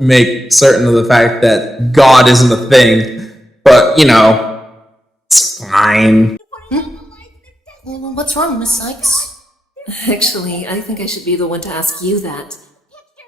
make certain of the fact that God isn't a thing. But, it's fine. What's wrong, Miss Sykes? Actually, I think I should be the one to ask you that.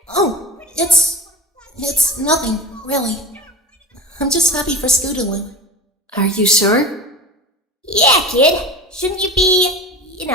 Oh, it's nothing, really. I'm just happy for Scootaloo. Are you sure? Yeah, kid. Shouldn't you be,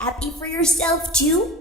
happy for yourself too?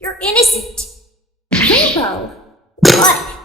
You're innocent. Rainbow. What?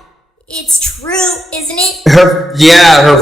It's true, isn't it? Yeah.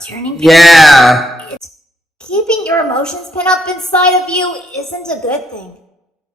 Turning. Yeah. Keeping your emotions pent up inside of you isn't a good thing.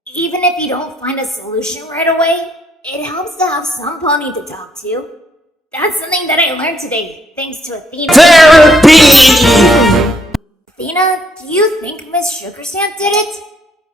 Even if you don't find a solution right away, it helps to have some pony to talk to. That's something that I learned today, thanks to Athena. Therapy! Athena, do you think Miss Sugarstamp did it?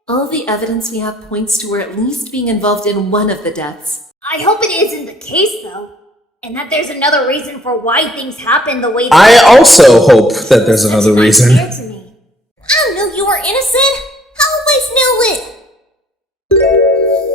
All the evidence we have points to her at least being involved in one of the deaths. I hope it isn't the case, though. And that there's another reason for why things happen the way they I also hope that there's another reason. I knew you were innocent. I always knew it.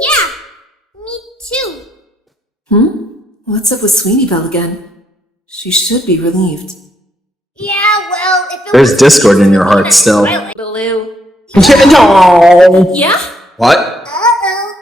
Yeah, me too. What's up with Sweetie Belle again? She should be relieved. Yeah, well, if it There's was discord in your heart still. Baloo. No. Yeah? What? Uh-oh.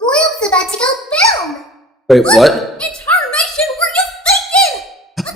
Bloom's about to go boom. Wait, what? It's Tarnation, were you thinking?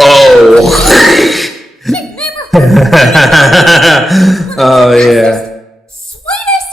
Oh. Oh, yeah. Sweetest,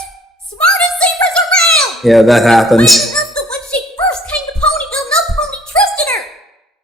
smartest zebras around. Yeah, that happened. Enough that when she first came to Ponyville, no pony trusted her.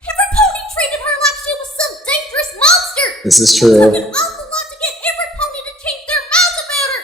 Every pony treated her like she was some dangerous monster. This is true. It took an awful lot to get every pony to change their minds about her.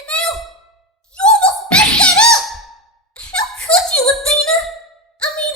And now, you almost messed that up. How could you, Athena? I mean,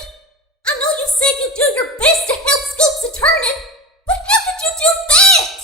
I know you said you'd do your best to help Scoops and Turnin, but how could you do that?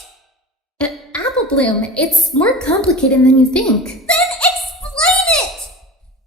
Apple Bloom, it's more complicated than you think. Then explain it!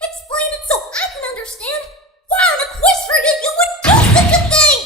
Explain it so I can understand why on Equestria you would do such a thing!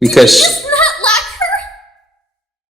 Because Did you just not like her?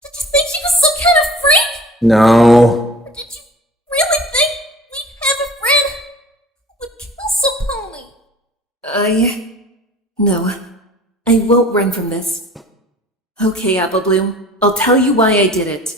Did you think she was some kind of freak? No. Or did you really think we'd have a friend who would kill some pony? No. I won't run from this. Okay, Apple Bloom. I'll tell you why I did it.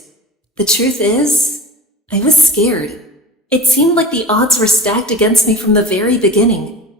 The truth is, I was scared. It seemed like the odds were stacked against me from the very beginning.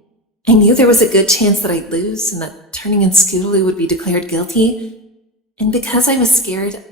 I knew there was a good chance that I'd lose and that Turning and Scootaloo would be declared guilty. And because I was scared,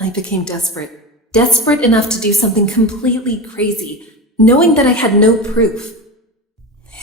I became desperate. Desperate enough to do something completely crazy, knowing that I had no proof.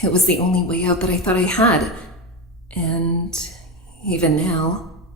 It was the only way out that I thought I had. And even now,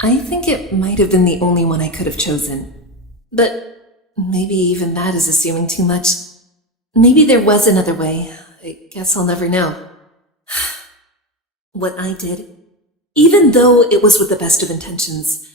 I think it might have been the only one I could have chosen. But maybe even that is assuming too much. Maybe there was another way. I guess I'll never know. What I did, even though it was with the best of intentions,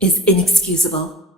is inexcusable.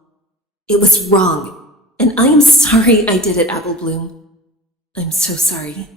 It was wrong, and I am sorry I did it, Apple Bloom. I'm so sorry.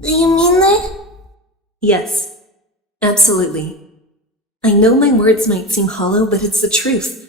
Do you mean that? Yes, absolutely. I know my words might seem hollow, but it's the truth.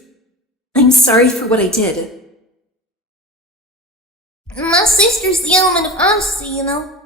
I'm sorry for what I did. My sister's the element of honesty, you know.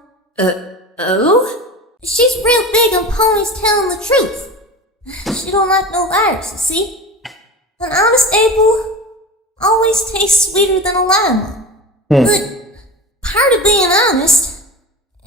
Oh? She's real big on ponies telling the truth. She don't like no liars, you see. An honest apple always tastes sweeter than a lime one. But part of being honest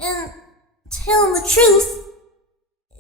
and telling the truth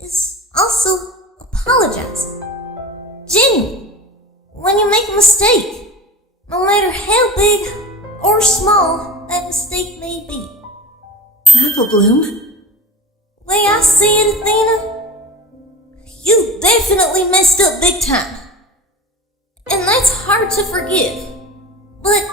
is also apologizing. Genuine. When you make a mistake, no matter how big or small that mistake may be. Apple Bloom? Way I see it, Athena, you definitely messed up big time. And that's hard to forgive. But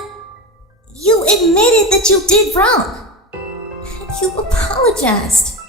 you admitted that you did wrong. And you apologized.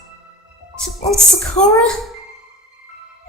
To both Sakura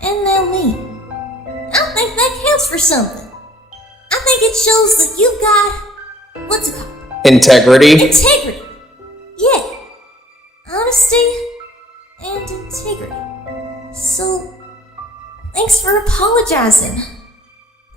and now me. think that counts for something. I think it shows that you've got, what's it called? Integrity. Integrity. Yeah. Honesty and integrity. So, thanks for apologizing.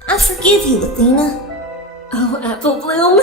I forgive you, Athena. Oh, Apple Bloom.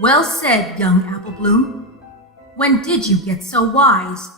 Well said, young Apple Bloom. When did you get so wise?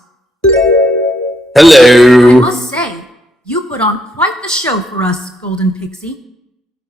Hello. I must say, you put on quite the show for us, Golden Pixie.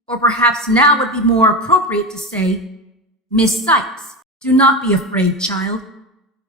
Or perhaps now would be more appropriate to say, Miss Sykes, do not be afraid, child.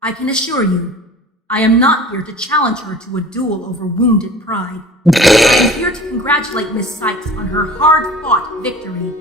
I can assure you, I am not here to challenge her to a duel over wounded pride. I am here to congratulate Miss Sykes on her hard-fought victory.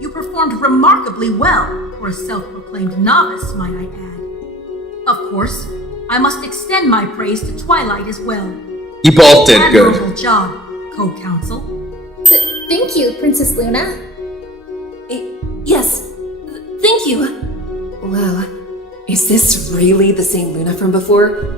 You performed remarkably well for a self-proclaimed novice, might I add. Of course, I must extend my praise to Twilight as well. You both did Admirable good. job, co-counsel. Thank you, Princess Luna. Yes, thank you. Wow, is this really the same Luna from before?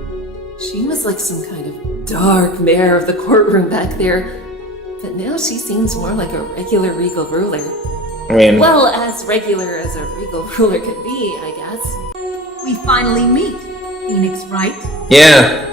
She was like some kind of dark mare of the courtroom back there, but now she seems more like a regular regal ruler. I mean, well, as regular as a regal ruler could be, I guess. We finally meet, Phoenix, right? Yeah.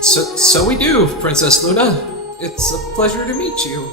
So we do, Princess Luna. It's a pleasure to meet you.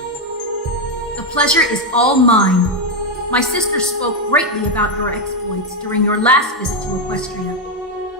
The pleasure is all mine. My sister spoke greatly about your exploits during your last visit to Equestria.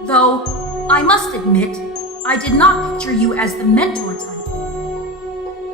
Though, I must admit, I did not picture you as the mentor type.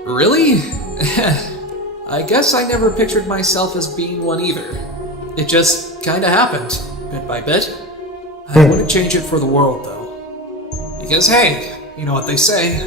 Really? I guess I never pictured myself as being one either. It just kinda happened, bit by bit. I wouldn't change it for the world, though. Because hey, you know what they say,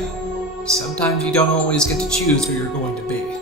sometimes you don't always get to choose who you're going to be.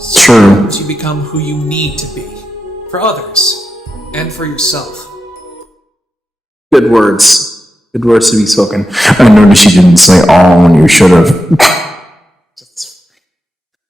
Sometimes you become who you need to be. For others. And for yourself. Good words. Good words to be spoken. I noticed you didn't say all when you should have.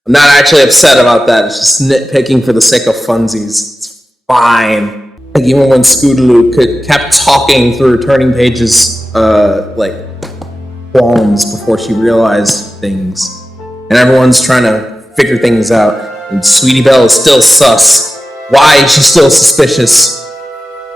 I'm not actually upset about that. It's just nitpicking for the sake of funsies. It's fine. Like even when Scootaloo kept talking through turning pages, like qualms before she realized things, and everyone's trying to figure things out, and Sweetie Belle is still sus. Why is she still suspicious?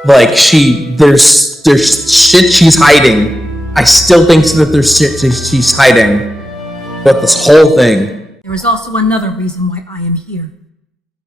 Like there's shit she's hiding. I still think that there's shit she's hiding. But this whole thing. There is also another reason why I am here.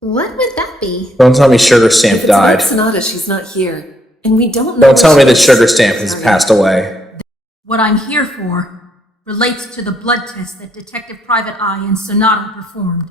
What would that be? Don't tell me Sugar Stamp If it's died. not Sonata, she's not here. And we don't know. Don't tell me that Sugar Stamp has passed away. What I'm here for relates to the blood test that Detective Private Eye and Sonata performed.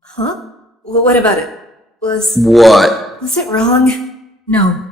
Huh? Well, what about it? What? Was it wrong? No.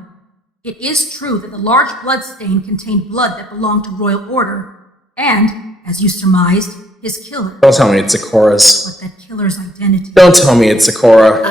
It is true that the large blood stain contained blood that belonged to Royal Order, and, as you surmised, his killer. Don't tell me it's Ikora's. But that killer's identity. Don't tell me it's Ikora.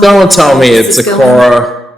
Don't tell me it's Ikora.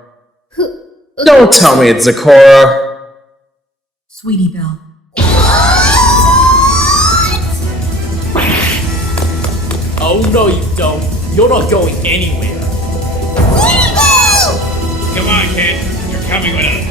Don't tell me it's Ikora. Sweetie Belle. Oh no you don't. You're not going anywhere. Come on, kid. You're coming with us.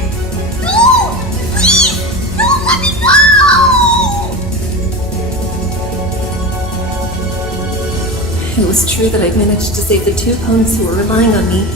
It was true that I'd managed to save the two ponies who were relying on me.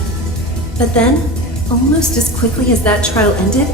But then, almost as quickly as that trial ended,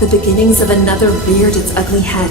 the beginnings of another reared its ugly head.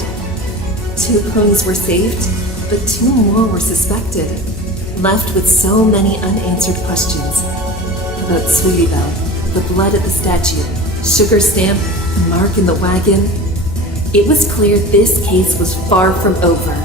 2 ponies were saved, but 2 more were suspected, left with so many unanswered questions. About Sweetie Belle, the blood at the statue, Sugar Stamp, the mark in the wagon. It was clear this case was far from over.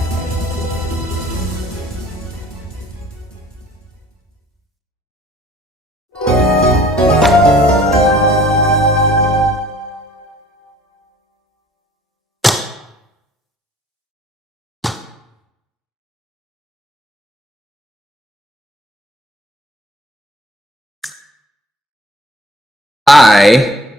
I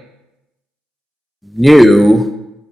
knew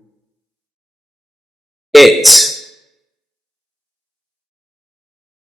it.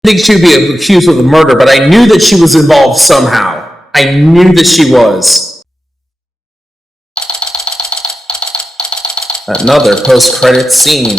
I think she would be accused of the murder, but I knew that she was involved somehow. I knew that she was. Another post-credit scene.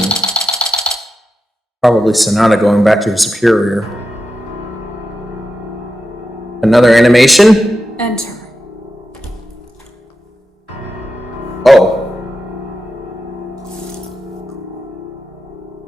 Probably Sonata going back to her superior. Another animation? Enter. Oh.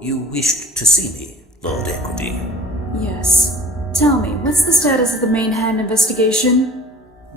You wished to see me, Lord Equity. Yes. Tell me, what's the status of the Manhattan investigation?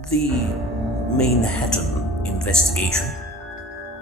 The Manhattan investigation?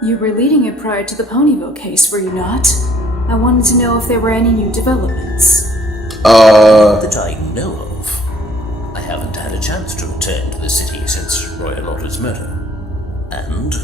You were leading it prior to the Ponyville case, were you not? I wanted to know if there were any new developments. That I know of. I haven't had a chance to return to the city since Royal Order's murder. And,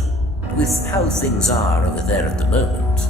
with how things are over there at the moment,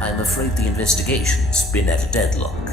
I'm afraid the investigation's been at a deadlock.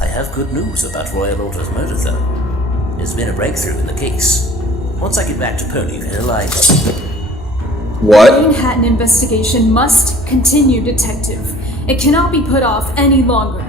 I have good news about Royal Order's murder, though. There's been a breakthrough in the case. Once I get back to Ponyville, What? The Manhattan investigation must continue, Detective. It cannot be put off any longer.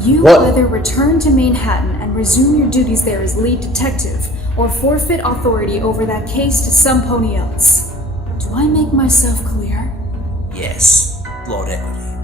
You either return to Manhattan and resume your duties there as lead detective, or forfeit authority over that case to some pony else. Do I make myself clear? Yes, Lord Equity.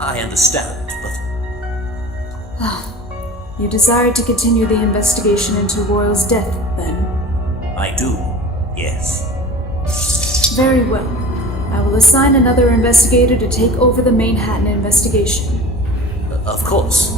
I understand, but You desire to continue the investigation into Royal's death, then? I do, yes. Very well. I will assign another investigator to take over the Manhattan investigation. Of course.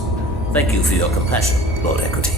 Thank you for your compassion, Lord Equity.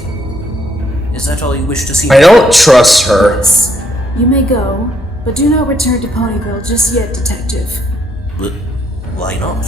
Is that all you wish to see? I don't trust her. Yes. You may go, but do not return to Ponyville just yet, Detective. But why not?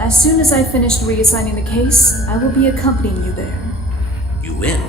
As soon as I've finished reassigning the case, I will be accompanying you there. You will?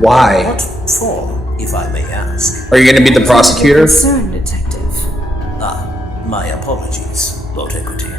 Why? What for, if I may ask? Are you going to be the prosecutor? Concern, Detective. Ah, my apologies, Lord Equity.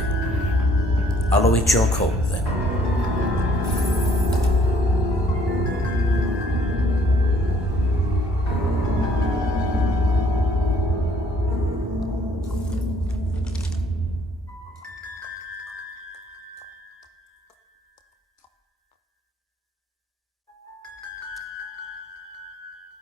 I'll await your call then.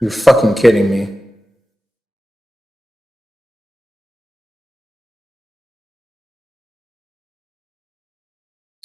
You're fucking kidding me.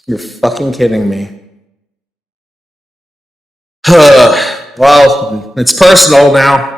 You're fucking kidding me. Well, it's personal now.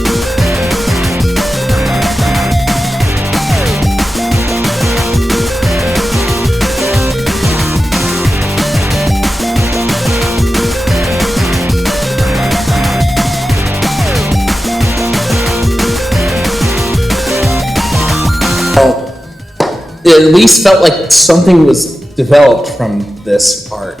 It at least felt like something was developed from this part,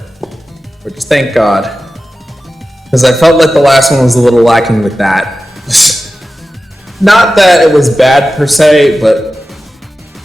which thank God, because I felt like the last one was a little lacking with that. Not that it was bad per se, but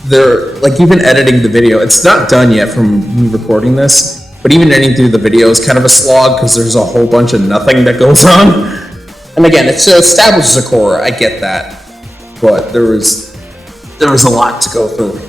they're like even editing the video. It's not done yet from me recording this, but even editing through the video is kind of a slog because there's a whole bunch of nothing that goes on. And again, it establishes a core. I get that, but there was a lot to go through.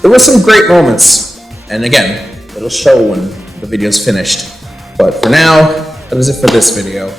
There were some great moments, and again, it'll show when the video's finished. But for now, that is it for this video.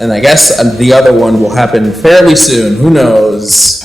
And I guess the other one will happen fairly soon. Who knows?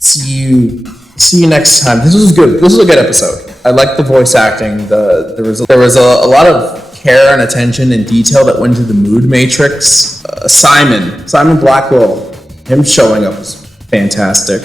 See you next time. This was good. This was a good episode. I liked the voice acting. There was a lot of care and attention and detail that went into the mood matrix. Simon Blackwell, him showing up was fantastic.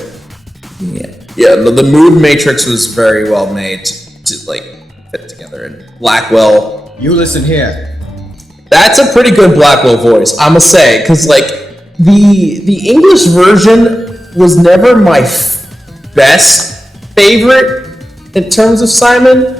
Yeah, the mood matrix was very well made to like fit together. And Blackwell, you listen here. That's a pretty good Blackwell voice, I'ma say, because like the English version was never my best favorite in terms of Simon.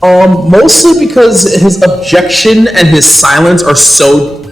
Mostly because his objection and his silence are so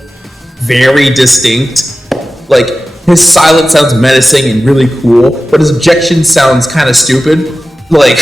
very distinct. Like, his silence sounds menacing and really cool, but his objection sounds kind of stupid. Like,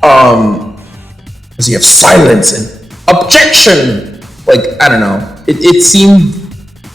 because you have silence and objection. Like, I don't know. It seemed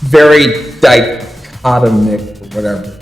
very dichotomic or whatever.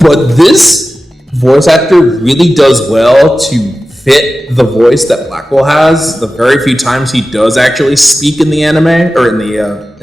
But this voice actor really does well to fit the voice that Blackwell has. The very few times he does actually speak in the anime or in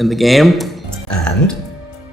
the game. And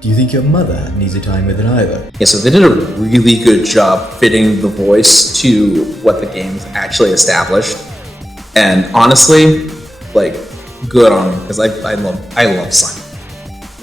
Do you think your mother had an easy time with it either? Yeah, so they did a really good job fitting the voice to what the game's actually established. And honestly, like, good on him, because I love Simon.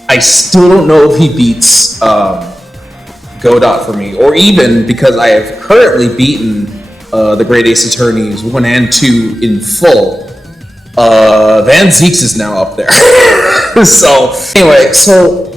I still don't know if he beats Godot for me, or even because I have currently beaten the Great Ace Attorneys 1 and 2 in full. Van Zeeks is now up there. So, anyway, so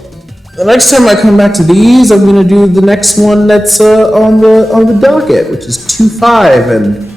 the next time I come back to these, I'm gonna do the next one that's on the docket, which is 2.5, and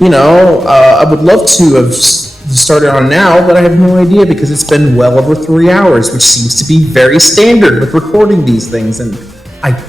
you know, I would love to have started on now, but I have no idea because it's been well over 3 hours, which seems to be very standard with recording these things, and I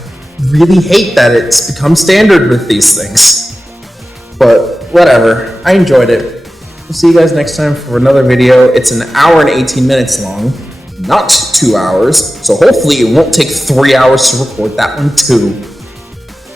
really hate that it's become standard with these things. But whatever, I enjoyed it. We'll see you guys next time for another video. It's an hour and 18 minutes long, not 2 hours, so hopefully it won't take 3 hours to record that one too.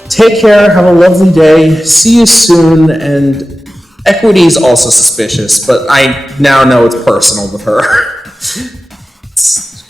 Take care, have a lovely day, see you soon, and Equity is also suspicious, but I now know it's personal with her.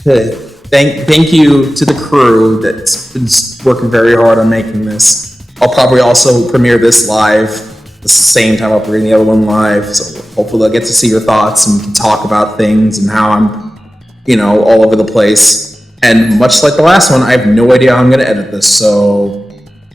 Thank you to the crew that's been working very hard on making this. I'll probably also premiere this live the same time I'll bring the other one live, so hopefully I'll get to see your thoughts and we can talk about things and how I'm, you know, all over the place. And much like the last one, I have no idea how I'm going to edit this, so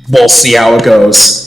we'll see how it goes.